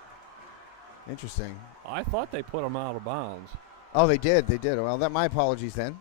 Interesting. I thought they put him out of bounds. Oh, they did. Well, my apologies then.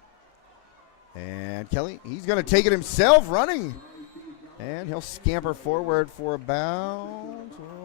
And Kelly, he's going to take it himself, running. And he'll scamper forward for about,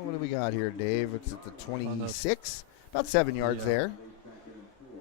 what do we got here, Dave? It's at the 26, about 7 yards there.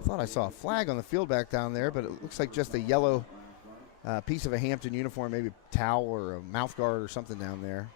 thought I saw a flag on the field back down there, but it looks like just a yellow piece of a Hampton uniform, maybe a towel or a mouth guard or something down there.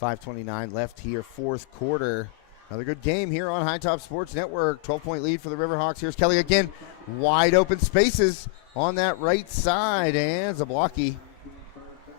5:29 left here, fourth quarter. Another good game here on High Top Sports Network. 12-point lead for the Riverhawks. Here's Kelly again. Wide open spaces on that right side. And Zablocki,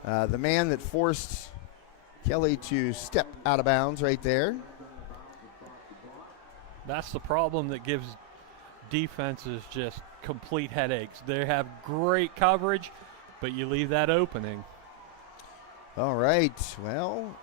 the man that forced Kelly to step out of bounds right there. That's the problem that gives defenses just complete headaches. They have great coverage, but you leave that opening. All right, well,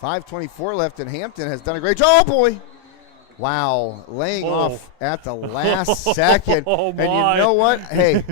5:24 left, and Hampton has done a great job. Oh, boy. Wow, laying off at the last second. And you know what? Hey,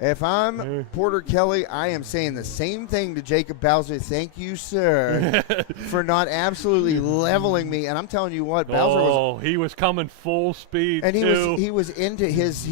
if I'm Porter Kelly, I am saying the same thing to Jacob Bowser. Thank you, sir, for not absolutely leveling me. And I'm telling you what, Bowser was. He was coming full speed, and too. he was into his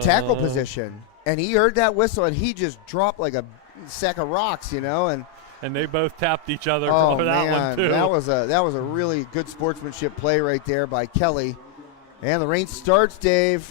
tackle position, and he heard that whistle, and he just dropped like a sack of rocks, and they both tapped each other for that one, too. That was a really good sportsmanship play right there by Kelly. And the rain starts, Dave.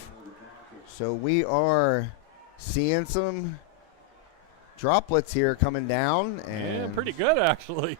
So we are seeing some droplets here coming down. And pretty good, actually.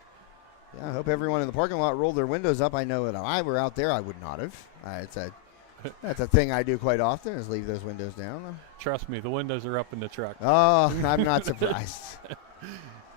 Yeah, I hope everyone in the parking lot rolled their windows up. I know that if I were out there, I would not have. That's a thing I do quite often, is leave those windows down. Trust me, the windows are up in the truck. Oh, I'm not surprised.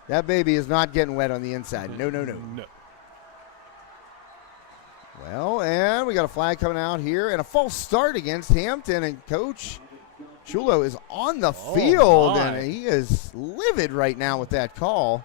That baby is not getting wet on the inside. No. Well, and we got a flag coming out here and a false start against Hampton. And Coach Chulo is on the field, and he is livid right now with that call.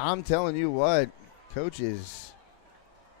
I'm telling you what, Coach is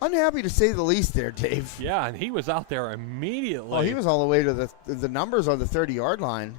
unhappy to say the least there, Dave. Yeah, and he was out there immediately. Well, he was all the way to the numbers on the 30-yard line.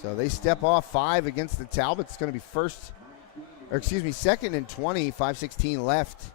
So they step off 5 against the Talbots. It's going to be second and 20, 5:16 left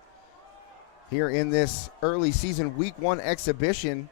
here in this early season week 1 exhibition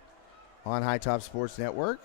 on High Top Sports Network.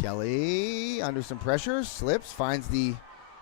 Kelly under some pressure, slips, finds the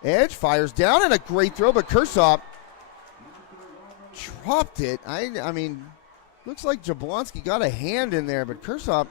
edge, fires down, and a great throw, but Kershaw dropped it. I mean, looks like Jablonski got a hand in there, but Kershaw,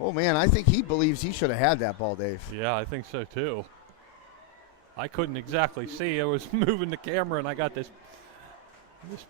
oh, man, I think he believes he should have had that ball, Dave. Yeah, I think so, too. I couldn't exactly see. I was moving the camera, and I got this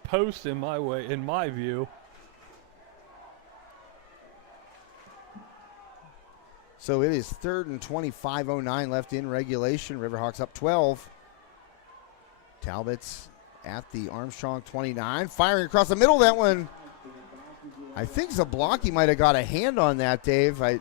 post in my view. So it is 3rd and 20, 5:09 left in regulation. Riverhawks up 12. Talbots at the Armstrong 29. Firing across the middle. That one, I think Zablocki might have got a hand on that, Dave. I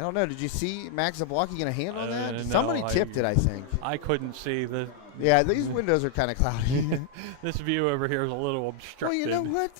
don't know. Did you see Max Zablocki get a hand on that? No, Somebody tipped it, I think. I couldn't see the. Yeah, these windows are kind of cloudy. This view over here is a little obstructed. Well, you know what?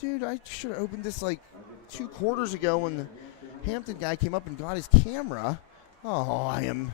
Dude, I should have opened this like 2 quarters ago when the Hampton guy came up and got his camera. Oh, I'm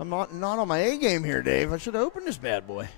not on my A game here, Dave. I should have opened this bad boy.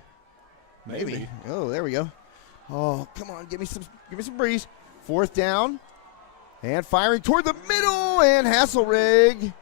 Maybe. Oh, there we go. Oh, come on, give me some breeze. 4th down, and firing toward the middle, and Hasselrig.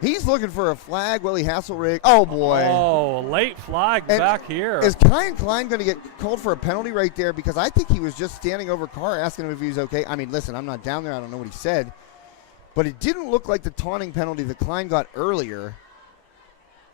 He's looking for a flag, Willie Hasselrig. Oh, boy. Oh, late flag back here. Is Kyan Klein going to get called for a penalty right there? Because I think he was just standing over Carr asking him if he was okay. I mean, listen, I'm not down there. I don't know what he said. But it didn't look like the taunting penalty that Klein got earlier.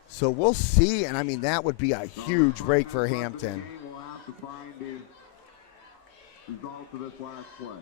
So we'll see. And, I mean, that would be a huge break for Hampton. We'll have to find the result of this last play.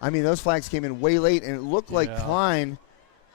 I mean, those flags came in way late, and it looked like Klein,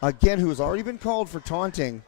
again, who has already been called for taunting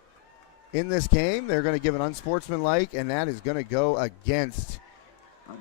in this game, they're going to give an unsportsmanlike, and that is going to go against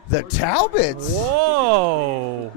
the Talbots. Whoa.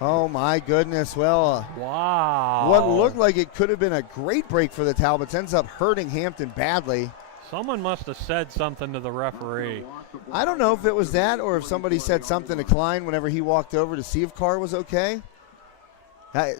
Oh, my goodness. Well, wow. What looked like it could have been a great break for the Talbots ends up hurting Hampton badly. Someone must have said something to the referee. I don't know if it was that or if somebody said something to Klein whenever he walked over to see if Carr was okay.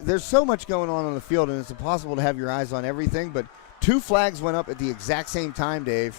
There's so much going on the field, and it's impossible to have your eyes on everything, but 2 flags went up at the exact same time, Dave.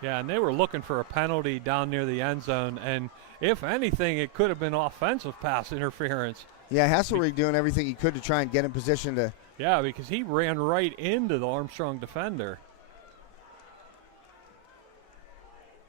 Yeah, and they were looking for a penalty down near the end zone, and if anything, it could have been offensive pass interference. Yeah, Hasselrig doing everything he could to try and get in position to. Yeah, because he ran right into the Armstrong defender.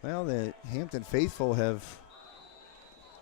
Well, the Hampton faithful have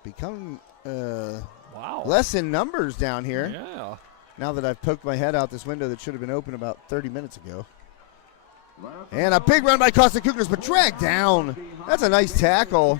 become less in numbers down here. Yeah. Now that I've poked my head out this window that should have been open about 30 minutes ago. And a big run by Costa Kuknas, but dragged down. That's a nice tackle.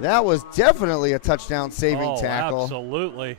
That was definitely a touchdown-saving tackle. Absolutely.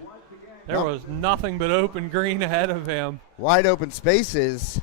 There was nothing but open green ahead of him. Wide open spaces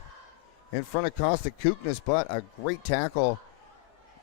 in front of Costa Kuknas, but a great tackle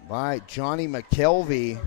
by Johnny McKelvey.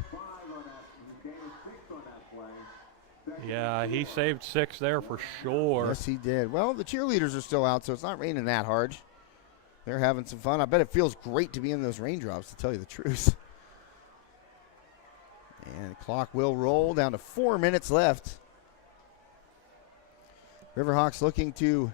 Yeah, he saved 6 there for sure. Yes, he did. Well, the cheerleaders are still out, so it's not raining that hard. They're having some fun. I bet it feels great to be in those raindrops, to tell you the truth. And the clock will roll down to 4 minutes left. Riverhawks looking to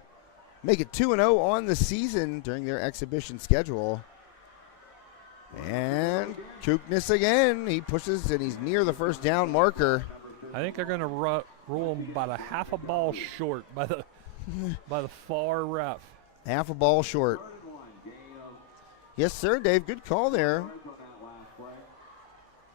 make it 2-0 on the season during their exhibition schedule. And Kuknas again. He pushes, and he's near the first down marker. I think they're going to rule him about a half a ball short by the far ref. Half a ball short. Yes, sir, Dave. Good call there.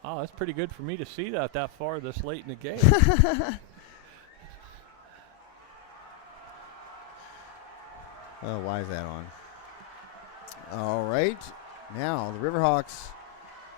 Oh, that's pretty good for me to see that far this late in the game. Oh, why is that on? All right. Now, the Riverhawks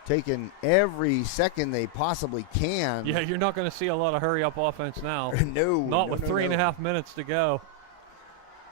taking every second they possibly can. Yeah, you're not going to see a lot of hurry-up offense now. Not with 3.5 minutes to go.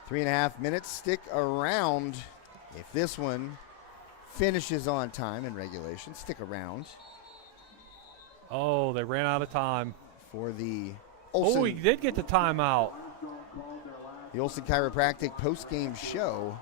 3.5 minutes. Stick around. If this one finishes on time in regulation, stick around. Oh, they ran out of time. For the Olsen. Oh, he did get the timeout. The Olsen Chiropractic post-game show.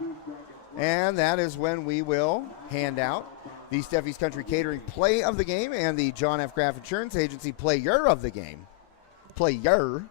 And that is when we will hand out the Steffi's Country Catering Play of the Game and the John F. Graff Insurance Agency Player of the Game. Player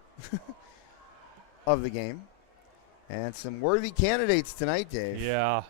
of the game. And some worthy candidates tonight, Dave. Yeah,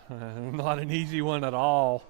not an easy one at all.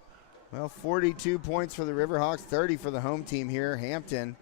Well, 42 points for the Riverhawks, 30 for the home team here, Hampton.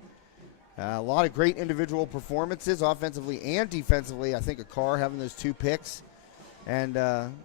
A lot of great individual performances, offensively and defensively. I think a Carr having those 2 picks and,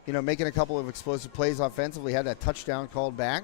making a couple of explosive plays offensively. Had that touchdown called back.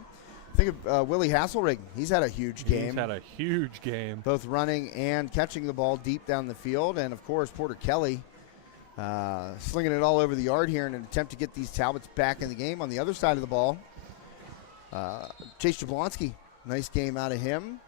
I think of Willie Hasselrig. He's had a huge game. He's had a huge game. Both running and catching the ball deep down the field. And, of course, Porter Kelly slinging it all over the yard here in an attempt to get these Talbots back in the game. On the other side of the ball, Chase Jablonski, nice game out of him.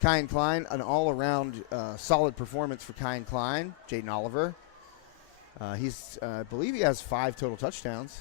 Kyan Klein, an all-around solid performance for Kyan Klein. Jaden Oliver, I believe he has 5 total touchdowns.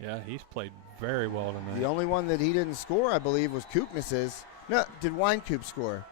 Yeah, he's played very well tonight. The only one that he didn't score, I believe, was Kuknas's. No, did Winecoop score?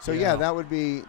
So yeah, that would be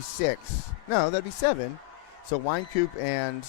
6. No, that'd be 7. So Winecoop and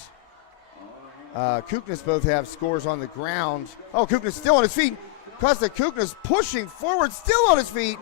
Kuknas both have scores on the ground. Oh, Kuknas still on his feet. Costa Kuknas pushing forward, still on his feet.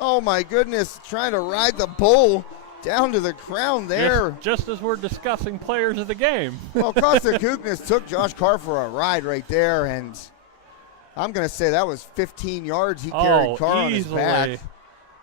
Oh, my goodness, trying to ride the bull down to the crown there. Just as we're discussing players of the game. Well, Costa Kuknas took Josh Carr for a ride right there, and I'm going to say that was 15 yards. He carried Carr on his back.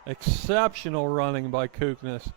Exceptional running by Kuknas.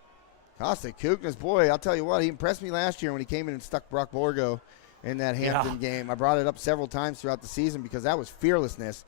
Costa Kuknas, boy, I'll tell you what, he impressed me last year when he came in and stuck Brock Borgo in that Hampton game. I brought it up several times throughout the season because that was fearlessness.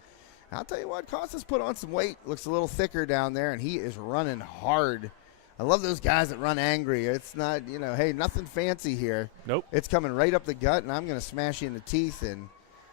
I'll tell you what, Costa's put on some weight. Looks a little thicker down there, and he is running hard. I love those guys that run angry. It's not, hey, nothing fancy here. Nope. It's coming right up the gut, and I'm going to smash you in the teeth and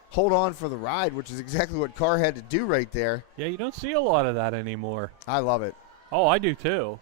hold on for the ride, which is exactly what Carr had to do right there. Yeah, you don't see a lot of that anymore. I love it. Oh, I do too.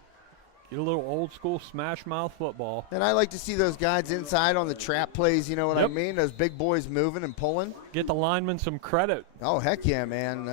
Get a little old school smash mouth football. And I like to see those guys inside on the trap plays, you know what I mean? Those big boys moving and pulling. Get the linemen some credit. Oh, heck yeah, man.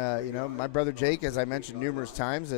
My brother Jake, as I mentioned numerous times,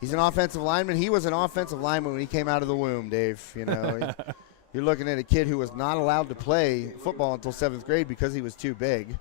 he's an offensive lineman. He was an offensive lineman when he came out of the womb, Dave. You're looking at a kid who was not allowed to play football until 7th grade because he was too big.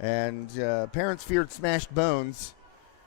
And parents feared smashed bones,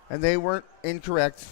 and they weren't incorrect.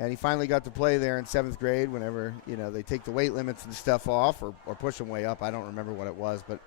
And he finally got to play there in 7th grade whenever, they take the weight limits and stuff off or push him way up. I don't remember what it was, but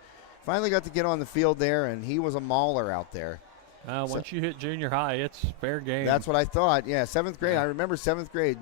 finally got to get on the field there, and he was a mauler out there. Once you hit junior high, it's fair game. That's what I thought. Yeah, 7th grade. I remember 7th grade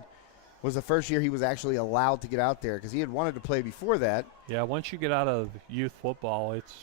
was the first year he was actually allowed to get out there because he had wanted to play before that. Yeah, once you get out of youth football, it's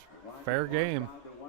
fair game.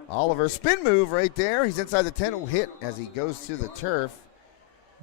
Oliver, spin move right there. He's inside the 10. Will hit as he goes to the turf.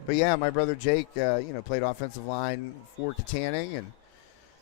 But yeah, my brother Jake, played offensive line for Katanning, and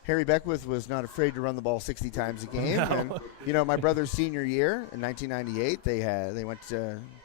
Harry Beckwith was not afraid to run the ball 60 times a game. No. And my brother's senior year in 1998, they went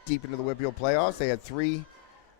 deep into the WPIAL playoffs. They had 3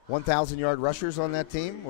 1,000-yard rushers on that team,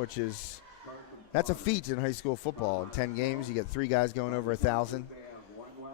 that's a feat in high school football. In 10 games, you get 3 guys going over 1,000.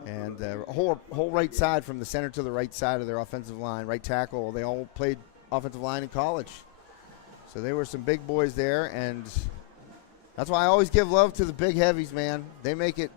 And whole right side from the center to the right side of their offensive line, right tackle, they all played offensive line in college. So they were some big boys there, and that's why I always give love to the big heavies, man. They make it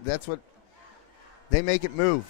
move.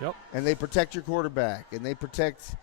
Yep. And they protect your quarterback, and they protect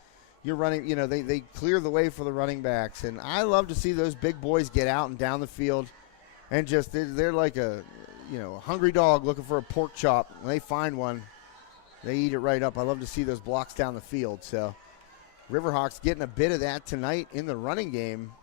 your running, they clear the way for the running backs. And I love to see those big boys get out and down the field and just, they're like a hungry dog looking for a pork chop. When they find one, they eat it right up. I love to see those blocks down the field. So Riverhawks getting a bit of that tonight in the running game.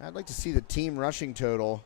I'd like to see the team rushing total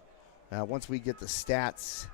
once we get the stats.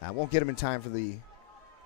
I won't get them in time for the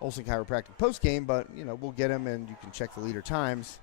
Olson Chiropractic post game, but we'll get them, and you can check the leader times.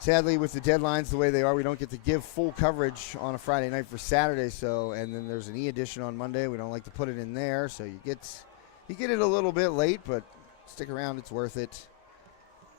Sadly, with the deadlines the way they are, we don't get to give full coverage on a Friday night for Saturday. And then there's an edition on Monday. We don't like to put it in there, so you get it a little bit late, but stick around, it's worth it.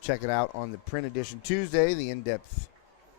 Check it out on the print edition Tuesday, the in-depth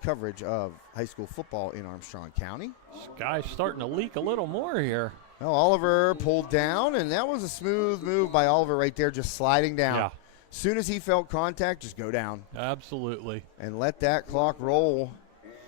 coverage of high school football in Armstrong County. Sky's starting to leak a little more here. Well, Oliver pulled down, and that was a smooth move by Oliver right there, just sliding down. Yeah. Soon as he felt contact, just go down. Absolutely. And let that clock roll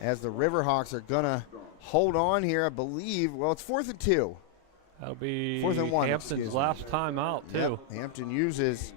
as the Riverhawks are going to hold on here, I believe. Well, it's 4th and 2. That'll be 4th and 1. Hampton's last time out, too. Yep. Hampton uses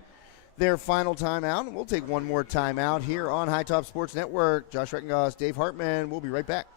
their final timeout, and we'll take one more timeout here on High Top Sports Network. Josh Rettengoss, Dave Hartman. We'll be right back.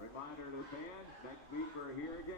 Reminder to the fans, next week we're here again.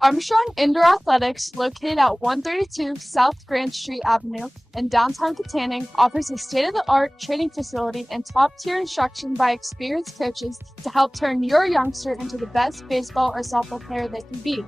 Armstrong Indoor Athletics, located at 132 South Grand Street Avenue in downtown Katanning, offers a state-of-the-art training facility and top-tier instruction by experienced coaches to help turn your youngster into the best baseball or softball player they can be.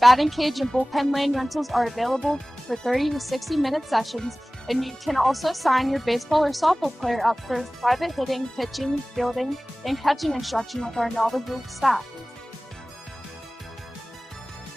Batting cage and bullpen lane rentals are available for 30 to 60-minute sessions, and you can also sign your baseball or softball player up for private hitting, pitching, fielding, and catching instruction with our knowledgeable staff.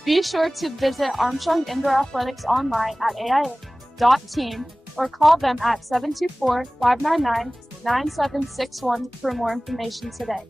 Be sure to visit Armstrong Indoor Athletics online at aia.team or call them at 724-599-9761 for more information today.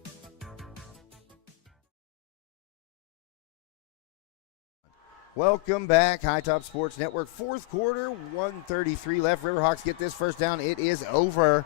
Welcome back, High Top Sports Network. 4th quarter, 1:33 left. Riverhawks get this first down. It is over.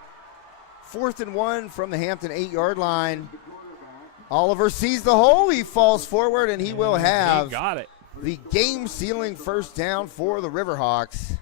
4th and 1 from the Hampton 8-yard line. Oliver sees the hole. He falls forward, and he will have the game-sealing first down for the Riverhawks.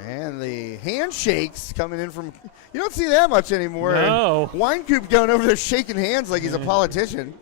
And the handshakes coming in from – you don't see that much anymore. No. Winecoop going over there shaking hands like he's a politician.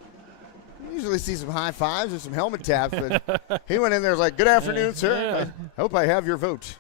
You usually see some high fives or some helmet taps, but he went in there and was like, good afternoon, sir. I hope I have your vote.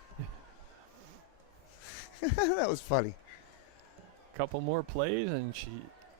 That was funny. Couple more plays, and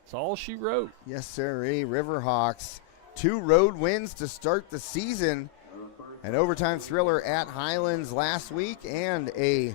it's all she wrote. Yes, sir. Riverhawks, 2 road wins to start the season. An overtime thriller at Highlands last week, and a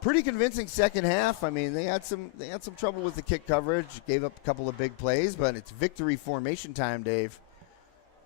pretty convincing second half. I mean, they had some trouble with the kick coverage, gave up a couple of big plays, but it's victory formation time, Dave.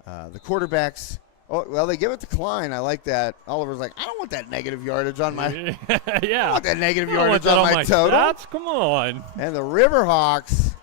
The quarterbacks, they give it to Klein. I like that. Oliver's like, I don't want that negative yardage on my yeah. I don't want that negative yardage on my total. Stats? Come on. And the Riverhawks,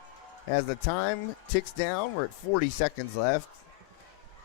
as the time ticks down, we're at 40 seconds left.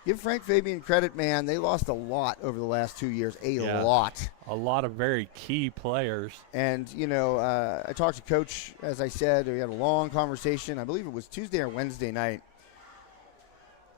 Give Frank Fabian credit, man. They lost a lot over the last 2 years, a lot. A lot of very key players. And, I talked to Coach, as I said. We had a long conversation. I believe it was Tuesday or Wednesday night.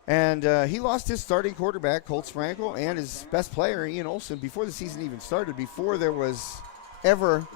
And he lost his starting quarterback, Colt Sprankle, and his best player, Ian Olson, before the season even started, before there was ever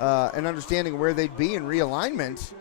an understanding of where they'd be in realignment.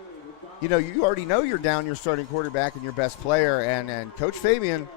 You already know you're down your starting quarterback and your best player. And Coach Fabian,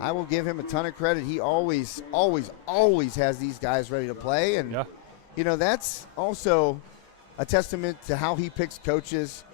I will give him a ton of credit. He always has these guys ready to play. And, that's also a testament to how he picks coaches.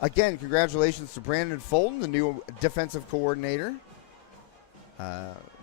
Again, congratulations to Brandon Fulton, the new defensive coordinator.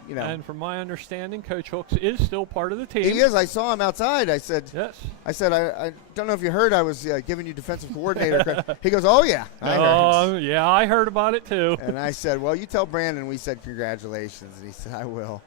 And from my understanding, Coach Hooks is still part of the team. He is. I saw him outside. I said, yes. I don't know if you heard I was giving you defensive coordinator credit. He goes, oh, yeah. I heard. Yeah, I heard about it too. And I said, well, you tell Brandon we said congratulations. And he said, I will.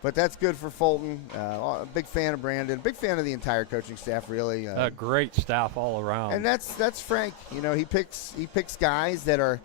But that's good for Fulton. A big fan of Brandon. Big fan of the entire coaching staff, really. A great staff all around. And that's Frank. He picks guys that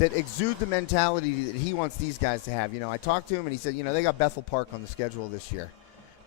exude the mentality that he wants these guys to have. I talked to him, and he said, they got Bethel Park on the schedule this year.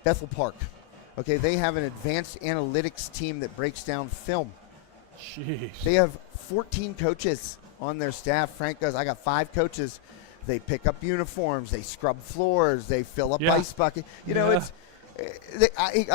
Bethel Park. Okay, they have an advanced analytics team that breaks down film. Jeez. They have 14 coaches on their staff. Frank goes, I got 5 coaches. They pick up uniforms. They scrub floors. They fill up ice bucket. I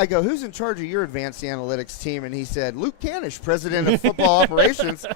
go, who's in charge of your advanced analytics team? And he said, Luke Canish, president of football operations,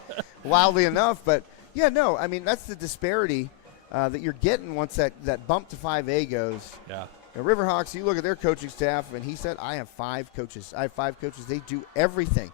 wildly enough. But, that's the disparity that you're getting once that bump to 5A goes. Yeah. Now, Riverhawks, you look at their coaching staff, and he said, I have 5 coaches. I have 5 coaches. They do everything.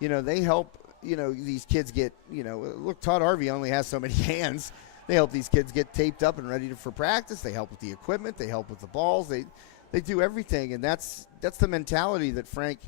They help, these kids get, look, Todd Harvey only has so many hands. They help these kids get taped up and ready for practice. They help with the equipment. They help with the balls. They do everything, and that's the mentality that Frank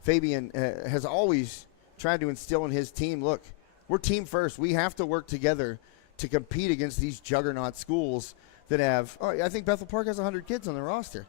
Fabian has always tried to instill in his team. Look, we're team first. We have to work together to compete against these juggernaut schools that have I think Bethel Park has 100 kids on their roster,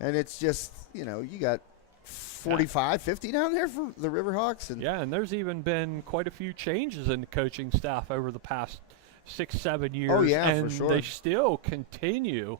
and it's just you got 45, 50 down there for the Riverhawks. And there's even been quite a few changes in the coaching staff over the past 6-7 years. Oh, yeah, and for sure. They still continue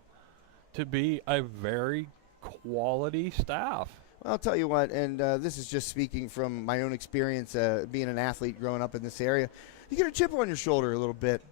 to be a very quality staff. Well, I'll tell you what, and this is just speaking from my own experience being an athlete growing up in this area. You get a chip on your shoulder a little bit.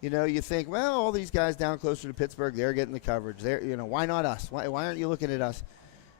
You think, well, all these guys down closer to Pittsburgh, they're getting the coverage. Why not us? Why aren't you looking at us?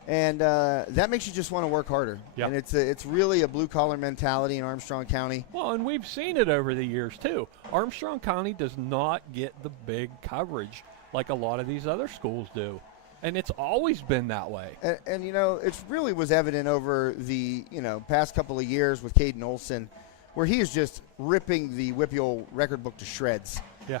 And that makes you just want to work harder. Yep. And it's really a blue-collar mentality in Armstrong County. Well, and we've seen it over the years, too. Armstrong County does not get the big coverage like a lot of these other schools do. And it's always been that way. And it really was evident over the, past couple of years with Caden Olson, where he is just ripping the WPIAL record book to shreds. Yeah.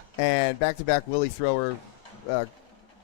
And back-to-back Willie Thrower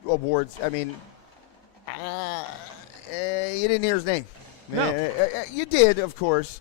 awards. I mean, you didn't hear his name. No. You did, of course,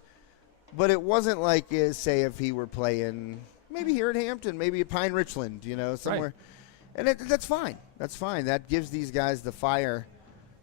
but it wasn't like, say, if he were playing maybe here at Hampton, maybe at Pine Richland, somewhere. Right. And that's fine. That's fine. That gives these guys the fire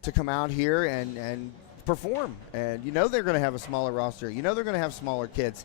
to come out here and perform. And they're going to have a smaller roster. They're going to have smaller kids.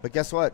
But guess what?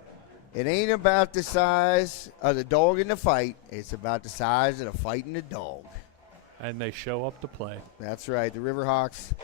It ain't about the size of the dog in the fight. It's about the size of the fight in the dog. And they show up to play. That's right. The Riverhawks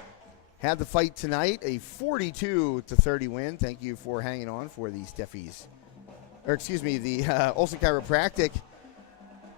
had the fight tonight, a 42-30 win. Thank you for hanging on for the the Olson Chiropractic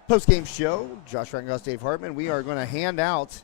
post-game show. Josh Rangoss, Dave Hartman. We are going to hand out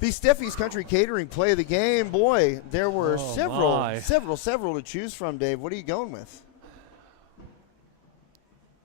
the Steffi's Country Catering Play of the Game. Boy, there were several to choose from, Dave. What are you going with?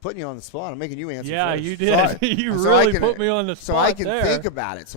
Putting you on the spot. I'm making you answer Yeah, first. you did. You really put me on the spot So I can there. think about it.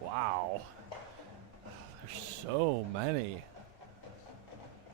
Wow. There's so many.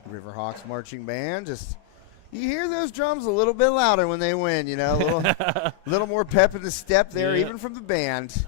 Riverhawks marching band. You hear those drums a little bit louder when they win, a little more pep in the step there, even from the band.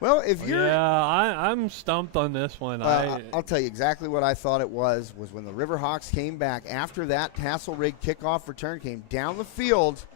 Well, if you're... Yeah, I'm stumped on this one. I'll tell you exactly what I thought it was when the Riverhawks came back after that tassel rig kickoff return, came down the field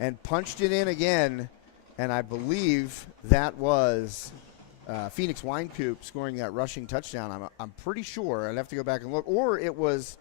and punched it in again, and I believe that was Phoenix Wine Coop scoring that rushing touchdown. I'm pretty sure. I'd have to go back and look. Or it was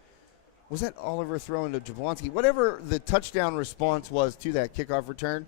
that Oliver throwing to Jablonski? Whatever the touchdown response was to that kickoff return.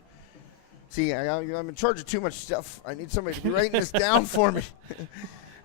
See, I'm in charge of too much stuff. I need somebody to be writing this down for me.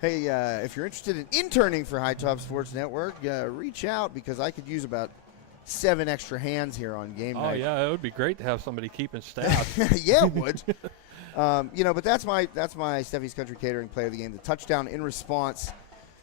Hey, if you're interested in interning for High Top Sports Network, reach out because I could use about 7 extra hands here on game night. Oh, yeah, it would be great to have somebody keeping stats. Yeah, it would. But that's my Steffi's Country Catering Play of the Game. The touchdown in response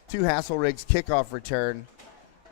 to Hasselrig's kickoff return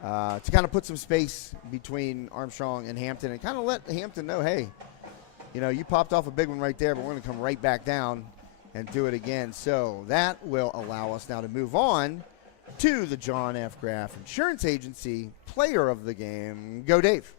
to kind of put some space between Armstrong and Hampton and kind of let Hampton know, hey, you popped off a big one right there, but we're going to come right back down and do it again. So that will allow us now to move on to the John F. Graff Insurance Agency Player of the Game. Go, Dave.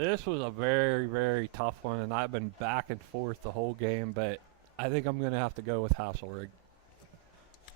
This was a very, very tough one, and I've been back and forth the whole game, but I think I'm going to have to go with Hasselrig.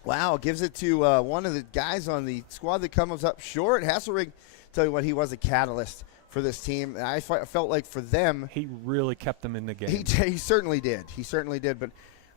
Wow, gives it to one of the guys on the squad that comes up short. Hasselrig, tell you what, he was a catalyst for this team. I felt like for them, he really kept them in the game. He certainly did. He certainly did. But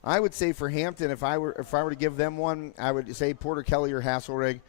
I would say for Hampton, if I were to give them one, I would say Porter Kelly or Hasselrig.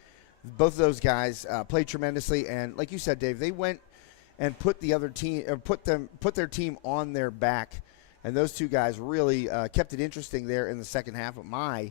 Both of those guys played tremendously, and like you said, Dave, they went and put the other team, put their team on their back, and those two guys really kept it interesting there in the second half of my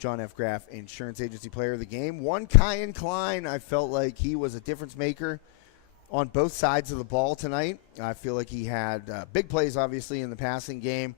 John F. Graff Insurance Agency Player of the Game. One, Kyan Klein, I felt like he was a difference maker on both sides of the ball tonight. I feel like he had big plays, obviously, in the passing game.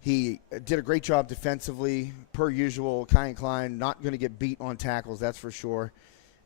He did a great job defensively, per usual. Kyan Klein not going to get beat on tackles, that's for sure.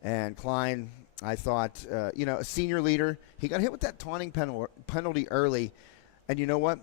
And Klein, I thought, a senior leader. He got hit with that taunting penalty early. And you know what?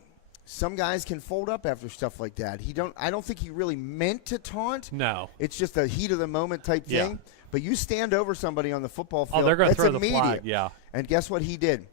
Some guys can fold up after stuff like that. I don't think he really meant to taunt. No. It's just a heat of the moment type thing. Yeah. But you stand over somebody on the football field, they're going to throw immediate. the flag, yeah. And guess what he did?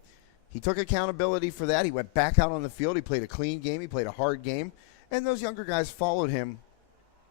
He took accountability for that. He went back out on the field. He played a clean game. He played a hard game. And those younger guys followed him.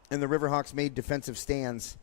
And the Riverhawks made defensive stands,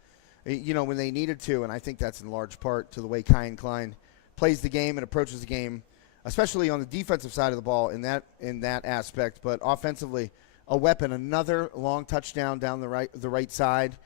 when they needed to. And I think that's in large part to the way Kyan Klein plays the game and approaches the game, especially on the defensive side of the ball in that aspect. But offensively, a weapon, another long touchdown down the right side.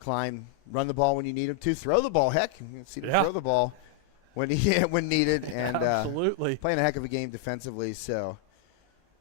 Klein, run the ball when you need him to. Throw the ball. Heck, you can see him throw the ball when needed. And absolutely playing a heck of a game defensively. So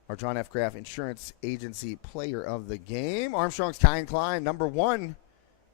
our John F. Graff Insurance Agency Player of the Game. Armstrong's Kyan Klein, number 1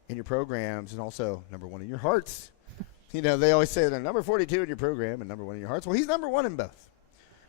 in your programs and also number 1 in your hearts. They always say they're number 42 in your program and number 1 in your hearts. Well, he's number 1 in both.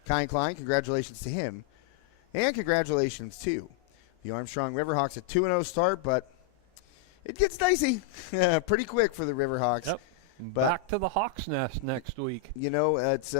Kyan Klein, congratulations to him. And congratulations to the Armstrong Riverhawks. A 2-0 start, but it gets dicey pretty quick for the Riverhawks. Yep. But, back to the Hawks' nest next week. It's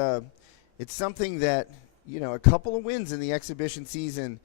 something that, a couple of wins in the exhibition season,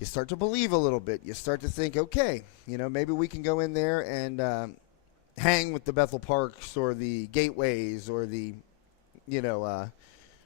you start to believe a little bit. You start to think, okay, maybe we can go in there and hang with the Bethel Parks or the Gateways or the,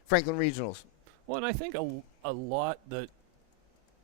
Franklin Regionals. Well, and I think a lot that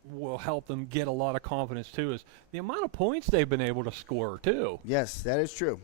will help them get a lot of confidence, too, is the amount of points they've been able to score, too. Yes, that is true.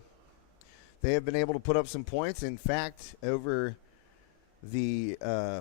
They have been able to put up some points. In fact, over the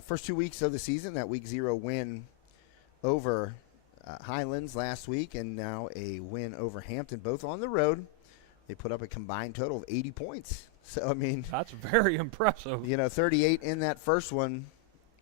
first 2 weeks of the season, that week 0 win over Highlands last week and now a win over Hampton, both on the road. They put up a combined total of 80 points. So, I mean, that's very impressive. 38 in that first one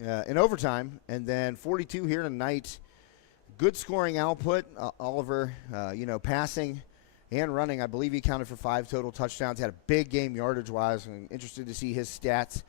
in overtime, and then 42 here tonight. Good scoring output. Oliver, passing and running. I believe he counted for 5 total touchdowns. Had a big game yardage-wise. I'm interested to see his stats.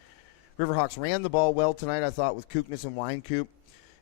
Riverhawks ran the ball well tonight, I thought, with Kookness and Winecoop.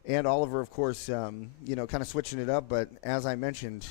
And Oliver, of course, kind of switching it up. But as I mentioned,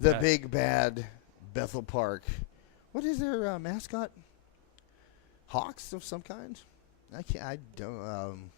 the big bad Bethel Park. What is their mascot? Hawks of some kind? I don't.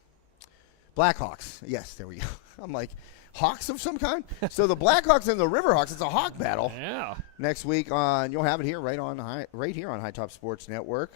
Blackhawks. Yes, there we go. I'm like, Hawks of some kind? So the Blackhawks and the Riverhawks, it's a Hawk battle. Yeah. Next week you'll have it here right here on High Top Sports Network.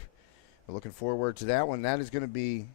We're looking forward to that one. That is going to be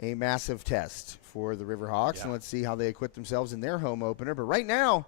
a massive test for the Riverhawks, and let's see how they acquit themselves in their home opener. But right now,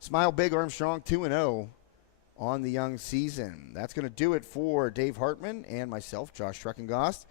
Smile Big Armstrong 2-0 on the young season. That's going to do it for Dave Hartman and myself, Josh Truckengost.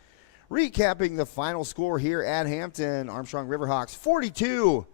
Recapping the final score here at Hampton. Armstrong Riverhawks 42,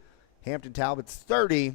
Hampton Talbots 30.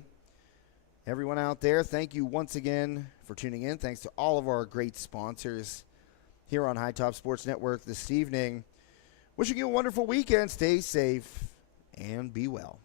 Everyone out there, thank you once again for tuning in. Thanks to all of our great sponsors here on High Top Sports Network this evening. Wishing you a wonderful weekend. Stay safe and be well.